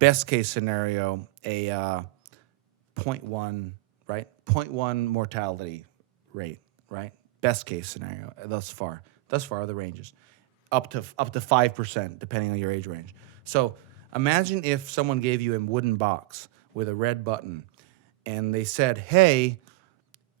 best case scenario a 0.1, right? 0.1 mortality rate, right? Best case scenario thus far are the ranges, up to 5% depending on your age range. So imagine if someone gave you a wooden box with a red button, and they said, "Hey,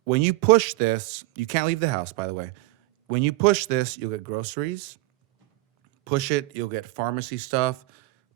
when you push this, you can't leave the house. By the way, when you push this, you'll get groceries. Push it, you'll get pharmacy stuff.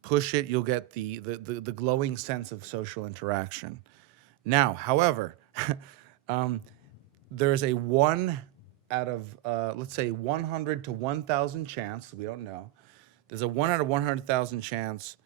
Push it, you'll get the glowing sense of social interaction." Now, however, there's a 1 out of, let's say, 100 to 1,000 chance, we don't know. There's a 1 out of 100,000 chance,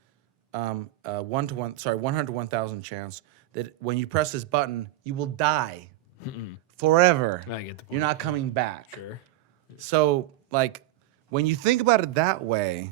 100 to 1,000 chance that when you press this button, you will die forever. I get the point. You're not coming back. Sure. So, like, when you think about it that way,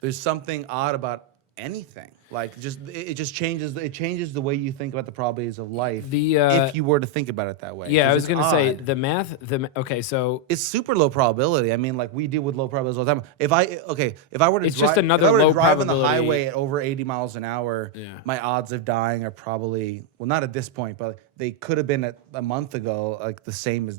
there's something odd about anything. Like, it just changes. It changes the way you think about the probabilities of life. If you were to think about it that way. Yeah, I 'Cause was it's gonna say odd. the math. Okay, so It's super low probability. I mean, like we deal with low probabilities all the time. If I were to It's just another if I were to low drive on the probability- highway at over 80 miles an hour, Yeah. my odds of dying are probably, well, not at this point, but they could have been a month ago, like the same as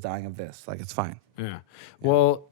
dying of this. Like it's fine. yeah. Well,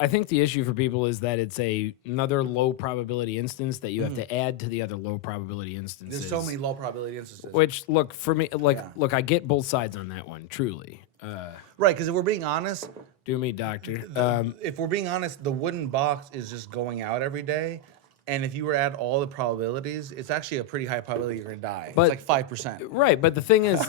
I think the issue for people is that it's another low probability instance that you have to add to the other low probability instances. There's so many low probability instances. Which, look, for me, look, I get both sides on that one, truly. Right, because if we're being honest, Do me, doctor. if we're being honest, the wooden box is just going out every day. And if you were to add all the probabilities, it's actually a pretty high probability you're going to die. But- it's like 5%. Right, but the thing is,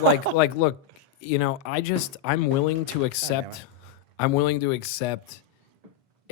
like, look, I'm willing to accept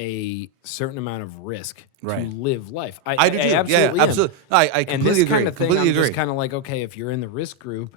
a certain amount of risk Right. to live life. I do too. Absolutely Yeah, am. absolutely. No, I And completely this agree. kind of thing, completely I'm agree. just kind of like, okay, if you're in the risk group,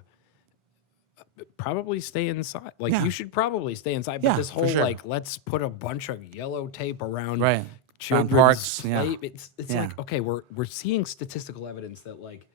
probably stay inside. Like, Yeah. you should probably stay inside. But Yeah, this for whole, sure. like, let's put a bunch of yellow tape around Right. children's parks, yeah. play- It's Yeah. like, okay, we're seeing statistical evidence that, like,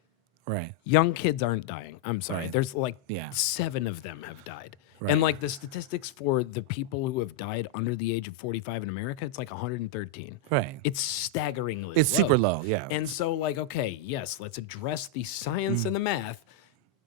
Right. young kids aren't dying. I'm sorry. Right. There's like Yeah. 7 of them have died. Right. And like the statistics for the people who have died under the age of 45 in America, it's like 113. Right. It's staggeringly It's super low, yeah. And so like, okay, yes, let's address the science and the math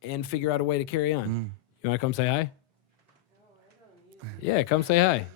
and figure out a way to carry on. You want to come say hi? Yeah, come say hi.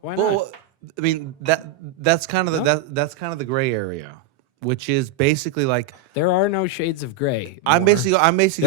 Why not? Well, I mean that's kind of that's kind of the gray area, which is basically like There are no shades of gray. I'm Moore. basically There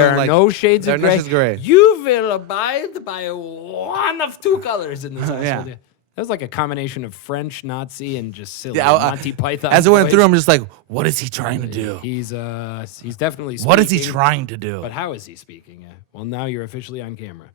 going are like no shades there of are no gray. shades of gray. You will abide by one of 2 colors in this household. Yeah. That was like a combination of French, Nazi, and just silly Yeah, Monty Python. as I went voice. through, I'm just like, what is he trying to do? He's definitely speaking. What is he trying to do? But how is he speaking? Well, now you're officially on camera.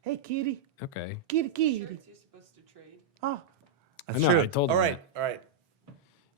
Hey, kitty, Okay. kitty. You're supposed to trade. Oh, I that's know, true. I told all him right, all right.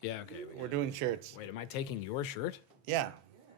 Yeah, okay. We're doing shirts. Wait, am I taking your shirt? Yeah,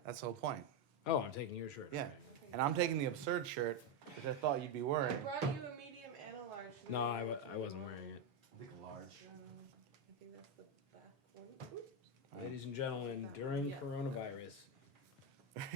that's the whole point. Oh, I'm taking your shirt. Yeah, and I'm taking the absurd shirt, which I thought you'd be wearing. Brought you a medium and a large. No, I wasn't wearing it. I think large. I think that's the back one. Oops. Ladies and gentlemen, during coronavirus,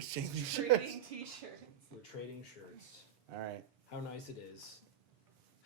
Changing shirts. Trading t-shirts. we're trading shirts. All right. How nice it is.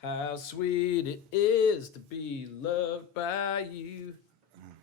How sweet it is to be loved by you.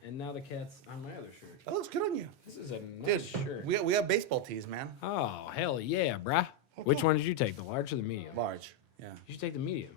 And now the cat's on my other shirt. That looks good on you, This is a dude. nice shirt. We have baseball tees, man. Oh, hell yeah, brah. Which one did you take, the large or the medium? Large. Yeah. You should take the medium.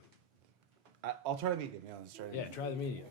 I'll try the medium. Yeah, let's try. Yeah, try the medium.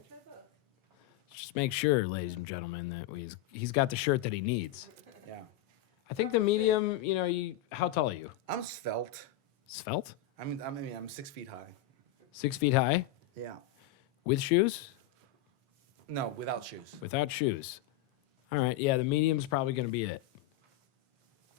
Just make sure, ladies and gentlemen, that he's got the shirt that he needs. Yeah. I think the medium, how tall are you? I'm svelte. Svelte? I'm 6 feet high. 6 feet high? Yeah. With shoes? No, without shoes. Without shoes. All right, yeah, the medium's probably going to be it.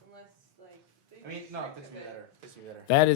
Unless like. I mean, no, it fits me better. Fits me better. That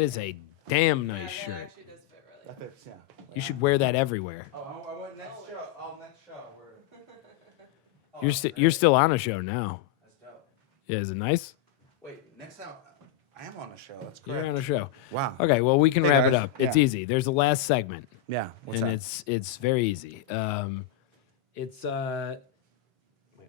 is a damn nice That shirt. actually does fit really. That fits. Yeah. You should wear that everywhere. Oh, I went next show. Oh, next show. You're still on a show now. That's dope. Yeah, is it nice? Wait, next time I am on a show. That's You're correct. on a show. Wow. Okay, well we can Hey, wrap it guys. up. It's Yeah. easy. There's the last segment, Yeah. What's and that? it's very easy. It's wait,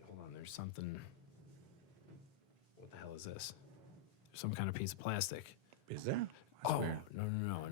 hold on. There's something. What the hell is this? There's some kind of piece of plastic. Is there? Oh weird. no!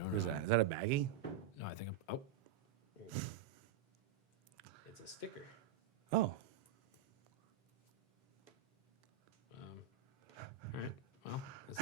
What is that? Is that a baggie? No, I think it's a sticker. Oh. All right. Well, let's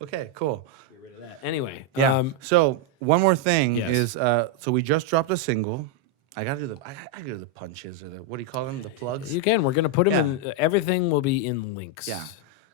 Okay. Cool. get rid of that. Anyway, Yeah. So one more thing Yes. is, so we just dropped a single. I gotta do I do the punches or the what do you call them? The plugs. you can. We're gonna put them Yeah. in. Everything will be in links. Yeah.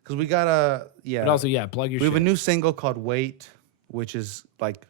Because we got a But also, yeah, plug your we shit. have a new single called "Wait," which is like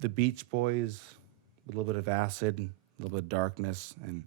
the Beach Boys with a little bit of acid, and a little bit of darkness, and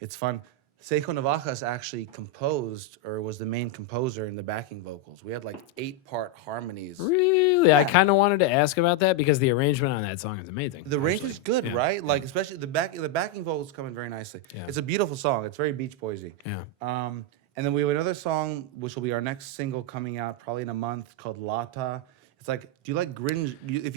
it's fun. Seiko Navajas actually composed or was the main composer in the backing vocals. We had like 8-part harmonies. Really? I Yeah. kind of wanted to ask about that because the arrangement on that song is amazing. The range actually. is good, Yeah. right? Like especially the backing vocals come in very nicely. Yeah. It's a beautiful song. It's very Beach Boysy. Yeah. And then we have another song which will be our next single coming out probably in a month called Lata. It's like, do you like grunge? If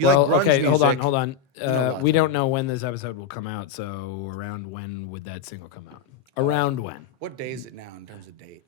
you Well, like grunge okay, music, hold on. lots We of don't know when this episode will come out, so around when would that single come out? Around when? What day is it now in terms of date?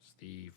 It's the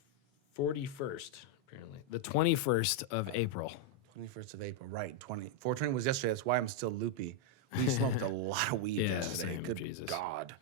41st, apparently. The 21st of April. 21st of April, right? 420 was yesterday. That's why I'm still loopy. We smoked a lot of weed Yeah, yesterday. same, Good Jesus. God.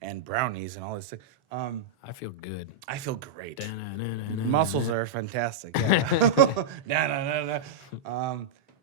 And brownies and all this stuff. I feel good. I feel great. Da-na-na-na-na. Muscles are fantastic. Yeah.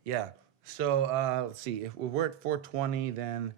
Yeah. So let's see. If we're at 420, then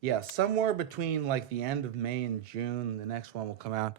yeah, somewhere between like the end of May and June, the next one will come out,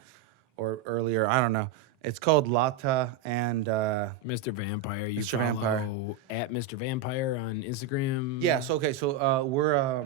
or earlier. I don't know. It's called Lata, and Mr. Vampire. You Mr. follow Vampire. at Mr. Vampire on Instagram. yeah. So okay, so we're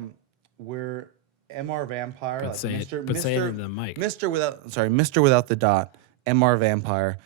MRVAMPIRE. But say it. But say it into the mic. Mr. without the dot. MRVAMPIRE.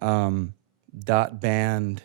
Dot band.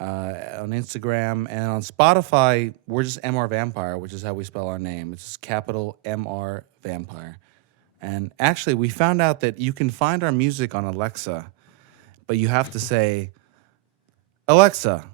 On Instagram and on Spotify, we're just MRVAMPIRE, which is how we spell our name. It's just capital MR Vampire. And actually, we found out that you can find our music on Alexa, but you have to say, Alexa,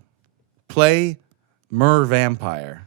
play MRVAMPIRE.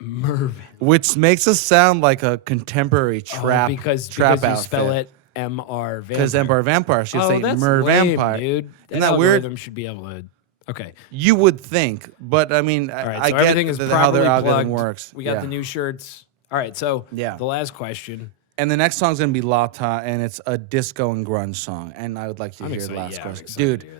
Mervin. Which makes us sound like a contemporary trap because trap you outfit. spell it MR Vampire. Because MRVAMPIRE, she'll say that's MRVAMPire. lame, dude. Isn't that weird? Algorithm should be able to. Okay. You would think, but I mean, All right. I So get everything is how their properly algorithm plugged. works. We got Yeah. the new shirts. All right. So Yeah. the last question. And the next song's gonna be Lata, and it's a disco and grunge song. And I would like to I'm hear the excited- last yeah, I'm question, excited dude. to hear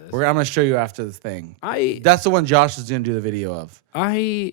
this. I'm gonna show you after the thing. I That's the one Josh is gonna do the video of. am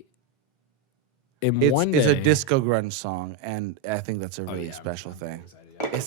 It's, one it's day. a disco grunge song, and I think that's a really yeah, I'm special thing. excited, It's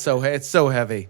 so heavy.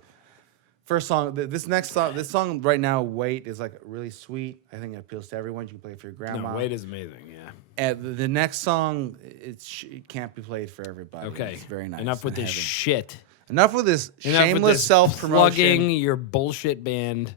First song, this song right now, Wait, is like really sweet. I think it appeals to everyone. You can play it for your grandma. No, Wait is amazing. Yeah. And the next song, it can't be played for everybody. Okay. It's very nice. Enough with and this heavy. shit. Enough with this Enough with shameless this self-promotion. Plugging your bullshit band,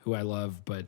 who I love, but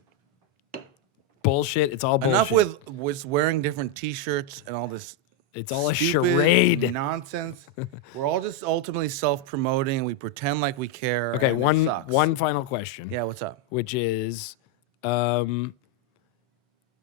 bullshit. It's all bullshit. Enough with wearing different T-shirts and all this. It's all a stupid charade. nonsense. We're all just ultimately self-promoting. We pretend like we care. Okay, and it one sucks. final question. Yeah, what's up? Which is,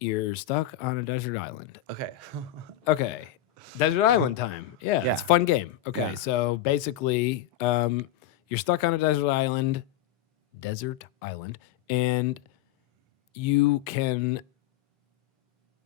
you're stuck on a desert island. Okay. Okay, desert island time. Yeah, Yeah. it's a fun game. Okay, Yeah. so basically, you're stuck on a desert island, and you can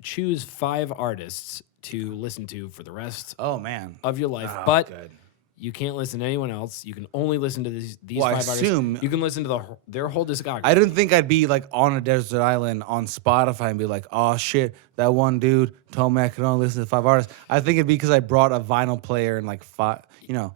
choose 5 artists to listen to for the rest Oh man. of your life, Oh, but good. you can't listen to anyone else. You can only listen to these Well, I 5 assume- artists. You can listen to their whole discography. I didn't think I'd be like on a desert island on Spotify and be like, oh shit, that one dude told me I could only listen to 5 artists. I think it'd be because I brought a vinyl player and like 5, Yeah,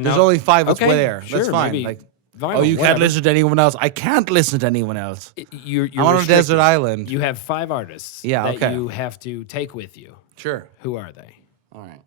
there's no. only 5 that's Okay, there. sure, That's fine. maybe Like, vinyl, oh, you whatever. can't listen to anyone else. I can't listen to anyone else. You're I'm on a restricted. desert island. You have 5 artists Yeah, that okay. you have to take with you. Sure. Who are they? All right.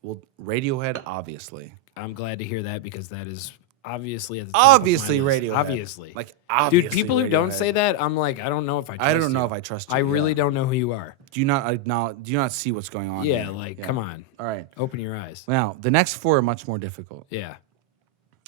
Well, Radiohead, obviously. I'm glad to hear that because that is obviously at the top of my Obviously list. Radiohead. Obviously. Like, Dude, obviously people who don't Radiohead. say that, I'm like, I don't know if I trust I don't know you. if I trust you. I really yeah. don't know who you are. Do you not acknowledge? Do you not see what's going on? Yeah, here? like, Yeah. come on. All right. Open your eyes. Now, the next 4 are much more difficult. Yeah.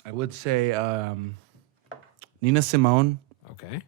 I would say Nina Simone. Okay.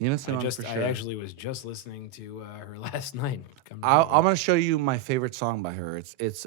Nina Simone for I sure. actually was just listening to her last night. I'm gonna show you my favorite song by her. It's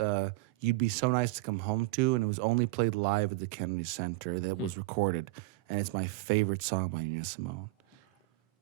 "You'd Be So Nice to Come Home To," and it was only played live at the Kennedy Center. That was recorded, and it's my favorite song by Nina Simone.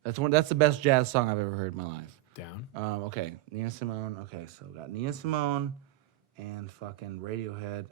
That's the best jazz song I've ever heard in my life. Down. Okay, Nina Simone. Okay, so we got Nina Simone and fucking Radiohead.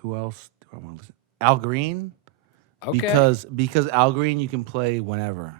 Who else do I want to listen? Al Green. Okay. Because Al Green you can play whenever.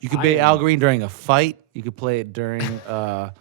You could I play am- Al Green during a fight. You could play it during a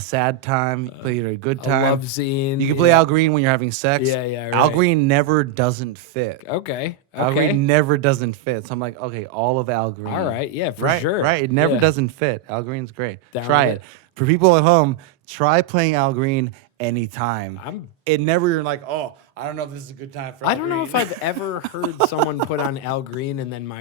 sad time. You could play it during a good a time. love scene. You can play yeah. Al Green when you're having sex. Yeah, yeah, Al right. Green never doesn't fit. Okay. Al Okay. Green never doesn't fit. So I'm like, okay, all of Al Green. All right. Yeah, for right, sure. Right. It never Yeah. doesn't fit. Al Green's great. Down Try with it. it. For people at home, try playing Al Green anytime. It never you're like, oh, I don't know if this is a good time for Al I don't know Green. if I've ever heard someone put on Al Green and then my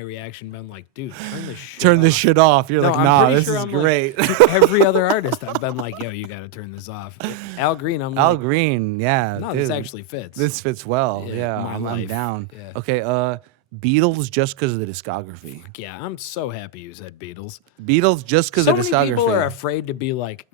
reaction been like, dude, turn this shit turn this off. shit off. You're No, like, I'm nah, pretty this sure is I'm like- great. to every other artist I've been like, yo, you got to turn this off. Al Green, I'm Al like, Green, yeah. no, dude. this actually fits. This fits well. Yeah, Yeah, my I'm life. down. Yeah. Okay, Beatles just because of the discography. Yeah, I'm so happy you said Beatles. Beatles just because So of the many discography. people are afraid to be like,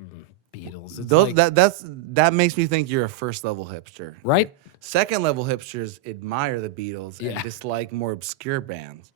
Beatles. It's Those, like, that makes me think you're a first level hipster. right? Second level hipsters admire the Beatles Yeah. and dislike more obscure bands.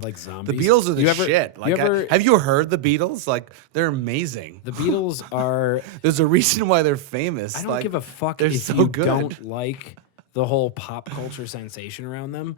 Like The zombies. Beatles are the You ever- shit. Like, you ever- have you heard the Beatles? Like, they're amazing. the Beatles are. There's a reason why they're famous. I don't Like, give a fuck they're if so you good. don't like the whole pop culture sensation around them.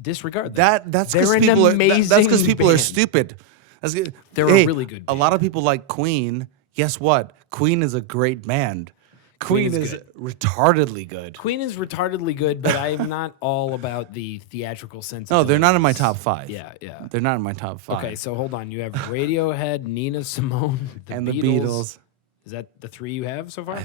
disregard that. That's They're because an people that's because amazing people are band. stupid. That's good. They're a really good A band. lot of people like Queen. Guess what? Queen is a great band. Queen Queen is is retardedly good. Queen is retardedly good, but I'm not all about the theatrical sense. No, they're not in my top 5. Yeah, yeah. They're not in my top 5. Okay, so hold on. You have Radiohead, Nina Simone, and the Beatles. Is that the 3 you have so far? I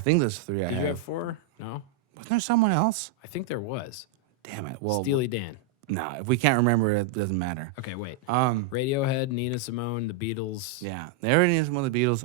think there's 3 I Did have. you have 4? No, Wasn't there someone else? I think there was. Damn it. Well, Steely Dan. no, if we can't remember it, doesn't matter. Okay, wait. Um, Radiohead, Nina Simone, the Beatles. yeah, there it is. One of the Beatles.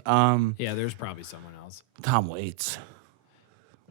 Yeah, there's probably someone else. Tom Waits.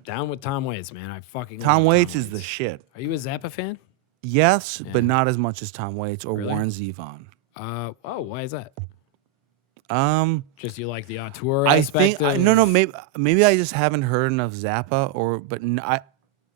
Down with Tom Waits, man. I fucking Tom love Waits is the shit. Are you a Zappa fan? Yes, but not as much as Tom Waits or Really? Warren Zevon. Oh, why is that? Um, Just you like the auteur I aspect think of... no, maybe I just haven't heard enough Zappa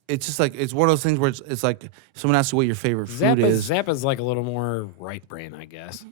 it's just like it's one of those things where it's like if someone asks you what your favorite food is. Zappa's like a little more right brain, I guess.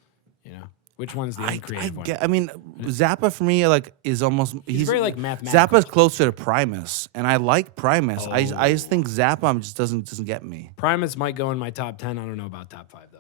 You know, which one's the I uncreative one? I mean, Zappa for me like is almost He's very, like, mathematical. Zappa's closer to Primus, and I like Primus. I just think Zappa just doesn't get me. Primus might go in my top 10. I don't know about top 5 though.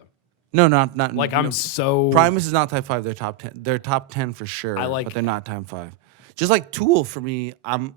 No, not Like no. I'm so Primus is not top 5. They're top 10. They're top 10 for sure. I like- but they're not top 5. Just like Tool for me, I'm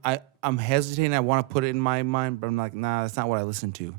hesitating. I want to put it in my mind, but I'm like, nah, that's not what I listen to.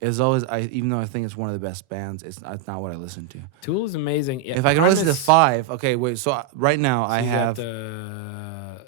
It's always even though I think it's one of the best bands, it's not what I listen to. Tool is amazing. Yeah, If I can listen to Primus- 5, okay, wait. So right now I you got have the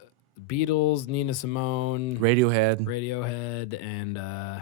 Beatles, Nina Simone, Radiohead, Radiohead, and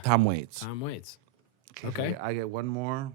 Tom Waits. Tom Waits. Okay. I get one more.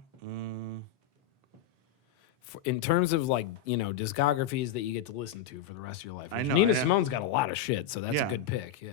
In terms of like discographies that you get to listen to for the rest of your life, I know, Nina yeah. Simone's got a lot of shit, so that's Yeah. a good pick. Yeah.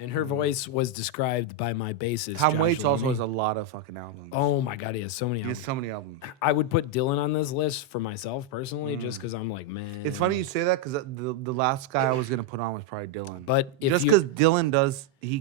And her voice was described by my bassist. Tom Josh Waits also Lamy. has a lot of fucking albums. Oh my god, he has so many He has albums. so many albums. I would put Dylan on this list for myself personally, just because I'm like, man. It's funny you say that because the last guy I was gonna put on was probably Dylan. But if just you- because Dylan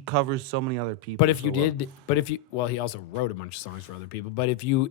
covers so many other people. But if so you well. did, well, he also wrote a bunch of songs for other people. But if you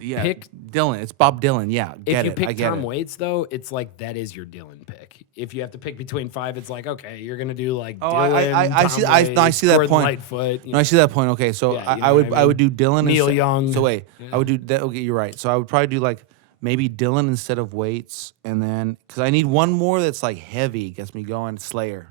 Yeah, pick Dylan, it's Bob Dylan. Yeah, if get you it. pick I get Tom it. Waits, though, it's like that is your Dylan pick. If you have to pick between 5, it's like okay, you're gonna do like Oh, Dylan, I Tom see. No, Waits, I see that Gordon point. Lightfoot, you No, I see that point. Okay, so Yeah, you know I would what I I would do mean? Dylan. Neil instead- Young. So wait, I would do that. Okay, you're right. So I would probably do like maybe Dylan instead of Waits, and then because I need one more that's like heavy, gets me going. Slayer.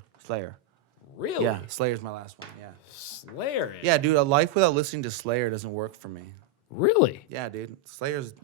Really? Yeah, Slayer's my last one. Yeah. Slayer. Yeah, dude. A life without listening to Slayer doesn't work for me. Really? Yeah, dude. Slayer's.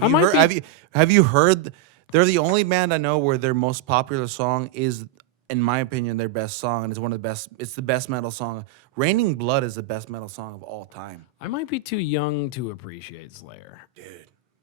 I might be- Have you heard? They're the only band I know where their most popular song is, in my opinion, their best song, and it's one of the best. It's the best metal song. "Raining Blood" is the best metal song of all time. I might be too young to appreciate Slayer. Dude.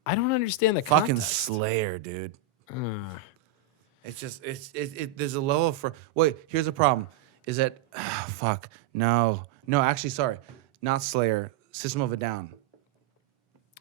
I don't understand the Fucking context. Slayer, dude. Uh, It's just there's a level for wait. Here's the problem. Is that fuck no actually sorry, not Slayer. System of a Down.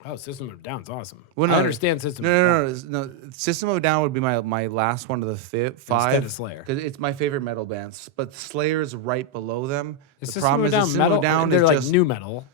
oh, System of a Down's awesome. Well, I understand System of a Down. No. System of a Down would be my last one of the five. Instead of Slayer. Because it's my favorite metal bands. But Slayer is right below them. Is The System problem of is a the Down System metal. of a Down They're is like just new metal.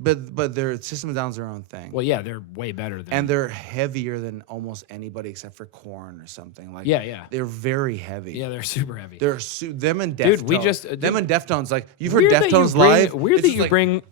but their System of a Down's their own thing. Well, yeah, they're way better than. And they're heavier than almost anybody except for Korn or something. Like Yeah. They're very heavy. yeah, they're super heavy. They're them and Deftones. Dude, we just- them and Deftones. Like you've heard Weird that you Deftones bring- live. Weird It's that just you like- bring.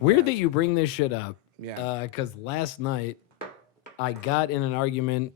Weird that you bring this shit up. Yeah. Because last night I got in an argument.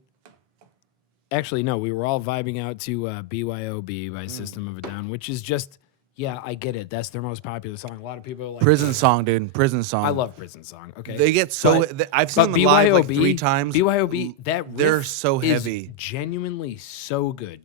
Actually, no, we were all vibing out to BYOB by System of a Down, which is just, yeah, I get it. That's their most popular song. A lot of people are like, Prison Song, dude. Prison Song. I love Prison Song. Okay, They get so. But- I've seen but them live like BYOB 3 times. BYOB, that riff they're so is heavy. genuinely so good.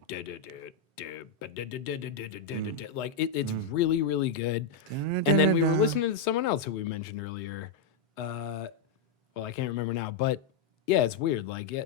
Like it's really, really good. And then we were listening to someone else who we mentioned earlier. Well, I can't remember now, but yeah, it's weird. Like, yeah.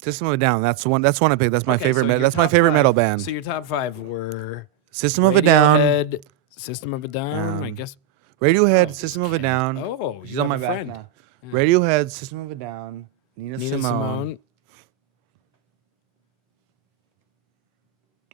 System of a Down. That's the one. That's one I picked. That's my Okay, favorite. so your That's my top favorite 5 metal band. So your top 5 were System of a Down. Radiohead, System of a Down, I guess. Radiohead. System of a Down. Oh, she's you on my have a back friend. now. Radiohead. System of a Down. Nina Nina Simone.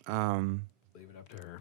Simone. Leave it up to her.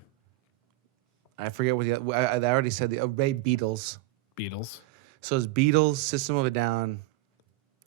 I forget what the. I already said the Beatles. Beatles. So it's Beatles, System of a Down,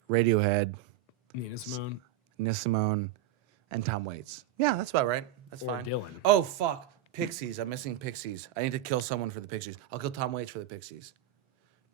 Radiohead, Nina Simone. Nina Simone, and Tom Waits. Yeah, that's about right. That's Or fine. Dylan. Oh fuck, Pixies. I'm missing Pixies. I need to kill someone for the Pixies. I'll kill Tom Waits for the Pixies.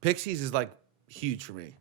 Pixies is like huge for me.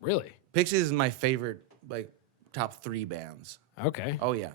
Really? Pixies is my favorite, like top 3 bands. Okay. Oh yeah,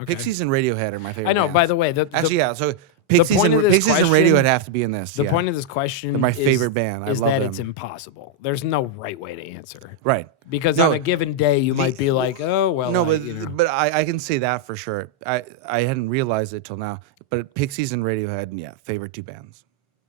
Okay. Pixies and Radiohead are my favorite. I know. bands. By the way, Actually, yeah. So Pixies point and of this Pixies and question- Radiohead have to be in this. the yeah. point of this question They're my is, favorite band. I is love that them. it's impossible. There's no right way to answer. Right. Because No, on a given day, you might be like, oh, well, no, but I can say that for sure. I hadn't realized it till now. But Pixies and Radiohead, yeah, favorite 2 bands.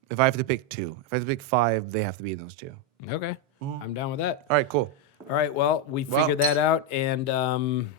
If I have to pick 2, if I have to pick 5, they have to be in those 2. okay, I'm down with that. All right, cool. All right, well, we figured that out, and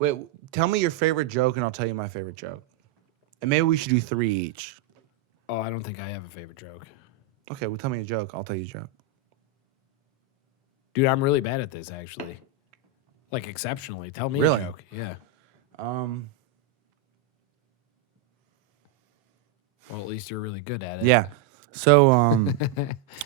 Wait, tell me your favorite joke, and I'll tell you my favorite joke. And maybe we should do 3 each. oh, I don't think I have a favorite joke. Okay, well, tell me a joke. I'll tell you a joke. Dude, I'm really bad at this, actually. Like, exceptionally. Tell me Really? a joke. Yeah. Well, at least you're really good at it. Yeah. So,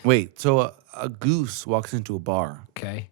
wait. So a goose walks into a bar, Okay.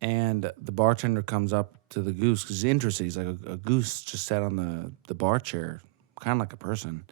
and the bartender comes up to the goose because he's interested. He's like, a goose just sat on the bar chair, kind of like a person.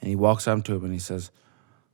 And he walks up to him and he says,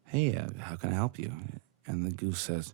hey, how can I help you? And the goose says,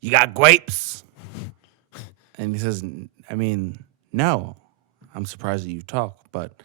you got grapes? And he says, I mean, no. I'm surprised that you talk, but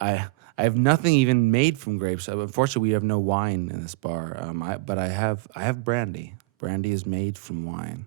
I have nothing even made from grapes. Unfortunately, we have no wine in this bar. But I have brandy. Brandy is made from wine.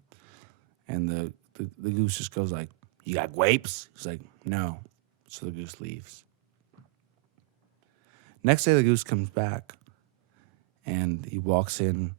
And the goose just goes like, you got grapes? He's like, no. So the goose leaves. Next day, the goose comes back, and he walks in,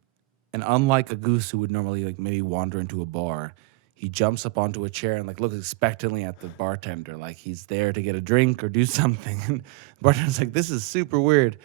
and unlike a goose who would normally like maybe wander into a bar, he jumps up onto a chair and like looks expectantly at the bartender, like he's there to get a drink or do something. And the bartender's like, this is super weird.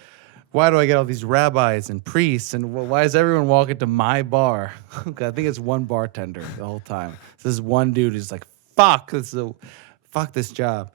Why do I get all these rabbis and priests, and why is everyone walking to my bar? I think it's one bartender the whole time. So this one dude is like, fuck this job.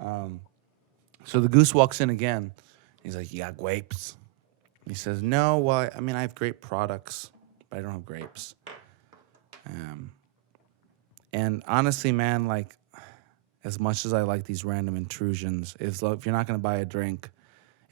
So the goose walks in again. He's like, you got grapes? He says, no, well, I mean, I have great products, but I don't have grapes. And honestly, man, like, as much as I like these random intrusions, if you're not going to buy a drink,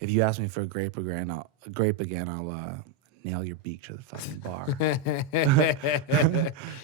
if you ask me for a grape again, I'll nail your beak to the fucking bar.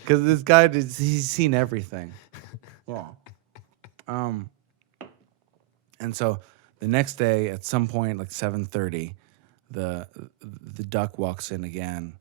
Because this guy, he's seen everything. Yeah. And so the next day, at some point, like 7:30, the duck walks in again,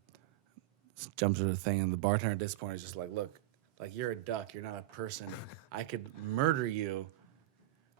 jumps to the thing, and the bartender at this point is just like, look, like, you're a duck, you're not a person. I could murder you.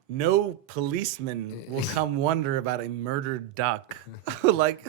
No policeman will come wonder about a murdered duck. Like,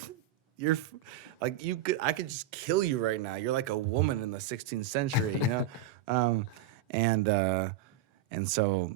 I could just kill you right now. You're like a woman in the 16th century, you know? And so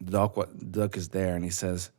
the duck is there, and he says,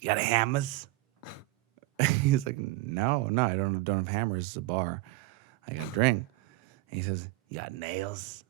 you got a hammers? He's like, no, I don't have hammers. It's a bar. I got a drink. And he says, you got nails?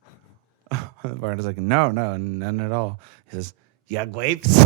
The bartender's like, no, none at all. He says, you got grapes?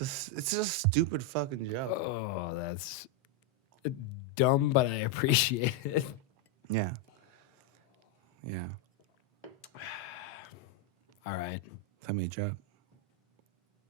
It's just a stupid fucking joke. Oh, that's dumb, but I appreciate it. Yeah. All right. Tell me a joke.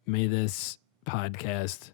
May this podcast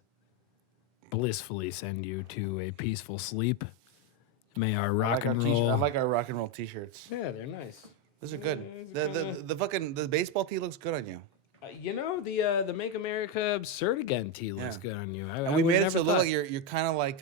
blissfully send you to a peaceful sleep. May our rock and roll. I like our rock and roll t-shirts. Yeah, they're nice. Those are good. The baseball tee looks good on you. The Make America Absurd Again tee looks good on you. And we made it so it look like you're kind of like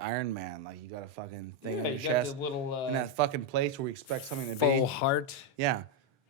Iron Man. Like, you got a fucking thing on your chest, the little in that fucking place where we expect something to full be. heart. Yeah.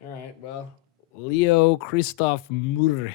All right. Well, Leo Christov Moore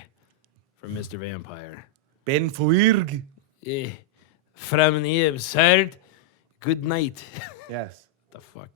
from Mr. Vampire. Ben Fuirg. From the absurd. Good night. Yes. The fuck.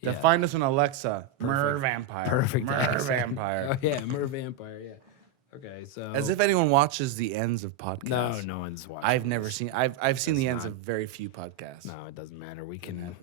Yeah. Find us on Alexa. MRVAMPIRE. Perfect. MRVAMPIRE. Oh yeah, MRVAMPIRE. Yeah. Okay, so As if anyone watches the ends of podcasts. no one's watching. I've never seen. I've seen the ends of very few podcasts. No, it doesn't matter. We can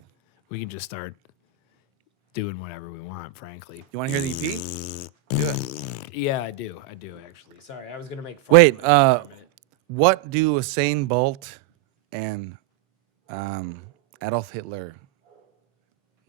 just start doing whatever we want. Frankly. You want to hear the EP? Do it. Yeah, I do actually. Sorry, I was gonna make. Fun Wait. of it for a minute. What do Usain Bolt and Adolf Hitler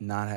not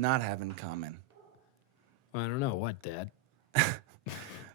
have in common? I don't know what, Dad.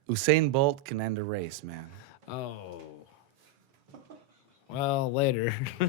Usain Bolt can end a race, man. Oh. Well, later. Yeah.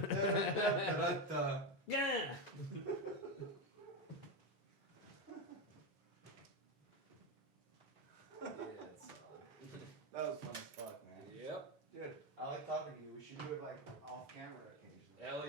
That was fun as fuck, man. Yep. Dude, I like talking to you. We should do it like off camera occasionally. Hell